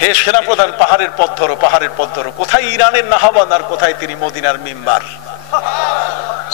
হে সেনাপ্রধান, পাহাড়ের পথ ধরো, পাহাড়ের পথ ধরো। কোথায় ইরানের নাহাবান আর কোথায় তিনি মদিনার মিম্বার।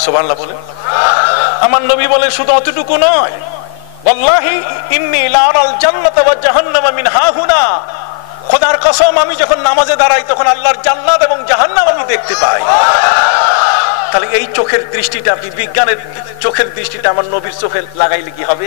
সুবহানাল্লাহ বলেন। আমার নবী বলেন শুধু অতটুকু নয়, ওয়াল্লাহি ইন্নী লা আরাল জান্নাতা ওয়া জাহান্নামা মিন হাহুনা, খোদার কসম আমি যখন নামাজে দাঁড়াই তখন আল্লাহর জান্নাত এবং জাহান্নাম আমি দেখতে পাই। তাহলে এই চোখের দৃষ্টিটা, আপনি বিজ্ঞানের চোখের দৃষ্টিটা আমার নবীর চোখে লাগাইলে কি হবে?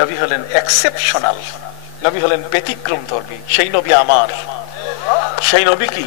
নবী হলেন এক্সেপশনাল, নবী হলেন ব্যতিক্রমধর্মী। সেই নবী আমার, সেই নবী কি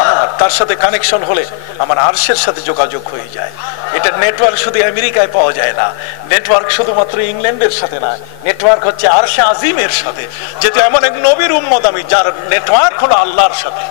আমার, তার সাথে কানেকশন হলে আমার আরশের সাথে যোগাযোগ হয়ে যায়। এটা নেটওয়ার্ক শুধু আমেরিকায় পাওয়া যায় না, নেটওয়ার্ক শুধুমাত্র ইংল্যান্ডের সাথে না, নেটওয়ার্ক হচ্ছে আরশে আজিমের সাথে। যেহেতু এমন এক নবীর উম্মত আমি, যার নেটওয়ার্ক হলো আল্লাহর সাথে।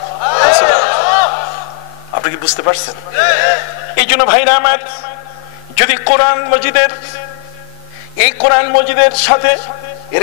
আপনি কি বুঝতে পারছেন? এই জন্য ভাইরা আমার, যদি কোরআন মজিদের, এই কোরআন মজিদের সাথে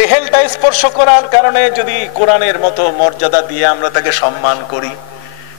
রেহেলটা স্পর্শ করার কারণে যদি কোরআনের মতো মর্যাদা দিয়ে আমরা তাকে সম্মান করি,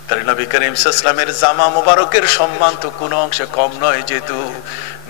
তাহলে নবী করিম সাল্লাল্লাহু আলাইহি ওয়াসাল্লামের জামা মোবারকের সম্মান তো কোনো অংশে কম নয়, যেহেতু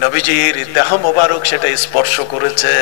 নবীজির দেহ মোবারক সেটা স্পর্শ করেছে।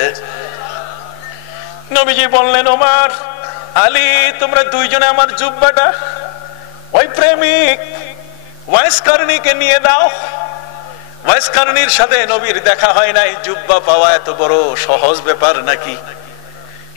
নবীজি বললেন, ওমর, আলী, তোমরা দুইজনে আমার জুব্বাটা ওই প্রেমিক ওয়াইস কারণীকে নিয়ে দাও। ওয়াইস কারণীর সাথে নবীর দেখা হয় নাই, জুব্বা পাওয়া এত বড় সহজ ব্যাপার নাকি?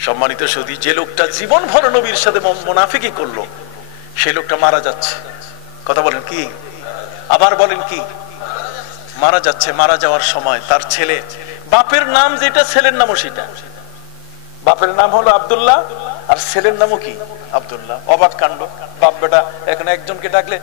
সম্মানিত সুধী, যে লোকটা জীবন ভর নবীর সাথে মুনাফিকি করলো, সেই লোকটা মারা যাচ্ছে। কথা বলেন কি? আবার বলেন কি? মারা যাচ্ছে। মারা যাওয়ার সময় তার ছেলে, বাপের নাম যেটা, ছেলের নামও সেটা। বাপের নাম হলো আব্দুল্লাহ আর ছেলের নামও কি? আব্দুল্লাহ। অবাক কাণ্ড। বাপ বেটা, এখন একজনকে ডাকলে,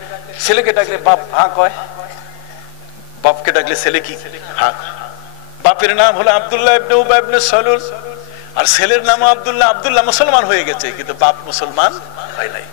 ছেলেকে ডাকলে বাপ হা কয়, বাপকে ডাকলে ছেলে কি হা। বাপের নাম হলো আব্দুল্লাহ ইবনে উবাই ইবনে সালুল, আর ছেলের নাম আব্দুল্লাহ। আব্দুল্লাহ মুসলমান হয়ে গেছে, কিন্তু বাপ মুসলমান হয় নাই।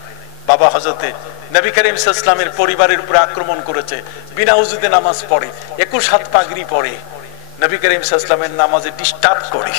বাবা হযরতে নবী করিম সাল্লাল্লাহু আলাইহি ওয়াসাল্লামের পরিবারের উপর আক্রমণ করেছে, বিনা ওযুতে নামাজ পড়ে, 21 হাত পাগড়ি পড়ে, নবী করিম সাল্লাল্লাহু আলাইহি ওয়াসাল্লামের নামাজে ডিস্টার্ব করে।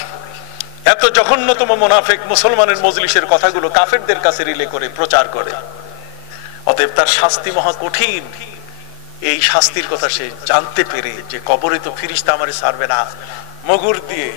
এত জঘন্যতম মুনাফিক মুসলমানের মজলিসের কথাগুলো কাফেরদের কাছে রিলে করে প্রচার করে। অতএব তার শাস্তি মহা কঠিন। এই শাস্তির কথা সে জানতে পেরে যে কবরে তো ফিরিস্তা আমারে ছাড়বে না, মুগুর দিয়ে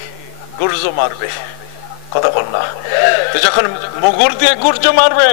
গুর্জ মারবে। কথা বল না? তো যখন মুগুর দিয়ে গুর্জ মারবে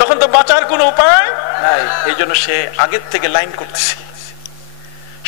তখন তো বাঁচার কোনো উপায় নাই। এই জন্য সে আগের থেকে লাইন করতেছে।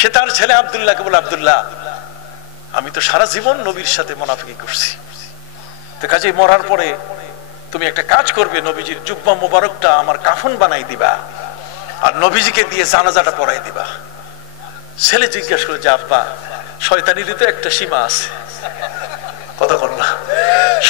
সে তার ছেলে আব্দুল্লাহকে বলে, আব্দুল্লাহ, আমি তো সারা জীবন নবীর সাথে মুনাফিকি করছি, তো কাজে মরার পরে তুমি একটা কাজ করবে, নবীজির জুব্বা মোবারকটা আমার কাফন বানাই দিবা আর নবীজিকে দিয়ে জানাজাটা পড়াই দিবা। ছেলে জিজ্ঞাসা করে যে, আব্বা, শয়তানিরও তো একটা সীমা আছে। কথা বল না?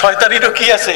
শয়তানিরও কি আছে?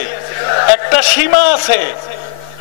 একটা সীমা আছে।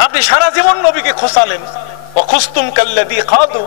আপনি সারা জীবন নবীকে খোঁচালেন, ওয়াখুস্তুম কাল্লাযী খাদু,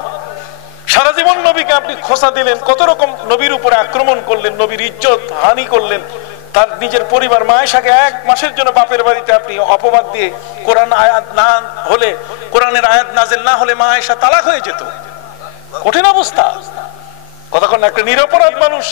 সারা জীবন নবীকে আপনি খোঁচা দিলেন, কত রকম নবীর উপরে আক্রমণ করলেন, নবীর ইজ্জত হানি করলেন, তার নিজের পরিবার মা আয়েশাকে 1 মাসের জন্য বাপের বাড়িতে আপনি অপবাদ দিয়ে, কোরআন আয়াত না হলে, কোরআনের আয়াত নাযিল না হলে মা আয়েশা তালাক হয়ে যেত। কঠিন অবস্থা। কতক্ষণ একটা নিরপরাধ মানুষ,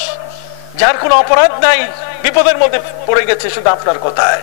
যার কোনো অপরাধ নাই, বিপদের মধ্যে পড়ে গেছে শুধু আপনার কথায়।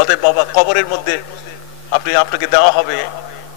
অতএব বাবা, কবরের মধ্যে আপনাকে দেওয়া হবে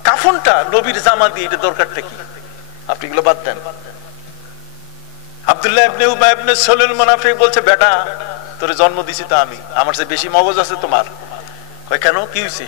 কাফনটা নবীর জামা দিয়ে, এটা দরকারটা কি? আপনি এগুলো বাদ দেন। আব্দুল্লাহ ইবনে উবাই ইবনে সালুল মুনাফিক বলছে, বেটা, তোরে জন্ম দিছি তো আমি, আমার চেয়ে বেশি মগজ আছে তোমার। কয়, কেন, কি হয়েছে?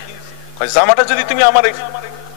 কয়, জামাটা যদি তুমি আমার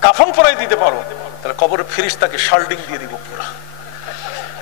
কাফন পরাই দিতে পারো, তাহলে কবরে ফেরেশতাকে শাল্ডিং দিয়ে দিব পুরো।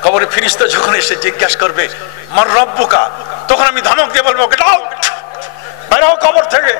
কবরে ফেরেশতা যখন এসে জিজ্ঞাসা করবে, মার রব্বুকা, তখন আমি ধমক দিয়ে বলবো, গেট আউট, বাইরে হও কবর থেকে।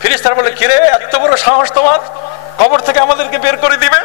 ফেরেশতারা বলে, কি রে, এত বড় সাহস তোমার, কবর থেকে আমাদেরকে বের করে দিবে?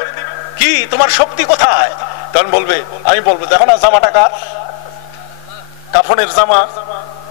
কি তোমার শক্তি কোথায়? তখন বলবে, আমি বলবো, দেখো না জামাটা কার, কাফনের জামা।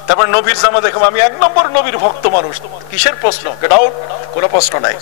তারপর নবীর জামা দেখো, আমি 1 নম্বর নবীর ভক্ত মানুষ, কিসের প্রশ্ন? Get out. কোনো প্রশ্ন নাই।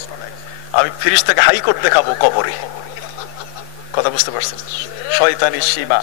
আমি ফেরেশতাকে হাইকোর্ট দেখাবো কবরে। কথা বুঝতে পারছেন? শয়তানি সীমা,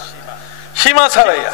সীমা ছাড়াইয়া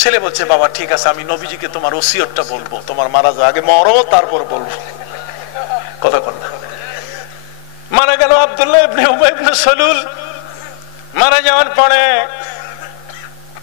ছেলে বলছে, বাবা ঠিক আছে, আমি নবীজিকে তোমার ওসিয়তটা বলবো, তোমার মারা যাওয়ার আগে মরো, তারপর বলবো। কথা কর না। মারা গেল আব্দুল্লাহ ইবনে উবাই ইবনে সালুল। মারা যাওয়ার পরে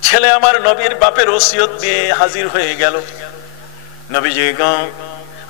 ছেলে আমার নবীর বাপের ওসিয়ত নিয়ে হাজির হয়ে গেল। নবীজি,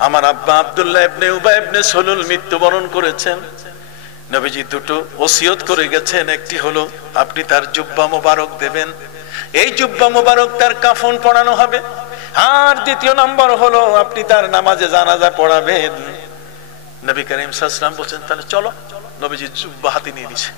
আমার আব্বা আব্দুল্লাহ ইবনে উবাই ইবনে সালুল মৃত্যুবরণ করেছেন। নবীজি দুটো ওসিয়ত করে গেছেন, একটি হলো আপনি তার জুব্বা মোবারক দেবেন, এই জুব্বা মোবারক তার কাফন পরানো হবে, আর দ্বিতীয় নাম্বার হলো আপনি তার নামাজে জানাজা পড়াবেন। নবী করিম সাল্লাল্লাহু আলাইহি ওয়াসাল্লাম বলেন, তাহলে চলো। নবীজি জুব্বা হাতে নিয়ে নিছে।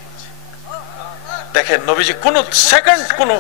দেখেন নবীজি কোন সেকেন্ড কোন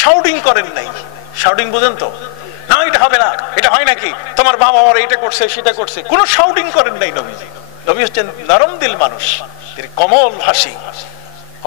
শাউটিং করেন নাই। শাউটিং বুঝেন তো? না এটা হবে না, এটা হয় নাকি, তোমার বাবা আমার এটা করছে সেটা করছে, কোন শাউটিং করেন নাই নবীজি। নবী হচ্ছেন নরম দিল মানুষ, তিনি কমল ভাষী।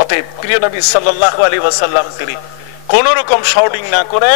অতএব প্রিয় নবী সাল্লাল্লাহু আলাইহি ওয়াসাল্লাম তিনি কোন রকম শাউটিং না করে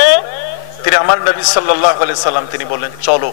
তিনি আমার নবী সাল্লাল্লাহু আলাইহি ওয়াসাল্লাম তিনি বললেন, চলো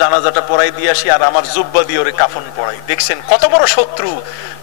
জানাজাটা পড়াই দিয়ে আসি, আর আমার জুব্বা দিয়ে ওরে কাফন পড়াই। দেখছেন কত বড় শত্রু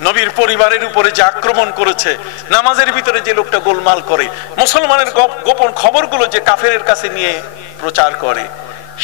নবীর পরিবারের উপরে যে আক্রমণ করেছে, নামাজের ভিতরে যে লোকটা গোলমাল করে, মুসলমানের গোপন খবরগুলো যে কাফেরের কাছে নিয়ে প্রচার করে,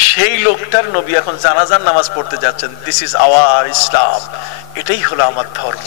সেই লোকটার নবী এখন জানাজার নামাজ পড়তে যাচ্ছেন। দিস ইজ আওয়ার ইসলাম। এটাই হলো আমার ধর্ম,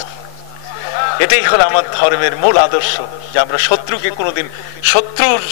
এটাই হলো আমার ধর্মের মূল আদর্শ, যে আমরা শত্রুকে কোনোদিন শত্রুর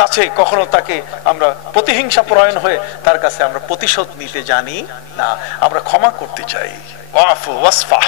কাছে কখনো তাকে আমরা প্রতিহিংসা পরায়ণ হয়ে তার কাছে আমরা প্রতিশোধ নিতে জানি না, আমরা ক্ষমা করতে চাই। ওয়াফু ওয়াসফাহ,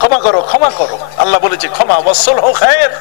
ক্ষমা করো, ক্ষমা করো। আল্লাহ বলেছে ক্ষমা, ওয়াসলহু খায়র,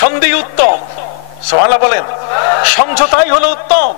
সন্ধি উত্তম। সুবহানাল্লাহ বলেন। সমঝোতাই হলো উত্তম,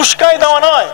উস্কাই দেওয়া নয়,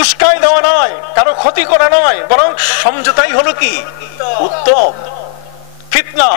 উস্কাই দেওয়া নয়, কারো ক্ষতি করা নয়, বরং সমঝোতাই হলো কি উত্তম। ফিতনা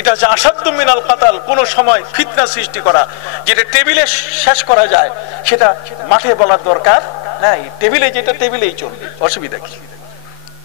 এটা যে আসাদ্দু মিনাল কাতাল, কোন সময় ফিতনা সৃষ্টি করা, যেটা টেবিলে শেষ করা যায় সেটা মাঠে বলার দরকার নাই, টেবিলে যেটা টেবিলেই চলবে, অসুবিধা কি?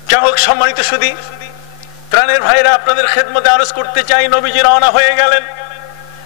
যা হোক সম্মানিত সুধী, প্রাণের ভাইরা, আপনাদের খেদমতে আরজ করতে চাই, নবীজি রওনা হয়ে গেলেন।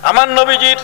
আমার নবীজির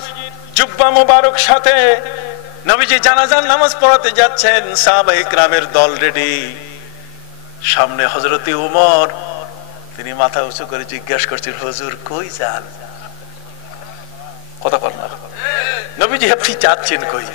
জুব্বা মুবারক সাথে নবীজি জানাজার নামাজ পড়াতে যাচ্ছেন। সাহাবায়ে কেরামের দল রেডি। সামনে হযরতে ওমর, তিনি মাথা উঁচু করে জিজ্ঞাসা করছেন, হুজুর কই যান? কথা বল না। নবীজি আপনি যাচ্ছেন কই?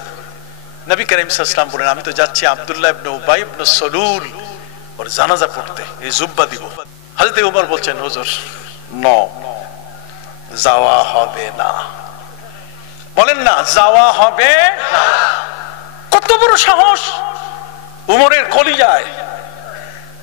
নবী করিম সাল্লাল্লাহু আলাইহি ওয়াসাল্লাম বলেন, আমি তো যাচ্ছি আব্দুল্লাহ ইবনে উবাই ইবনে সালুল ওর জানাজা পড়তে, এই জুব্বা দিব। হযরতে ওমর বলছেন, হুজুর নো, যাওয়া হবে না। বলেন না, যাওয়া হবে না। কত বড় সাহস উমরের কলিজায়,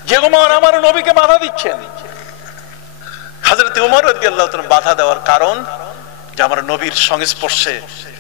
যে উমর আমার নবীকে বাধা দিচ্ছেন। হযরতে উমর রাদিয়াল্লাহু তাআলা বাধা দেওয়ার কারণ, যে আমার নবীর সংস্পর্শে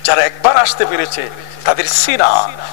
যারা একবার আসতে পেরেছে, তাদের সিনা,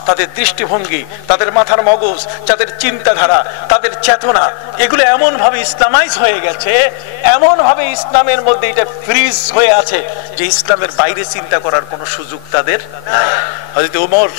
তাদের দৃষ্টিভঙ্গি, তাদের মাথার মগজ, তাদের চিন্তাধারা, তাদের চেতনা, এগুলো এমন ভাবে ইসলামাইজ হয়ে গেছে, এমন ভাবে ইসলামের মধ্যে এটা ফ্রিজ হয়ে আছে যে ইসলামের বাইরে চিন্তা করার কোনো সুযোগ তাদের নাই। হযরত ওমর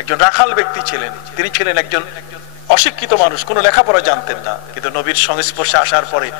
একজন রাখাল ব্যক্তি ছিলেন, তিনি ছিলেন একজন অশিক্ষিত মানুষ, কোনো লেখাপড়া জানতেন না, কিন্তু নবীর সংস্পর্শে আসার পরে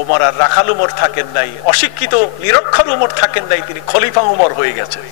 ওমর আর রাখাল উমর থাকেন নাই, অশিক্ষিত নিরক্ষর উমর থাকেন নাই, তিনি খলিফা উমর হয়ে গেছেন।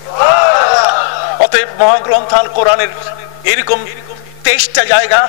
অতএব মহাগ্রন্থ আল কোরআনের এরকম 23টা জায়গা,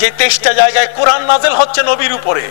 যে 23টা জায়গায় কোরআন নাযিল হচ্ছে নবীর উপরে,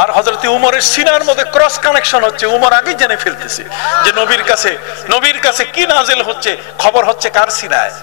আর হযরত উমরের সিনার মধ্যে ক্রস কানেকশন হচ্ছে। উমর আগে জেনে ফেলতেছে যে নবীর কাছে কি নাযিল হচ্ছে, খবর হচ্ছে কার সিনায়।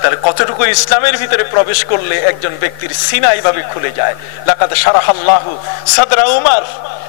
তাহলে কতটুকু ইসলামের ভিতরে প্রবেশ করলে একজন ব্যক্তির সিনা এইভাবে খুলে যায়। লাকাদ শারাহাল্লাহু সাদরা উমর,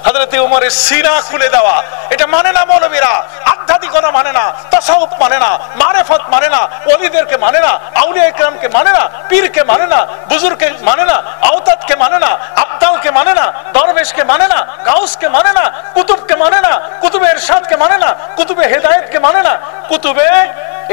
হযরত উমরের সিনা খুলে দেওয়া। এটা মানে না মৌলবীরা, আধ্যাত্মিকতা মানে না, তাসাউফ মানে না, মারেফত মানে না, ওলিদেরকে মানে না, আউলিয়া ইকরামকে মানে না, পীরকে মানে না, বুজুর্গকে মানে না, আওতাদকে মানে না, আবদালকে মানে না, দরবেশকে মানে না, গাউসকে মানে না, কুতুবকে মানে না, কুতুবে ইরশাদকে মানে না, কুতুবে হেদায়েতকে মানে না, কুতুবে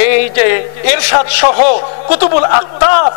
এই যে ইরশাদ সহ কুতুবুল আকতাব,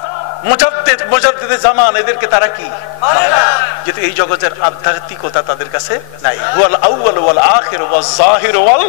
মুজাদ্দিদে জামান, এদেরকে তারা কি মানে না। যেহেতু এই জগতের আধ্যাত্মিকতা তাদের কাছে নাই। হুয়াল আউয়াল ওয়াল আখির ওয়াজ জাহির ওয়াল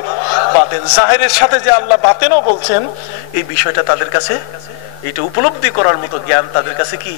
বাতিন, জাহিরের সাথে যে আল্লাহ বাতিনও বলছেন, এই বিষয়টা তাদের কাছে, এটা উপলব্ধি করার মতো জ্ঞান তাদের কাছে কি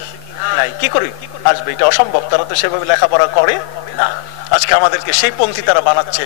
নাই। কি করে আসবে? এটা অসম্ভব, তারা তো সেভাবে লেখাপড়া করে না। আজকে আমাদেরকে সেই পন্থী তারা বানাচ্ছে,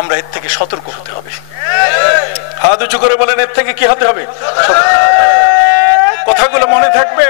আমরা এর থেকে সতর্ক হতে হবে। হাত উঁচু করে বলেন, এর থেকে কি হতে হবে? কথাগুলো মনে থাকবে।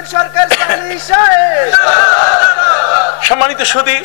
নাসির সরকার সানি সাহেব। সম্মানিত সুধী,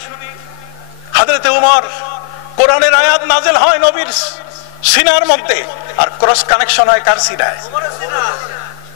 হযরতে ওমর, কোরআনের আয়াত নাযিল হয় নবীর সিনার মধ্যে, আর ক্রস কানেকশন হয় কার সিনায়?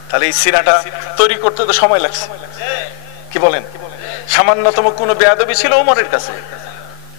তাহলে এই সিনাটা তৈরি করতে তো সময় লাগছে, কি বলেন? সামান্যতম কোন বেয়াদবি ছিল ওমরের কাছে?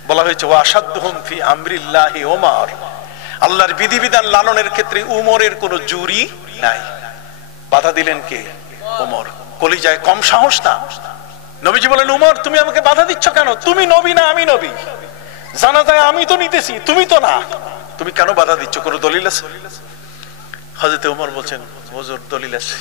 বলা হয়েছে ওয়া আশাদ্দুহুম ফি আমরিল্লাহি ওমর, আল্লাহর বিধিবিধান লালনের ক্ষেত্রে উমরের কোনো জুরি নাই। বাধা দিলেন কে? ওমর। কলিজায় কম সাহস না? নবীজি বলেন, উমর তুমি আমাকে বাধা দিচ্ছ কেন? তুমি নবী না আমি নবী? জানা যায় আমি তো নিতেছি, তুমি তো না, তুমি কেন বাধা দিচ্ছ? কোনো দলিল আছে? হযরত ওমর বলছেন, হুজুর দলিল আছে।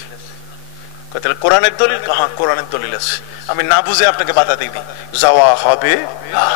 তাহলে কোরআনের দলিল? হ্যাঁ কোরআনের দলিল আছে, আমি না বুঝে আপনাকে বাধা দিইনি, যাওয়া হবে না।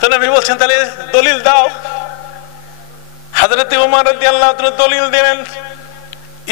তো নবী বলছেন তাহলে দলিল দাও। হযরত ওমর রাদিয়াল্লাহু তাআলা দলিল দিলেন,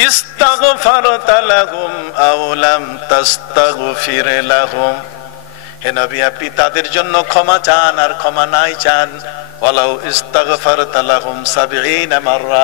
ইস্তাগফারতা লাহুম আও লাম তাস্তাগফির লাহুম, হে নবী আপনি তাদের জন্য ক্ষমা চান আর ক্ষমা নাই চান, ওয়ালাউ ইস্তাগফারতা লাহুম ৭০ মাররা,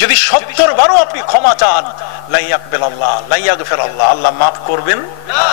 যদি ৭০ বারও আপনি ক্ষমা চান, লা ইয়াকবালাল্লাহ লা ইয়াগফিরাল্লাহ, আল্লাহ maaf করবেন না।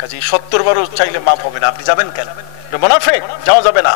কাজেই ৭০ বারও চাইলে maaf হবে না। আপনি যাবেন কেন? এটা মুনাফিক, যাওয়া যাবে না।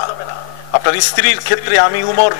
আপনার স্ত্রীর ক্ষেত্রে আমি উমর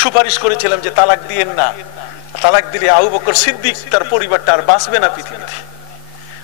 সুপারিশ করেছিলাম যে তালাক দিয়েন না, তালাক দিলে আবু বকর সিদ্দিক তার পরিবারটা আর বাঁচবে না পৃথিবীতে।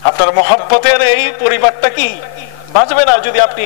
আপনার মহব্বতের এই পরিবারটা কি বাঁচবে না যদি আপনি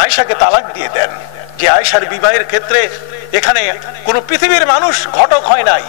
আয়েশাকে তালাক দিয়ে দেন? যে আয়েশার বিবাহের ক্ষেত্রে এখানে কোন পৃথিবীর মানুষ ঘটক হয় নাই।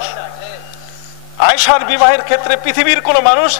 আয়েশার বিবাহের ক্ষেত্রে পৃথিবীর কোন মানুষ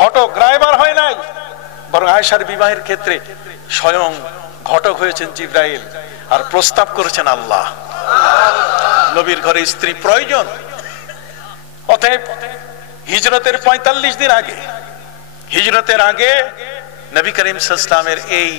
ঘটক রায়বার হয় নাই, বরং আয়েশার বিবাহের ক্ষেত্রে স্বয়ং ঘটক হয়েছেন জিবরাইল, আর প্রস্তাব করেছেন আল্লাহ। নবীর ঘরে স্ত্রী প্রয়োজন। অতএব হিজরতের ৪৫ দিন আগে, হিজরতের আগে নবী করিম সাল্লাল্লাহু আলাইহি ওয়াসাল্লামের এই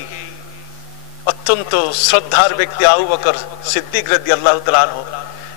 অত্যন্ত শ্রদ্ধার ব্যক্তি আবু বকর সিদ্দিক রাদিয়াল্লাহু তাআলা আনহু,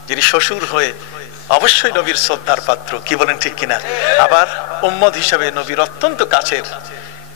যিনি শ্বশুর হয়ে অবশ্যই নবীর শ্রদ্ধার পাত্র, কি বলেন ঠিক কিনা? আবার উম্মত হিসেবে নবীর অত্যন্ত কাছের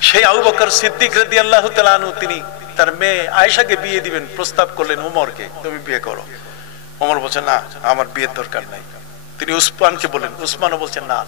সেই আবু বকর সিদ্দিক রাদিয়াল্লাহু তাআলা আনহু, তিনি তার মেয়ে আয়েশাকে বিয়ে দিবেন, প্রস্তাব করলেন উমরকে, তুমি বিয়ে করো। ওমর বলছেন না, আমার বিয়ের দরকার নাই। তিনি উসমানকে বলেন, উসমানও বলছেন না,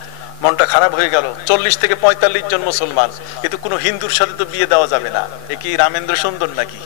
মনটা খারাপ হয়ে গেল, ৪০ থেকে ৪৫ জন মুসলমান, কিন্তু কোনো হিন্দুর সাথে তো বিয়ে দেওয়া যাবে না। এ কি রামেন্দ্র সুন্দর নাকি?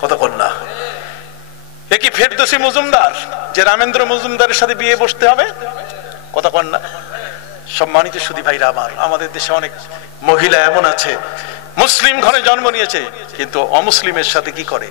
কথা কন না। এ কি ফেরদৌসী মজুমদার যে রামেন্দ্র মজুমদারের সাথে বিয়ে বসতে হবে? কথা কন না। সম্মানিত সুধী ভাইরা আমার, আমাদের দেশে অনেক মহিলা এমন আছে মুসলিম ঘরে জন্ম নিয়েছে, কিন্তু অমুসলিমের সাথে কি করে?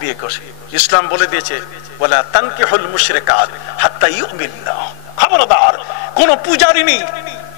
বিয়ে করে। ইসলাম বলে দিয়েছে, ওয়ালা তানকিহুল মুশরিকাত হাত্তা ইউমিননা, খবরদার কোন পূজারিনী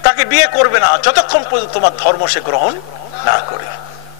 তাকে বিয়ে করবে না যতক্ষণ পর্যন্ত তোমার ধর্ম সে গ্রহণ না করে।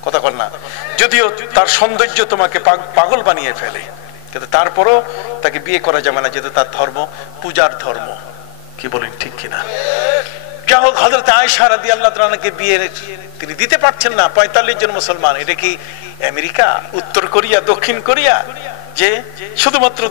কথা বল না। যদিও তার সৌন্দর্য তোমাকে পাগল বানিয়ে ফেলে, কিন্তু তারপরও তাকে বিয়ে করা যাবে না, যেহেতু তার ধর্ম পূজার ধর্ম। কি বলেন ঠিক কিনা? যাই হোক, হযরত আয়েশা রাদিয়াল্লাহু তাআলা কে বিয়ে তিনি দিতে পারছেন না। ৪৫ জন মুসলমান, এটা কি আমেরিকা, উত্তর কোরিয়া, দক্ষিণ কোরিয়া, যে শুধুমাত্র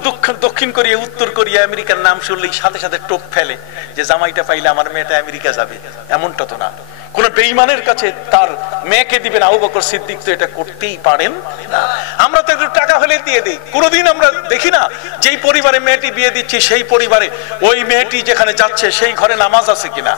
দক্ষিণ কোরিয়া, উত্তর কোরিয়া, আমেরিকার নাম শুনলেই সাথে সাথে টোপ ফেলে যে জামাইটা পাইলে আমার মেয়েটা আমেরিকা যাবে? এমনটা তো না। কোন বেঈমানের কাছে তার মেয়েকে দিবেন আবু বকর সিদ্দিক তো এটা করতেই পারেন না। আমরা তো একটু টাকা হলে দিয়ে দিই। কোনোদিন আমরা দেখি না যেই পরিবারে মেয়েটি বিয়ে দিচ্ছি সেই পরিবারে ওই মেয়েটি যেখানে যাচ্ছে সেই ঘরে নামাজ আছে কিনা?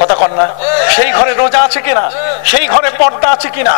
কথা কন না। সেই ঘরে রোজা আছে কিনা? সেই ঘরে পর্দা আছে কিনা?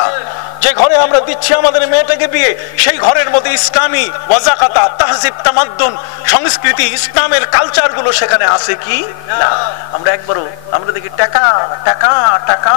যে ঘরে আমরা দিচ্ছি আমাদের মেয়েটাকে বিয়ে, সেই ঘরের মধ্যে ইসলামী ওয়াজাকাতা, তাহজিব, তামাদ্দুন, সংস্কৃতি, ইসলামের কালচার গুলো সেখানে আছে কি না? আমরা একবারও আমরা দেখি টাকা টাকা টাকা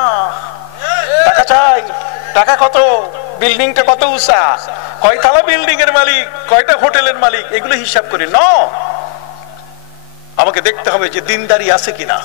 টাকা চাই। টাকা কত? বিল্ডিংটা কত উঁচা, কয়তলা বিল্ডিং এর মালিক, কয়টা হোটেলের মালিক, এগুলো হিসাব করি ন। আমাকে দেখতে হবে যে দিনদারি আছে কিনা।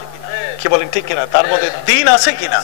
কি বলেন ঠিক কিনা? তার মধ্যে দিন আছে কিনা।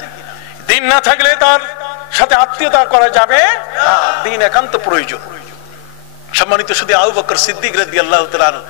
দিন না থাকলে তার সাথে আত্মীয়তা করা যাবে না। দিন একান্ত প্রয়োজন। সম্মানিত শুধু আবু বকর সিদ্দিক রাদিয়াল্লাহু তাআলা আনহু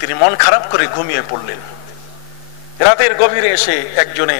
তিনি মন খারাপ করে ঘুমিয়ে পড়লেন। রাতের গভীরে এসে একজনে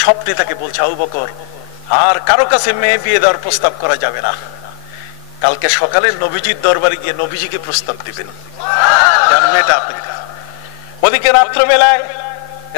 স্বপ্নে তাকে বলছে, আবু বকর আর কারো কাছে মেয়ে বিয়ে দেওয়ার প্রস্তাব করা যাবে না। কালকে সকালে নবীজির দরবারে গিয়ে নবীজিকে প্রস্তাব দিবেন, যার মেয়েটা আপনাকে। ওদিকে রাত্রবেলায়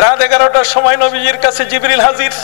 রাত 11টার সময় নবীজির কাছে জিবরিল হাজির।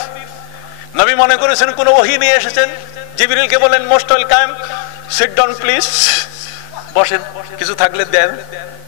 নবী মনে করেছেন কোন ওহী নিয়ে এসেছেন। জিবরিলকে বলেন, most welcome, sit down please, বসেন, কিছু থাকলে দেন।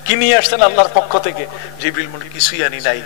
কি নিয়ে আসছেন আল্লাহর পক্ষ থেকে? জিবরিল বলেন, কিছুই আনি নাই,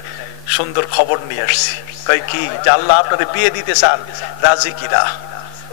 সুন্দর খবর নিয়ে আসছি। কয় কি, যে আল্লাহ আপনাদের বিয়ে দিতে চান, রাজি কিনা?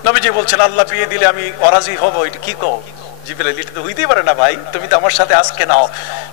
নবীজি বলছেন আল্লাহ বিয়ে দিলে আমি অরাজি হব, এটা কি কও? জিবরাইল, এটা তো হইতেই পারে না ভাই, তুমি তো আমার সাথে আজকে নাও।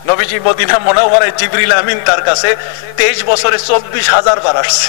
নবীজি মদিনা মুনাওয়ারায় জিবরিল আমিন তার কাছে 23 বছরে 24,000 বার আসছে।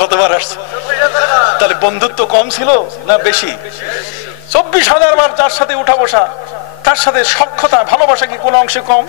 কতবার আসছে? তাহলে বন্ধুত্ব কম ছিল না বেশি? 24,000 বার যার সাথে উঠা বসা, তার সাথে সখ্যতা ভালোবাসা কি কোনো অংশে কম?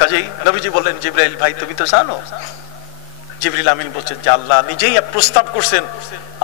কাজেই নবীজি বললেন জিবরাইল ভাই তুমি তো জানো। জিবরিল আমিন বলছেন যে আল্লাহ নিজেই প্রস্তাব করছেন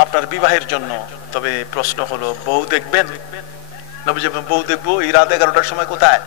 আপনার বিবাহের জন্য, তবে প্রশ্ন হলো বউ দেখবেন? নবীজি বউ দেখবো এই রাত 11টার সময় কোথায়?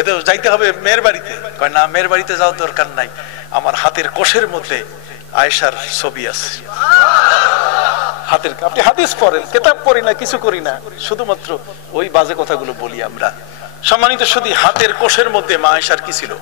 এতে যাইতে হবে মেয়ের বাড়িতে। কয় না, মেয়ের বাড়িতে যাওয়ার দরকার নাই, আমার হাতের কোষের মধ্যে আয়েশার ছবি আছে। হাতের, আপনি হাদিস পড়েন, কিতাব পড়ি না, কিছু করি না, শুধুমাত্র ওই বাজে কথাগুলো বলি আমরা। সম্মানিত শুধু হাতের কোষের মধ্যে মা আয়েশার কি ছিল?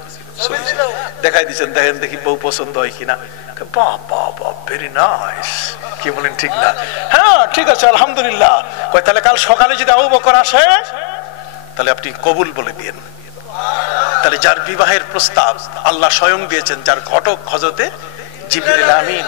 ছবি ছিল। দেখাই দিচ্ছেন, দেখেন দেখি বউ পছন্দ হয় কিনা। বাহ বাহ বাহ, ভেরি নাইস। কি বলেন, ঠিক না? হ্যাঁ ঠিক আছে আলহামদুলিল্লাহ। কয় তাহলে কাল সকালে যদি আবু বকর আসে তাহলে আপনি কবুল বলে দিয়েন। তাহলে যার বিবাহের প্রস্তাব আল্লাহ স্বয়ং দিয়েছেন, যার ঘটক হযরতে জিবরিল আমিন,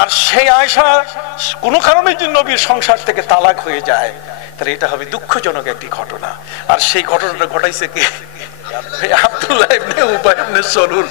আর সেই আয়েশা কোনো কারণে যদি নবীর সংসার থেকে তালাক হয়ে যায় তাহলে এটা হবে দুঃখজনক একটি ঘটনা। আর সেই ঘটনাটা ঘটাইছে কে? আব্দুল্লাহ ইবনে উবাই ইবনে সলুল।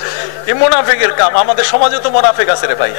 এই মুনাফিকের কাম। আমাদের সমাজে তো মুনাফিক আছে রে ভাই,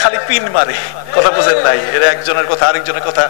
খালি পিন মারে, কথা বুঝেন নাই? এরা একজনের কথা আরেকজনের কথা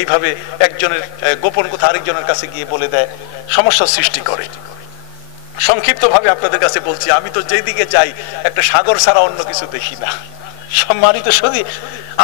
এইভাবে একজনের গোপন কথা আরেকজনের কাছে গিয়ে বলে দেয়, সমস্যা সৃষ্টি করে। সংক্ষিপ্ত ভাবে আপনাদের কাছে বলছি, আমি তো যেদিকে যাই একটা সাগর ছাড়া অন্য কিছু দেখি না। সম্মানিত সুধী,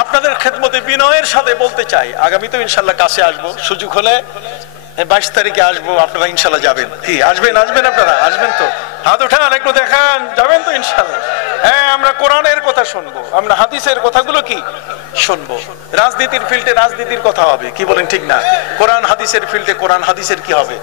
আপনাদের খেদমতে বিনয়ের সাথে বলতে চাই, আগামী তো ইনশাল্লাহ কাছে আসবো, সুযোগ হলে 22 তারিখে আসবো, আপনারা ইনশাল্লাহ যাবেন। কি আসবেন? আসবেন আপনারা? আসবেন তো? হাত উঠান, একটু দেখান, যাবেন তো ইনশাল্লাহ? হ্যাঁ, আমরা কোরআনের কথা শুনবো, আমরা হাদিসের কথাগুলো কি শুনবো। রাজনীতির ফিল্ডে রাজনীতির কথা হবে, কি বলেন, ঠিক না? কোরআন হাদিসের ফিল্ডে কোরআন হাদিসের কি হবে?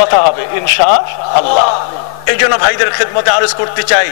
কথা হবে ইনশাআল্লাহ। এই জন্য ভাইদের খেদমতে আরজ করতে চাই,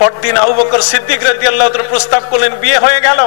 পরদিন আবু বকর সিদ্দিক রাদিয়াল্লাহু তাআলা প্রস্তাব করলেন, বিয়ে হয়ে গেল।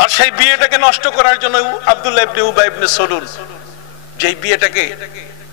আর সেই বিয়েটাকে নষ্ট করার জন্য আব্দুল্লাহ ইবনে উবাই ইবনে সলুল, যেই বিয়েটাকে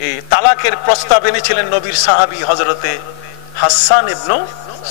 এই তালাকের প্রস্তাব এনেছিলেন নবীর সাহাবী হযরতে হাসান ইবনে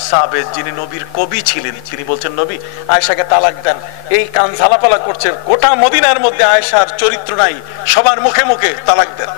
সাবিত, যিনি নবীর কবি ছিলেন, তিনি বলছেন নবী আয়েশাকে তালাক দেন। এই কান ঝালাপালা করছে, গোটা মদিনার মধ্যে আয়েশার চরিত্র নাই, সবার মুখে মুখে তালাক দেন।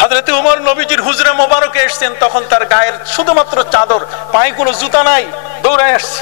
হযরতে ওমর নবীজির হুজরা মোবারকে এসেছেন, তখন তার গায়ের শুধুমাত্র চাদর, পায়ে কোনো জুতা নাই, দৌড়ায় আসছে।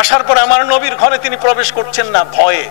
আসার পরে আমার নবীর ঘরে তিনি প্রবেশ করছেন না, ভয়ে।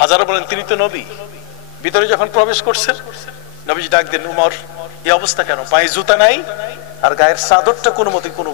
হাজারো বলেন তিনি তো নবী। ভিতরে যখন প্রবেশ করছেন, নবীজি ডাক দেন, উমর এই অবস্থা কেন? পায়ে জুতা নাই আর গায়ের চাদরটা কোনো মতে, কোনো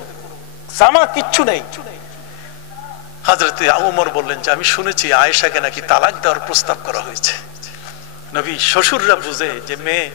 জামা কিচ্ছু নেই। হযরতে উমর বললেন যে আমি শুনেছি আয়েশাকে নাকি তালাক দেওয়ার প্রস্তাব করা হয়েছে। নবী শ্বশুররা বুঝে যে মেয়ে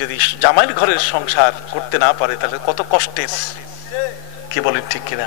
যদি জামাইয়ের ঘরের সংসার করতে না পারে তাহলে কত কষ্টের, কি বলেন, ঠিক কিনা?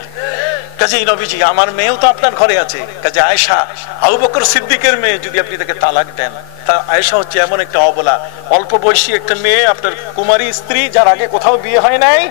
কাজেই নবীজি, আমার মেয়েও তো আপনার ঘরে আছে, কাজে আয়েশা আবু বকর সিদ্দিকের মেয়ে, যদি আপনি তাকে তালাক দেন, তা আয়েশা হচ্ছে এমন একটা অবলা, অল্প বয়সী একটা মেয়ে, আপনার কুমারী স্ত্রী, যার আগে কোথাও বিয়ে হয় নাই।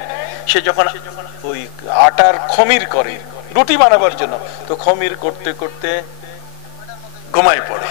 সে যখন ওই আটার খমির করে রুটি বানাবার জন্য, তো খমির করতে করতে ঘুমায় পড়ে,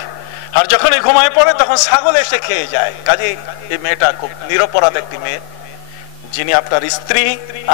আর যখন এই ঘুমায় পড়ে তখন ছাগল এসে খেয়ে যায়। কাজে এই মেয়েটা খুব নিরপরাধ একটি মেয়ে, যিনি আপনার স্ত্রী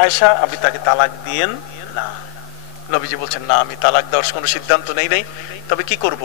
আয়েশা, আপনি তাকে তালাক দিয়েন না। নবীজি বলছেন না, আমি তালাক দেওয়ার কোনো সিদ্ধান্ত নেই নাই, তবে কি করব,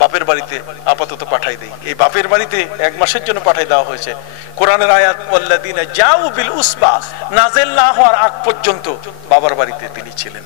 বাপের বাড়িতে আপাতত পাঠাই দেই। এই বাপের বাড়িতে 1 মাসের জন্য পাঠাই দেওয়া হয়েছে। কোরআনের আয়াত ওয়াল্লাযিনা জাউ বিল উসবা নাযিল না হওয়ার আগ পর্যন্ত বাবার বাড়িতে তিনি ছিলেন।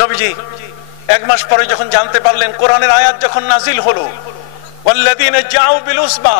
নবীজি 1 মাস পরে যখন জানতে পারলেন, কোরআনের আয়াত যখন নাজিল হলো ওয়াল্লাযিনা জাউ বিল উসবা,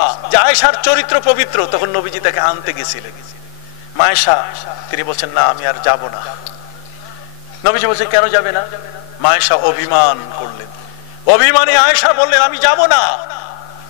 আয়েশার চরিত্র পবিত্র, তখন নবীজি তাকে আনতে গেছিলেন। আয়েশা তিনি বলছেন না, আমি আর যাব না। নবীজি বলছেন কেন যাবে না? আয়েশা অভিমান করলেন, অভিমানী আয়েশা বললেন আমি যাব না।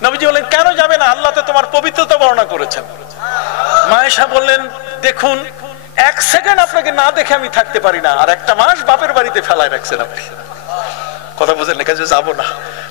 নবীজি বললেন কেন যাবে না? আল্লাহ তো তোমার পবিত্রতা বর্ণনা করেছেন। আয়েশা বললেন দেখুন, 1 সেকেন্ড আপনাকে না দেখে আমি থাকতে পারি না, আর 1টা মাস বাপের বাড়িতে ফেলায় রাখছেন আপনি, কথা বুঝেন না? কাজে যাব না।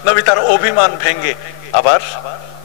নবী তার অভিমান ভেঙে আবার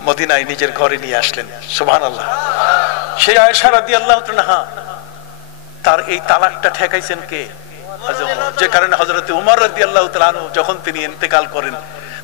মদিনায় নিজের ঘরে নিয়ে আসলেন। সুবহানাল্লাহ। সেই আয়েশা রাদিয়াল্লাহু তাআলা, তার এই তালাকটা ঠেকাইছেন কে? যে কারণে হযরতে উমর রাদিয়াল্লাহু তাআলা যখন তিনি ইন্তেকাল করেন,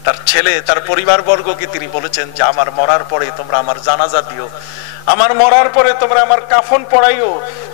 তার ছেলে, তার পরিবার বর্গকে তিনি বলেছেন যে আমার মরার পরে তোমরা আমার জানাজা দিও, আমার মরার পরে তোমরা আমার কাফন পড়াইও,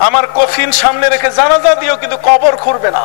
আমার কফিন সামনে রেখে জানাজা দিও, কিন্তু কবর খুঁড়বে না।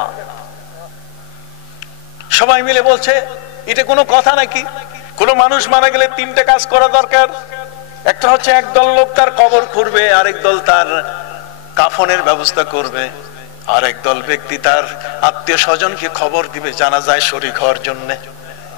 সবাই মিলে বলছে এটা কোনো কথা নাকি? কোনো মানুষ মারা গেলে তিনটে কাজ করা দরকার। একটা হচ্ছে একদল লোক তার কবর খুঁড়বে, আরেক দল তার কাফনের ব্যবস্থা করবে, আর একদল ব্যক্তি তার আত্মীয় স্বজনকে খবর দিবে জানাজায় শরীক হওয়ার জন্য,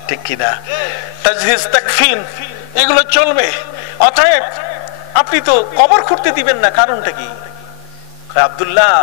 ঠিক কিনা? তাজহিজ তাকফিন এগুলো চলবে। অতএব আপনি তো কবর খুঁড়তে দিবেন না, কারণটা কি? আব্দুল্লাহ,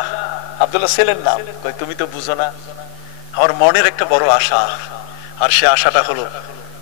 আব্দুল্লাহ ছেলের নাম। তুমি তো বুঝো না, আমার মনের একটা বড় আশা, আর সে আশাটা হলো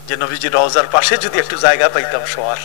যে নবীজি রওজার পাশে যদি একটু জায়গা পাইতাম শোয়ার,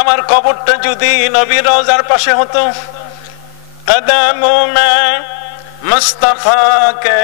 আমার কবরটা যদি নবীর রওজার পাশে হতো। কদমো মে মুস্তাফা কে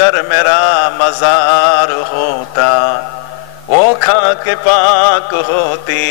घर मेरा मजार होता, वो खाक पाक होती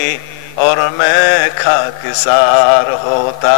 और मैं खाकसार होता।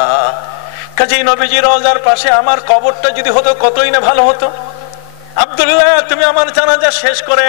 কাজী নবীজি রওজার পাশে আমার কবরটা যদি হতো কতই না ভালো হতো। আব্দুল্লাহ, তুমি আমার জানাজা শেষ করে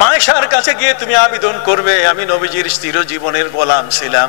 মায়েশার কাছে গিয়ে তুমি আবেদন করবে আমি নবীজির চিরজীবনের গোলাম ছিলাম,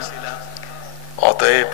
অতএব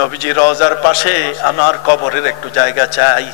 নবীজি রওজার পাশে আমার কবরের একটু জায়গা চাই।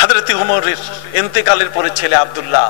হযরত উমরের ইন্তেকালের পরে ছেলে আব্দুল্লাহ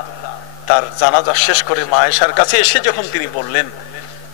তার জানাজা শেষ করে মায়েশার কাছে এসে যখন তিনি বললেন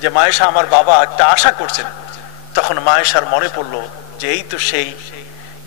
যে মায়েশা, আমার বাবা একটা আশা করছেন, তখন মায়েশার মনে পড়লো যে এই তো সেই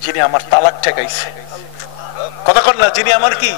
যিনি আমার তালাক ঠেকাইছে। কথা কর না, যিনি আমার কি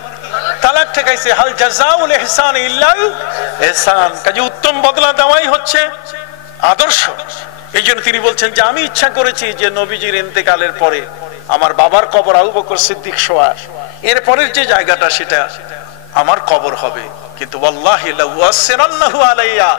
তালাক ঠেকাইছে। হাল জাযাউল ইহসান ইল্লাল ইহসান, কাজে উত্তম বদলা দেওয়াই হচ্ছে আদর্শ। এই জন্য তিনি বলছেন যে আমি ইচ্ছা করেছি যে নবীজির ইন্তেকালের পরে আমার বাবার কবর আবু বকর সিদ্দিক শোয়া, এরপরের যে জায়গাটা সেটা আমার কবর হবে, কিন্তু ওয়াল্লাহি লা ওয়াসিরান্নাহু আলাইয়া,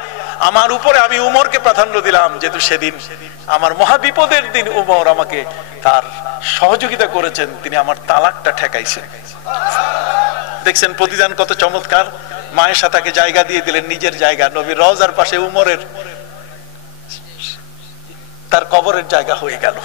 আমার উপরে আমি উমরকে প্রাধান্য দিলাম, যেহেতু সেদিন আমার মহা বিপদের দিন উমর আমাকে তার সহযোগিতা করেছেন, তিনি আমার তালাকটা ঠেকাইছেন। দেখছেন প্রতিদান কত চমৎকার। মায়ের সাথে তাকে জায়গা দিয়ে দিলেন, নিজের জায়গা নবীর রওজার পাশে উমরের তার কবরের জায়গা হয়ে গেল।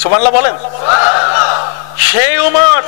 সুবহানাল্লাহ বলেন। সেই উমর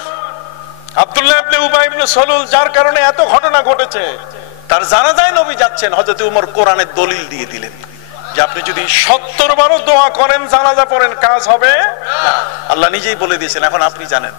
আব্দুল্লাহ ইবনে উবাই ইবনে সালুল, যার কারণে এত ঘটনা ঘটেছে, তার জানাজায় নবী যাচ্ছেন, হযরত উমর কোরআনের দলিল দিয়ে দিলেন যে আপনি যদি 70 বারও দোয়া করেন জানাজা পড়েন কাজ হবে না। আল্লাহ নিজেই বলে দিয়েছেন, এখন আপনি জানেন।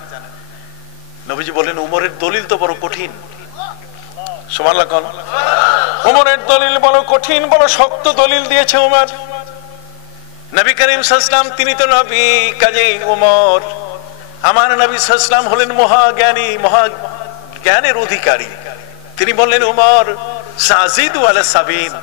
নবীজি বলেন উমরের দলিল তো বড় কঠিন। সুবহানাল্লাহ কোন উমরের দলিল বড় কঠিন, বড় শক্ত দলিল দিয়েছে উমর। নবী করিম সাল্লাল্লাহু আলাইহি ওয়াসাল্লাম তিনি তো নবী, কাজেই উমর আমার নবী সাল্লাল্লাহু আলাইহি ওয়াসাল্লাম হলেন মহাজ্ঞানী, মহাজ্ঞানের অধিকারী। তিনি বললেন উমর সাজিদু আলা সাবিন,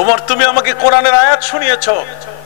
উমর তুমি আমাকে কোরআনের আয়াত শুনিয়েছো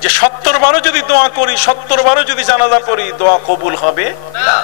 যে 70 বারও যদি দোয়া করি, 70 বারও যদি জানাজা পড়ি দোয়া কবুল হবে না।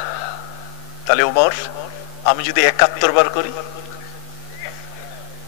তাহলে উমর আমি যদি 71 বার করি,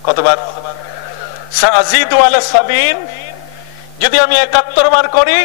কতবার? সাজিদু আলা সাবিন, যদি আমি 71 বার করি।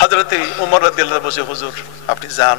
হযরত উমর রাদিয়াল্লাহু বসে, হুজুর আপনি যান।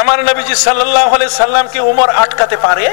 আমার নবীজি সাল্লাল্লাহু আলাইহি সাল্লামকে উমর আটকাতে পারে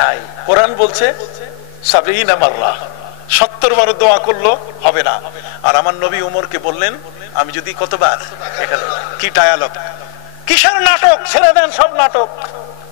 নাই। কোরআন বলছে 70 মাররা, 70 বার দোয়া করলো হবে না। আর আমার নবী উমরকে বললেন আমি যদি কতবার? কি ডায়ালগ, কিসের নাটক, ছেড়ে দেন সব নাটক।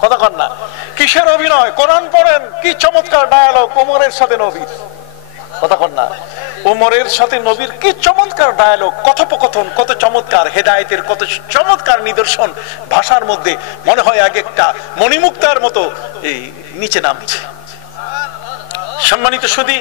কথা কন না, কিসের অভিনয়, কোরআন পড়েন। কি চমৎকার ডায়ালগ উমরের সাথে নবীর। কথা কন না, উমরের সাথে নবীর কি চমৎকার ডায়ালগ, কথোপকথন কত চমৎকার, হেদায়েতের কত চমৎকার নিদর্শন ভাষার মধ্যে, মনে হয় এক একটা মণিমুক্তার মতো এই নিচে নামছে। সম্মানিত সুধী,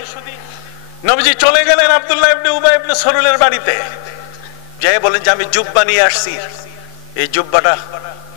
নবীজি চলে গেলেন আব্দুল্লাহ ইবনে উবাই ইবনে সালুলের বাড়িতে, যাই বলেন যে আমি জুব্বা নিয়ে আসছি, এই জুব্বাটা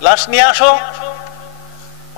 লাশ নিয়ে আসো।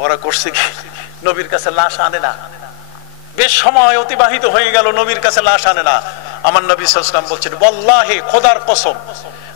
ওরা করছে কি, নবীর কাছে লাশ আনে না। বেশ সময় অতিবাহিত হয়ে গেল, নবীর কাছে লাশ আনে না। আমার নবী সাল্লাল্লাহু আলাইহি ওয়াসাল্লাম বলছেন ওয়াল্লাহি, খোদার কসম,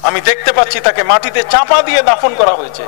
আমি দেখতে পাচ্ছি তাকে মাটিতে চাপা দিয়ে দাফন করা হয়েছে।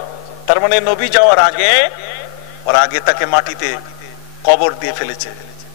তার মানে নবী যাওয়ার আগে ওরা আগে তাকে মাটিতে কবর দিয়ে ফেলেছে।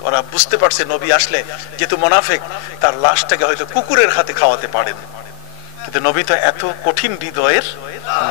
ওরা বুঝতে পারছে নবী আসলে, যেহেতু মুনাফিক, তার লাশটাকে হয়তো কুকুরের হাতে খাওয়াতে পারেন। কিন্তু নবী তো এত কঠিন হৃদয়ের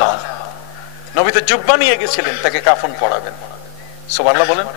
নন। নবী তো জুব্বা নিয়ে গেছিলেন তাকে কাফন পরাবেন। সুবহানাল্লাহ বলেন।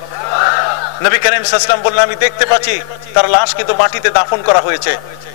নবী করিম সাল্লাল্লাহু আলাইহি ওয়াসাল্লাম বললেন আমি দেখতে পাচ্ছি তার লাশ কিন্তু মাটিতে দাফন করা হয়েছে,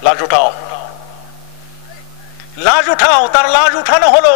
লাশ উঠাও, লাশ উঠাও। তার লাশ উঠানো হলো।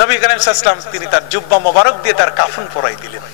নবী করিম সাল্লাল্লাহু আলাইহি ওয়াসাল্লাম তিনি তার জুব্বা মোবারক দিয়ে তার কাফন পরাই দিলেন।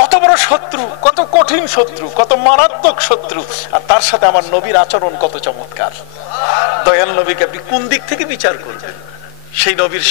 কত বড় শত্রু, কত কঠিন শত্রু, কত মারাত্মক শত্রু, আর তার সাথে আমার নবীর আচরণ কত চমৎকার। দয়াল নবীকে আপনি কোন দিক থেকে বিচার করবেন? সেই নবীর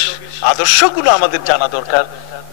আদর্শগুলো আমাদের জানা দরকার,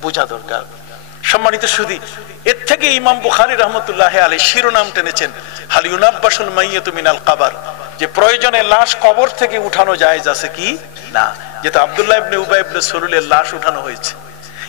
বোঝা দরকার। সম্মানিত সুধী, এর থেকে ইমাম বুখারী রাহমাতুল্লাহ আলাইহি শিরোনাম টেনেছেন হাল ইউনাব্বাসুল মাইয়িতু মিনাল কবর, যে প্রয়োজনে লাশ কবর থেকে উঠানো জায়েজ আছে কি না, যেটা আব্দুল্লাহ ইবনে উবাই ইবনে সলুলের লাশ উঠানো হয়েছে।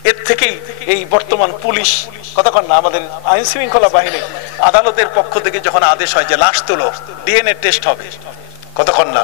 এর থেকেই এই বর্তমান পুলিশ কতক্ষণ না আমাদের আইন শৃঙ্খলা বাহিনী আদালতের পক্ষ থেকে যখন আদেশ হয় যে লাশ তোলো, ডিএনএ টেস্ট হবে, কতক্ষণ না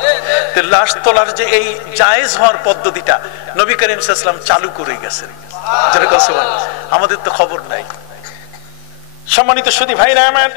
লাশ তোলার যে এই জায়েজ হওয়ার পদ্ধতিটা নবী করিম সাল্লাল্লাহু আলাইহি ওয়াসাল্লাম চালু করে গেছেন। আমাদের তো খবর নাই। সম্মানিত সুধী ভাইরা আমার,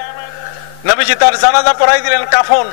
নবীজি তার জানাজা পড়াই দিলেন, কাফন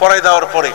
পরাই দেওয়ার পরে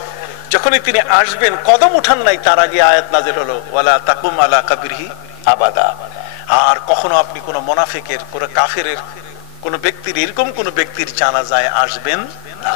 যখনই তিনি আসবেন কদম উঠান নাই, তার আগে আয়াত নাযিল হলো ওয়ালা তাকুম আলা কবরিহি আবাদা। আর কখনো আপনি কোন মুনাফিকের, কোন কাফেরের, কোন ব্যক্তির, এরকম কোন ব্যক্তির জানাজায় আসবেন না।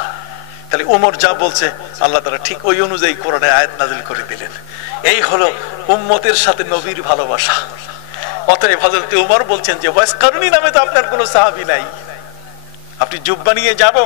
তাহলে ওমর যা বলছে আল্লাহ তাআলা ঠিক ওই অনুযায়ী কোরআনে আয়াত নাযিল করে দিলেন। এই হলো উম্মতের সাথে নবীর ভালোবাসা। অতএব হযরত ওমর বলছেন যে ওয়াস কারুনি নামে তো আপনার কোনো সাহাবী নাই, আপনি জুব্বা নিয়ে যাব,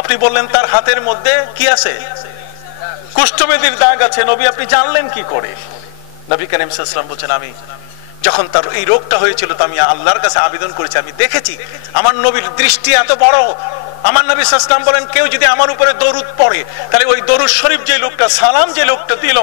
আপনি বললেন তার হাতের মধ্যে কি আছে, কুষ্ঠব্যাধির দাগ আছে, নবী আপনি জানলেন কি করে? নবী করিম সাল্লাল্লাহু আলাইহি ওয়াসাল্লাম বলেন আমি যখন তার এই রোগটা হয়েছিল তো আমি আল্লাহর কাছে আবেদন করেছি, আমি দেখেছি আমার নবীর দৃষ্টি এত বড়। আমার নবী সাল্লাল্লাহু আলাইহি ওয়াসাল্লাম বলেন কেউ যদি আমার উপরে দরুদ পড়ে তাহলে ওই দরুদ শরীফ যে লোকটা, সালাম যে লোকটা দিল,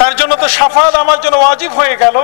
তার জন্য তো শাফাআত আমার জন্য ওয়াজিব হয়ে গেল।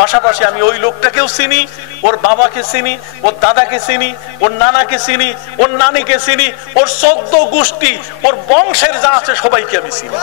পাশাপাশি আমি ওই লোকটাকেও চিনি, ওর বাবাকে চিনি, ওর দাদাকে চিনি, ওর নানাকে চিনি, ওর নানিকে চিনি, ওর 14 গোষ্ঠী, ওর বংশের যা আছে সবাইকে আমি চিনি।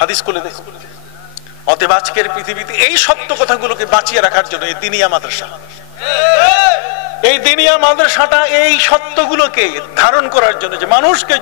হাদিস খুলে দেখুন। অতএব আজকের পৃথিবীতে এই সত্য কথাগুলোকে বাঁচিয়ে রাখার জন্য এই দিনিয়া মাদ্রাসা, এই দিনিয়া মাদ্রাসাটা এই সত্যগুলোকে ধারণ করার জন্য, যে মানুষকে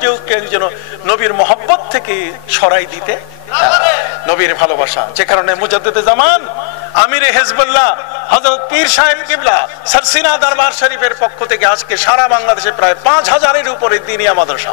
যেন নবীর মহব্বত থেকে সরাই দিতে, নবীর ভালোবাসা। যে কারণে মুজাদ্দিদে জামান আমিরে হিজবুল্লাহ হযরত পীর সাহেব কিবলা সরসিনা দরবার শরীফের পক্ষ থেকে আজকে সারা বাংলাদেশে প্রায় 5000-এর উপরে দিনিয়া মাদ্রাসা,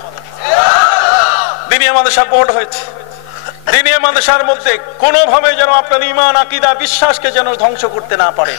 দিনিয়া মাদ্রাসা বোর্ড হয়েছে। দিনিয়া মাদ্রাসার মধ্যে কোনোভাবে যেন আপনার ঈমান, আকীদা, বিশ্বাসকে যেন ধ্বংস করতে না পারে।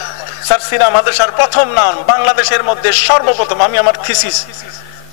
সরসিনা মাদ্রাসার প্রথম নাম বাংলাদেশের মধ্যে সর্বপ্রথম, আমি আমার থিসিস,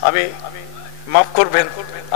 আমি মাফ করবেন,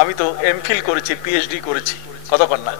আমি তো এমফিল করেছি, পিএইচডি করেছি, কতক্ষণ না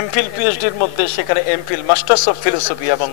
এমফিল পিএইচডির মধ্যে, সেখানে এমফিল মাস্টার্স অফ ফিলোসফি এবং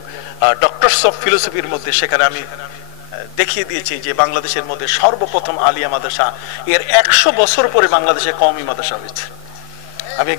ডক্টরস অফ ফিলোসফির মধ্যে সেখানে আমি দেখিয়ে দিয়েছি যে বাংলাদেশের মধ্যে সর্বপ্রথম আলিয়া মাদ্রাসা, এর 100 বছর পরে বাংলাদেশে কওমি মাদ্রাসা হয়েছে। আমি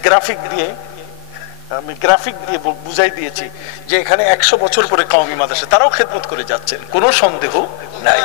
গ্রাফিক দিয়ে বুঝাই দিয়েছি যে এখানে 100 বছর পরে কওমি মাদ্রাসা, তারাও খেদমত করে যাচ্ছেন, কোনো সন্দেহ নাই।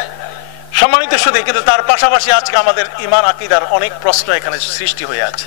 সম্মানিত সুধী, কিন্তু তার পাশাপাশি আজকে আমাদের ঈমান আকীদার অনেক প্রশ্ন এখানে সৃষ্টি হয়ে আছে,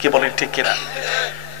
কি বলেন ঠিক কিনা?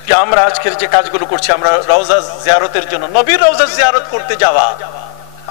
যে আমরা আজকের যে কাজগুলো করছি, আমরা রওজা জিয়ারতের জন্য, নবীর রওজা জিয়ারত করতে যাওয়া,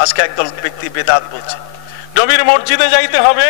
আজকে একদল ব্যক্তি বেদাত বলছে। নবীর মসজিদে যাইতে হবে,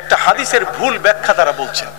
একটা হাদিসের ভুল ব্যাখ্যা তারা বলছেন,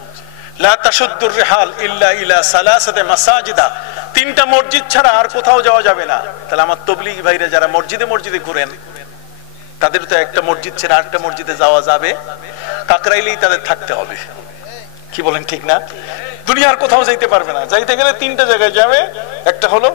লা তাশুদ্দুর রিহাল ইল্লা ইলা সালাসাতি মাসাজিদা, 3টা মসজিদ ছাড়া আর কোথাও যাওয়া যাবে না। তাহলে আমার তাবলীগী ভাইরা যারা মসজিদে মসজিদে ঘুরেন, তাদের তো একটা মসজিদ ছেড়ে আরেকটা মসজিদে যাওয়া যাবে, কাকরাইলেই তাদের থাকতে হবে, কি বলেন ঠিক না? দুনিয়ার কোথাও যাইতে পারবে না। যাইতে গেলে 3টা জায়গায় যাবে, একটা হলো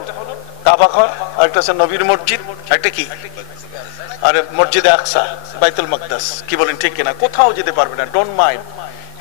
কাবা ঘর, আরেকটা হচ্ছে নবীর মসজিদ, একটা কি আর মসজিদে আকসা, বাইতুল মাকদাস, কি বলেন ঠিক কিনা? কোথাও যেতে পারবে না। Don't mind.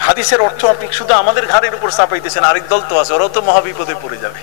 হাদিসের অর্থ আপনি শুধু আমাদের ঘাড়ের উপর চাপাইতেছেন, আরেক দল তো আছে, ওরাও তো মহাবিপদে পড়ে যাবে,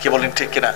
কি বলেন ঠিক কিনা?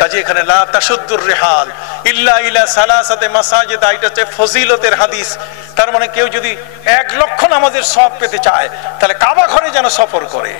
কাজে এখানে লা তাশুদ্দুর রিহাল ইল্লা ইলা সালাসাতি মাসাজিদ, এটা হচ্ছে ফজিলতের হাদিস। তার মানে কেউ যদি 1 লক্ষ নামাজের সওয়াব পেতে চায় তাহলে কাবা ঘরে যেন সফর করে।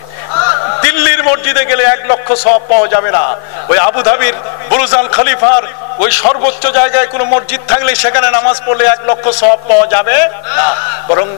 দিল্লির মসজিদে গেলে 1 লক্ষ সওয়াব পাওয়া যাবে না। ওই আবুধাবির বুরুজ আল খলিফার ওই সর্বোচ্চ জায়গায় কোনো মসজিদ থাকলে সেখানে নামাজ পড়লে 1 লক্ষ সওয়াব পাওয়া যাবে না, বরং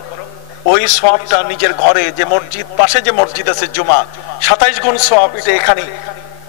ওই সওয়াবটা নিজের ঘরে, যে মসজিদ পাশে যে মসজিদ আছে জুমা, 27 গুণ সওয়াব, এটা এখানে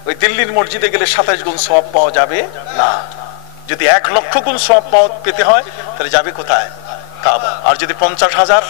ওই দিল্লির মসজিদে গেলে 27 গুণ সওয়াব পাওয়া যাবে না। যদি 1 লক্ষ গুণ সওয়াব পেতে হয় তাহলে যাবে কোথায়? কাবা। আর যদি 50,000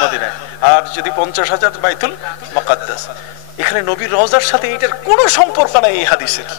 মদিনায়, আর যদি 50,000 বাইতুল মুকাদ্দাস। এখানে নবীর রওজার সাথে এটার কোনো সম্পর্ক নাই, এই হাদিসের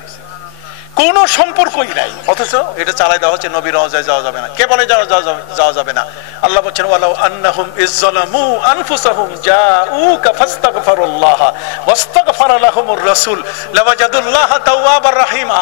কোনো সম্পর্কই নাই, অথচ এটা চালাই দেওয়া হচ্ছে নবীর রওজায় যাওয়া যাবে না। কে বলে যাওয়া যাবে না? আল্লাহ বলেন ওয়ালাউ আন্নাহুম ইযলামু আনফুসাহুম জাউকা ফাস্তাগফিরুল্লাহ ওয়াস্তাগফারা লাহুমুর রাসূল লাওয়াজাদুল্লাহা তাওয়াবার রাহিমা।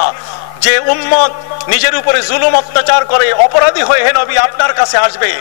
যে উম্মত নিজের উপরে জুলুম অত্যাচার করে অপরাধী হয়ে হে নবী আপনার কাছে আসবে,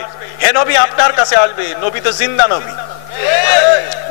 হে নবী আপনার কাছে আসবে, নবী তো জিন্দা নবী,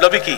নবী কি?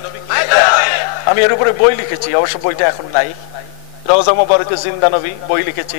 আমি এর উপরে বই লিখেছি, অবশ্য বইটা এখন নাই। রওজা মোবারকে জিন্দা নবী বই লিখেছি,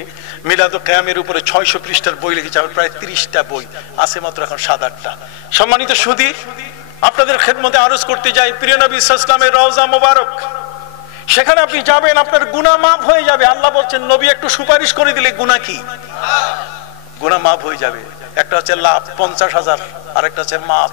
মিলাদুল কিয়ামের উপরে 600 পৃষ্ঠার বই লিখেছি, আমার প্রায় 30টা বই আছে, মাত্র এখন 7-8টা। সম্মানিত সুধী, আপনাদের খেদমতে আরজ করতে যাই, প্রিয় নবী সাল্লাল্লাহু আলাইহি ওয়াসাল্লামের রওজা মোবারক, সেখানে আপনি যাবেন, আপনার গুনাহ মাফ হয়ে যাবে। আল্লাহ বলছেন নবী একটু সুপারিশ করে দিলে গুনাহ কি? গুনাহ মাফ হয়ে যাবে। একটা হচ্ছে লাভ 50,000, আর একটা হচ্ছে মাফ,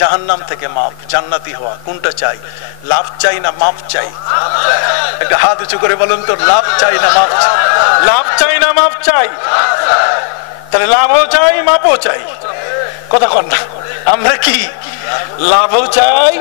জাহান্নাম থেকে মাফ, জান্নাতি হওয়া। কোনটা চাই? লাভ চাই না মাফ চাই? একটা হাত উঁচু করে বলুন তো, লাভ চাই না মাফ চাই? লাভ চাই না মাফ চাই? তাহলে লাভও চাই মাপও চাই, কথা কন না? আমরা কি লাভও চাই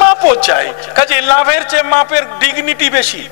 মাপও চাই? কাজে লাভের চেয়ে মাপের ডিগনিটি বেশি,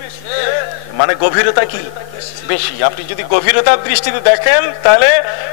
মানে গভীরতা কি বেশি। আপনি যদি গভীরতার দৃষ্টিতে দেখেন, তাহলে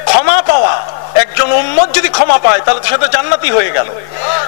ক্ষমা পাওয়া, একজন উম্মত যদি ক্ষমা পায় তাহলে তো সে তো জান্নাতি হয়ে গেল।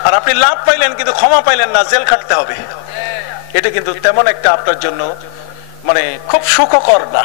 আর আপনি লাভ পাইলেন কিন্তু ক্ষমা পাইলেন না, জেল খাটতে হবে। এটা কিন্তু তেমন একটা আপনার জন্য মানে খুব সুখকর না।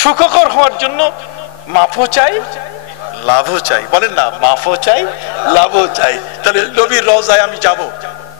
সুখকর হওয়ার জন্য মাফও চাই লাভও চাই, বলেন না? মাফও চাই লাভও চাই। তাহলে নবীর রওজায় আমি যাব,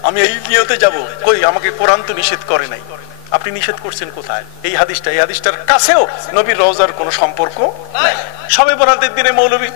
আমি এই নিয়তে যাব। কই, আমাকে কোরআন তো নিষেধ করে নাই। আপনি নিষেধ করছেন কোথায়? এই হাদিসটা, এই হাদিসটার কাছেও নবীর রওজার কোনো সম্পর্ক নাই। শবে বরাতের দিনে মৌলবী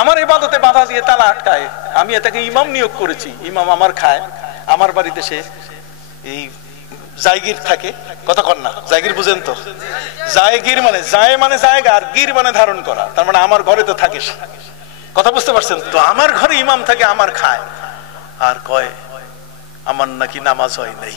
আমার ইবাদতে বাধা দিয়ে তালা আটকায়, আমি এটাকে ইমাম নিয়োগ করেছি, ইমাম আমার খায়, আমার বাড়িতে সে এই জায়গির থাকে, কথা কন না? জায়গির বুঝেন তো? জায়গির মানে জায় মানে জায়গা, আর গির মানে ধারণ করা, তার মানে আমার ঘরে তো থাকে, কথা বুঝতে পারছেন তো? আমার ঘরে ইমাম থাকে, আমার খায়, আর কয় আমার নাকি নামাজ হয় নাই,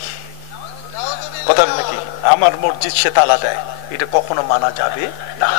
কথা নাকি আমার মসজিদ সে তালা দেয়। এটা কখনো মানা যাবে না।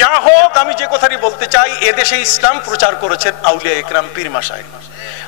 যা হোক, আমি যে কথাটি বলতে চাই, এদেশে ইসলাম প্রচার করেছেন আউলিয়া ইকরাম, পীর মাশায়েখ,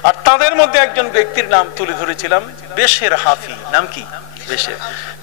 আর তাদের মধ্যে একজন ব্যক্তির নাম তুলে ধরেছিলাম, বেশের হাফি। নাম কি?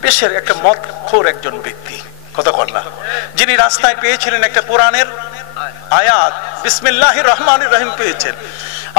বেশের একটা মদখোর একজন ব্যক্তি, কথা কর না? যিনি রাস্তায় পেয়েছিলেন একটা কোরআনের আয়াত, বিসমিল্লাহির রহমানির রহিম পেয়েছেন,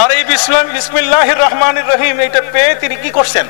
আর এই বিসমিল্লাহির রহমানির রহিম এটা পেয়ে তিনি কি করছেন?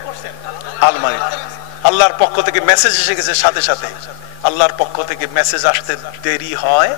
আলমারি, আল্লাহর পক্ষ থেকে মেসেজ এসে গেছে, সাথে সাথে আল্লাহর পক্ষ থেকে মেসেজ আসতে দেরি হয়।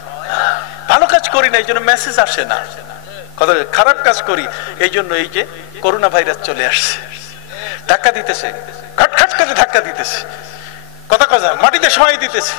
ভালো কাজ করি না এই জন্য মেসেজ আসে না, কথা খারাপ কাজ করি এই জন্য এই যে করোনা ভাইরাস চলে আসছে, ধাক্কা দিতেছে, খটখট করে ধাক্কা দিতেছে, কথা কথা মাটিতে সহায় দিতেছে।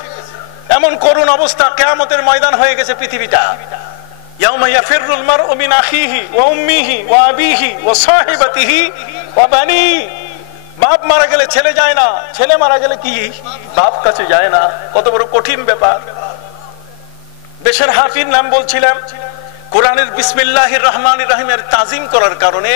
এমন করুণ অবস্থা, কিয়ামতের ময়দান হয়ে গেছে পৃথিবীটা। ইয়াউমা ইয়াফিরুল মারউ মিন আখিহি ওয়া উম্মিহি ওয়া আবিহি ওয়া সাহিবাতিহি ওয়া বানি। বাপ মারা গেলে ছেলে যায় না, ছেলে মারা গেলে কি বাপ কাছে যায় না। কত বড় কঠিন ব্যাপার। বেশের হাফির নাম বলছিলাম, কোরআনের বিসমিল্লাহির রহমানির রহিমের তাজিম করার কারণে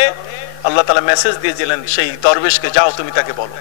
আল্লাহ তাআলা মেসেজ দিয়েছিলেন সেই দরবেশকে, যাও তুমি তাকে বলো।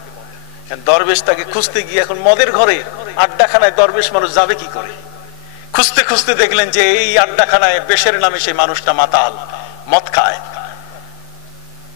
দরবেশ তাকে খুঁজতে গিয়ে এখন মদের ঘরে আড্ডাখানায় দরবেশ মানুষ যাবে কি করে? খুঁজতে খুঁজতে দেখলেন যে এই আড্ডাখানায় বেশের নামে সেই মানুষটা মাতাল, মদ খায়।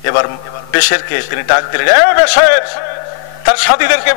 এবার বেশেরকে তিনি ডাক দিলেন, এ বেশের। তার সাথীদেরকে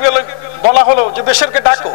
বলা হলো যে বেশেরকে ডাকো।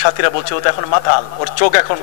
সাথীরা বলছে ও তো এখন মাতাল, ওর চোখ এখন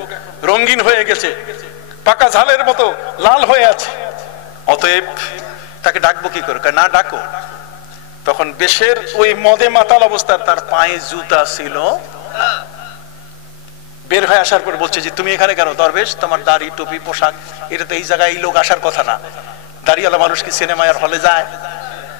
রঙিন হয়ে গেছে, পাকা ঝালের মতো লাল হয়ে আছে, অতএব তাকে ডাকবো কি করে? না ডাকো। তখন বেশের ওই মদে মাতাল অবস্থার তার পায়ে জুতা ছিল, বের হয়ে আসার পর বলছে যে তুমি এখানে কেন? দরবেশ, তোমার দাড়ি টুপি পোশাক এটা তো এই জায়গায় এই লোক আসার কথা না। দাড়িওয়ালা মানুষ কি সিনেমার হলে যায়?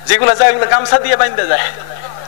যেগুলো যায় এগুলো গামছা দিয়ে বাঁধতে যায়,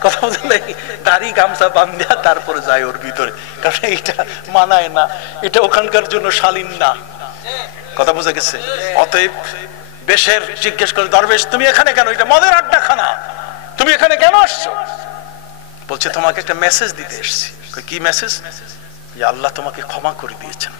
কথা বুঝলেন? দাড়ি গামছা বাঁধা তারপরে যায় ওর ভিতরে, কারণ এটা মানায় না, এটা ওখানকার জন্য শালীন না, কথা বোঝা গেছে? অতএব বেশের জিজ্ঞেস করে, দরবেশ তুমি এখানে কেন? এটা মদের আড্ডাখানা, তুমি এখানে কেন আসছো? বলছে তোমাকে একটা মেসেজ দিতে এসেছি। কি মেসেজ? যে আল্লাহ তোমাকে ক্ষমা করে দিয়েছেন।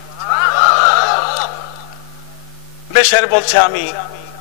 বেশের বলছে আমি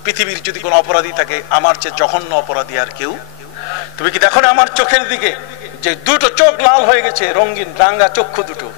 পৃথিবীর যদি কোনো অপরাধী থাকে আমার চেয়ে জঘন্য অপরাধী আর কেউ। তুমি কি দেখো না আমার চোখের দিকে যে দুটো চোখ লাল হয়ে গেছে, রঙিন রাঙ্গা চক্ষু দুটো,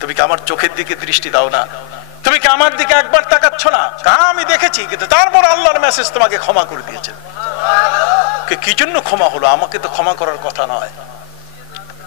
তুমি কি আমার চোখের দিকে দৃষ্টি দাও না? তুমি কি আমার দিকে একবার তাকাচ্ছ না? আমি দেখেছি, কিন্তু তারপর আল্লাহর মেসেজ তোমাকে ক্ষমা করে দিয়েছেন। কি জন্য ক্ষমা হলো? আমাকে তো ক্ষমা করার কথা নয়।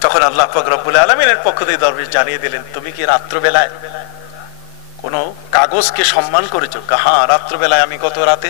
তখন আল্লাহ পাক রব্বুল আলামিনের পক্ষ থেকে দরবেশ জানিয়ে দিলেন, তুমি কি রাত্রবেলায় কোন কাগজকে সম্মান করেছো? হ্যাঁ, রাত্রবেলায় আমি গত রাতে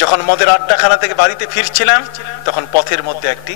যখন মদের আড্ডাখানা থেকে বাড়িতে ফিরছিলাম তখন পথের মধ্যে একটি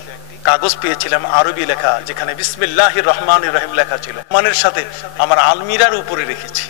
কাগজ পেয়েছিলাম আরবি লেখা, যেখানে বিসমিল্লাহির রহমানির রহিম লেখা ছিল। রহমানের সাথে আমার আলমিরার উপরে রেখেছি।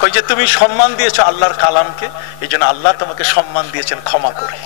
কই যে তুমি সম্মান দিয়েছো আল্লাহর কালামকে, এই জন্য আল্লাহ তোমাকে সম্মান দিয়েছেন ক্ষমা করে।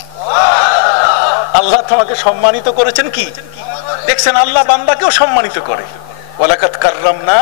আল্লাহ তোমাকে সম্মানিত করেছেন কি দেখছেন, আল্লাহ বান্দাকেও সম্মানিত করে। ওয়ালাকাদ কাররামনা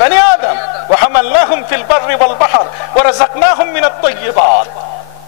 বানি আদম ওয়া হামালনাহুম ফিল বাররি ওয়াল বাহর ওয়া রাযাকনাহুম মিনাত তাইয়্যিবাত।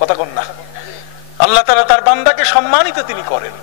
কথা কোন না, আল্লাহ তাআলা তার বান্দাকে সম্মানিত তিনি করেন।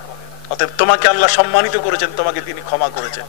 অতএব তোমাকে আল্লাহ সম্মানিত করেছেন, তোমাকে তিনি ক্ষমা করেছেন।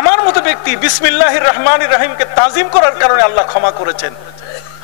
আমার মতো ব্যক্তি বিসমিল্লাহির রহমানির রহিমকে তাজিম করার কারণে আল্লাহ ক্ষমা করেছেন।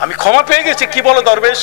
আমি ক্ষমা পেয়ে গেছি, কি বলো দরবেশ,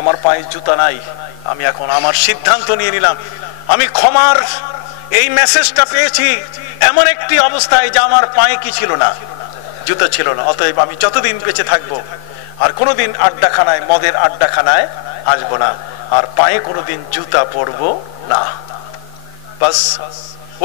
আমার পায়ে জুতা নাই, আমি এখন আমার সিদ্ধান্ত নিয়ে নিলাম, আমি ক্ষমার এই মেসেজটা পেয়েছি এমন একটি অবস্থায় যে আমার পায়ে কি ছিল না, জুতা ছিল না। অতএব আমি যতদিন বেঁচে থাকবো আর কোনোদিন আড্ডাখানায়, মদের আড্ডাখানায় আসবো না, আর পায়ে কোনোদিন জুতা পরবো না। বাস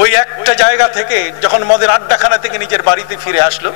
ওই একটা জায়গা থেকে যখন মদের আড্ডাখানা থেকে নিজের বাড়িতে ফিরে আসলো,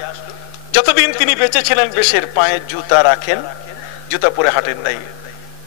যতদিন তিনি বেঁচে ছিলেন বেশের পায়ে জুতা রাখেন, জুতা পরে হাঁটেন নাই।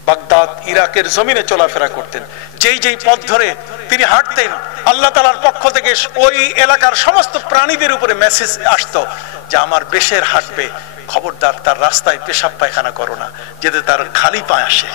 বাগদাদ ইরাকের জমিনে চলাফেরা করতেন, যেই যেই পথ ধরে তিনি হাঁটতেন আল্লাহ তাআলার পক্ষ থেকে ওই এলাকার সমস্ত প্রাণীদের উপরে মেসেজ আসতো যে আমার বেশের হাঁটবে, খবরদার তার রাস্তায় পেশাব পায়খানা করো না, যাতে তার খালি পা আসে।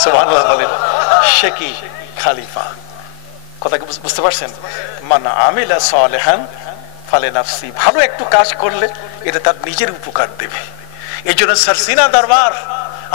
সুবহানাল্লাহ বলেন, সে কি খালি পা। কথা কি বুঝতে পারছেন? মান আমিলা সালিহান ফালিনাফসি, ভালো একটু কাজ করলে এটা তার নিজের উপকার দেবে। এই জন্য সারসিনা দরবার,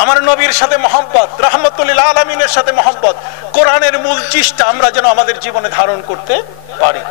আমার নবীর সাথে মহব্বত, রাহমাতুল লিল আলামিনের সাথে মহব্বত, কোরআনের মূল চিন্তা আমরা যেন আমাদের জীবনে ধারণ করতে পারি,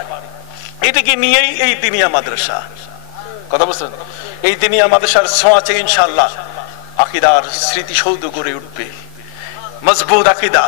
এটাকে নিয়েই এই দিনিয়া মাদ্রাসা। কথা বুঝছেন? এই দিনিয়া মাদ্রাসার ছোঁয়াচে ইনশাআল্লাহ আকীদার স্মৃতিসৌধ গড়ে উঠবে, মজবুত আকীদা,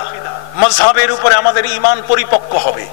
মাযহাবের উপরে আমাদের ঈমান পরিপক্ক হবে,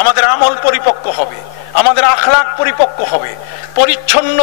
আমাদের আমল পরিপক্ক হবে, আমাদের আখলাক পরিপক্ক হবে, পরিচ্ছন্ন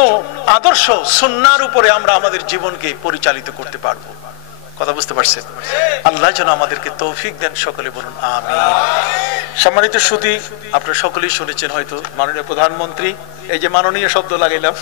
আদর্শ সুন্নাহর উপরে আমরা আমাদের জীবনকে পরিচালিত করতে পারবো। কথা বুঝতে পারছেন? আল্লাহ যেন আমাদেরকে তৌফিক দেন, সকলে বলুন আমিন। সম্মানিত সুধী, আপনারা সকলেই শুনেছেন হয়তো মাননীয় প্রধানমন্ত্রী, এই যে মাননীয় শব্দ লাগাইলাম,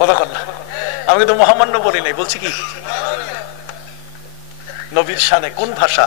কথা কন না, আমি কিন্তু মহামান্য বলি নাই, বলছি কি নবীর শানে কোন ভাষা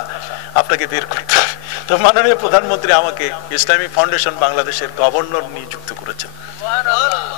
আপনাকে বের করতে হবে। তো মাননীয় প্রধানমন্ত্রী আমাকে ইসলামী ফাউন্ডেশন বাংলাদেশের গভর্নর নিযুক্ত করেছেন,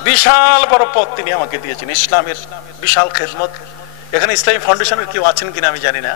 বিশাল বড় পদ তিনি আমাকে দিয়েছেন, ইসলামের বিশাল খেদমত। এখানে ইসলামী ফাউন্ডেশনের কেউ আছেন কিনা আমি জানি না,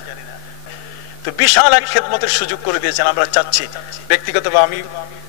তো বিশাল এক খেদমতের সুযোগ করে দিয়েছেন। আমরা চাচ্ছি ব্যক্তিগতভাবে আমি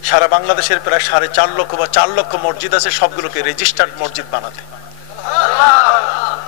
সারা বাংলাদেশের প্রায় 4.5 লক্ষ বা 4 লক্ষ মসজিদ আছে, সবগুলোকে রেজিস্টার্ড মসজিদ বানাতে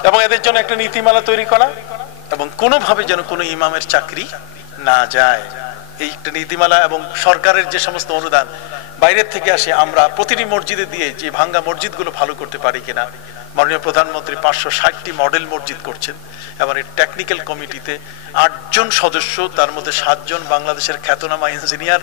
এবং এদের জন্য একটা নীতিমালা তৈরি করা, এবং কোনোভাবে যেন কোনো ইমামের চাকরি না যায়, এই একটা নীতিমালা। এবং সরকারের যে সমস্ত অনুদান বাইরের থেকে আসে, আমরা প্রতিটি মসজিদে দিয়ে যে ভাঙ্গা মসজিদগুলো ভালো করতে পারি কিনা। মাননীয় প্রধানমন্ত্রী 560টি মডেল মসজিদ করছেন, এবং এই টেকনিক্যাল কমিটিতে 8 জন সদস্য, তার মধ্যে 7 জন বাংলাদেশের খ্যাতনামা ইঞ্জিনিয়ার,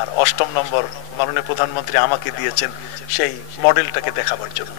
আর 8ম নম্বর মাননীয় প্রধানমন্ত্রী আমাকে দিয়েছেন সেই মডেলটাকে দেখাবার জন্য।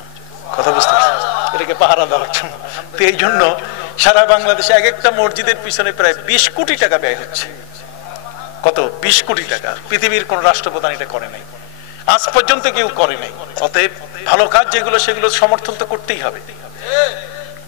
কথা বুঝতে পারছেন? এটাকে পাহারা দেওয়ার জন্য। তো এই জন্য সারা বাংলাদেশে এক একটা মসজিদের পিছনে প্রায় 20 কোটি টাকা ব্যয় হচ্ছে। কত? 20 কোটি টাকা। পৃথিবীর কোন রাষ্ট্রপ্রধান এটা করে নাই, আজ পর্যন্ত কেউ করে নাই। অতএব ভালো কাজ যেগুলো সেগুলো সমর্থন তো করতেই হবে।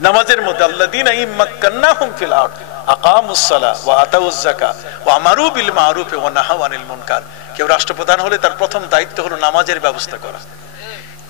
নামাজের মধ্যে আল্লাযীনা ইম্মাক্কান্নাহুম ফিল আরদ আকামুস সালাহ ওয়া আতাউজ যাকাত ওয়া আমারু বিল মারুফ ওয়া নাহাউ আনিল মুনকার। কেউ রাষ্ট্রপ্রধান হলে তার প্রথম দায়িত্ব হলো নামাজের ব্যবস্থা করা।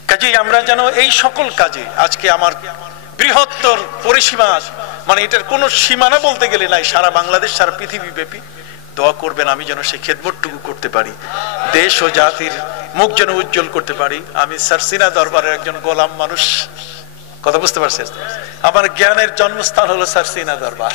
কাজেই আমরা যেন এই সকল কাজে, আজকে আমার বৃহত্তর পরিসীমা, মানে এটার কোনো সীমানা বলতে গেলে নাই, সারা বাংলাদেশ সারা পৃথিবী ব্যাপী দোয়া করবেন আমি যেন সেই খেদমতটুকু করতে পারি, দেশ ও জাতির মুখ যেন উজ্জ্বল করতে পারি। আমি সারসিনা দরবারের একজন গোলাম মানুষ। কথা বুঝতে পারছেন? আমার জ্ঞানের জন্মস্থান হলো সারসিনা দরবার,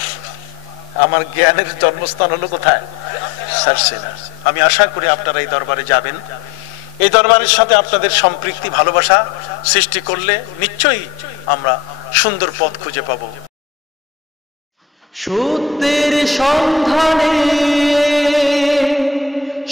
আমার জ্ঞানের জন্মস্থান হলো কোথায়? সারসিনা। আমি আশা করি আপনারা এই দরবারে যাবেন, এই দরবারের সাথে আপনাদের সম্পৃক্তি ভালোবাসা সৃষ্টি করলে নিশ্চয়ই আমরা সুন্দর পথ খুঁজে পাবো। সত্যের সন্ধানে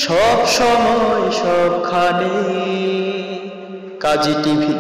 সব সময় সবখানে কাজী টিভি।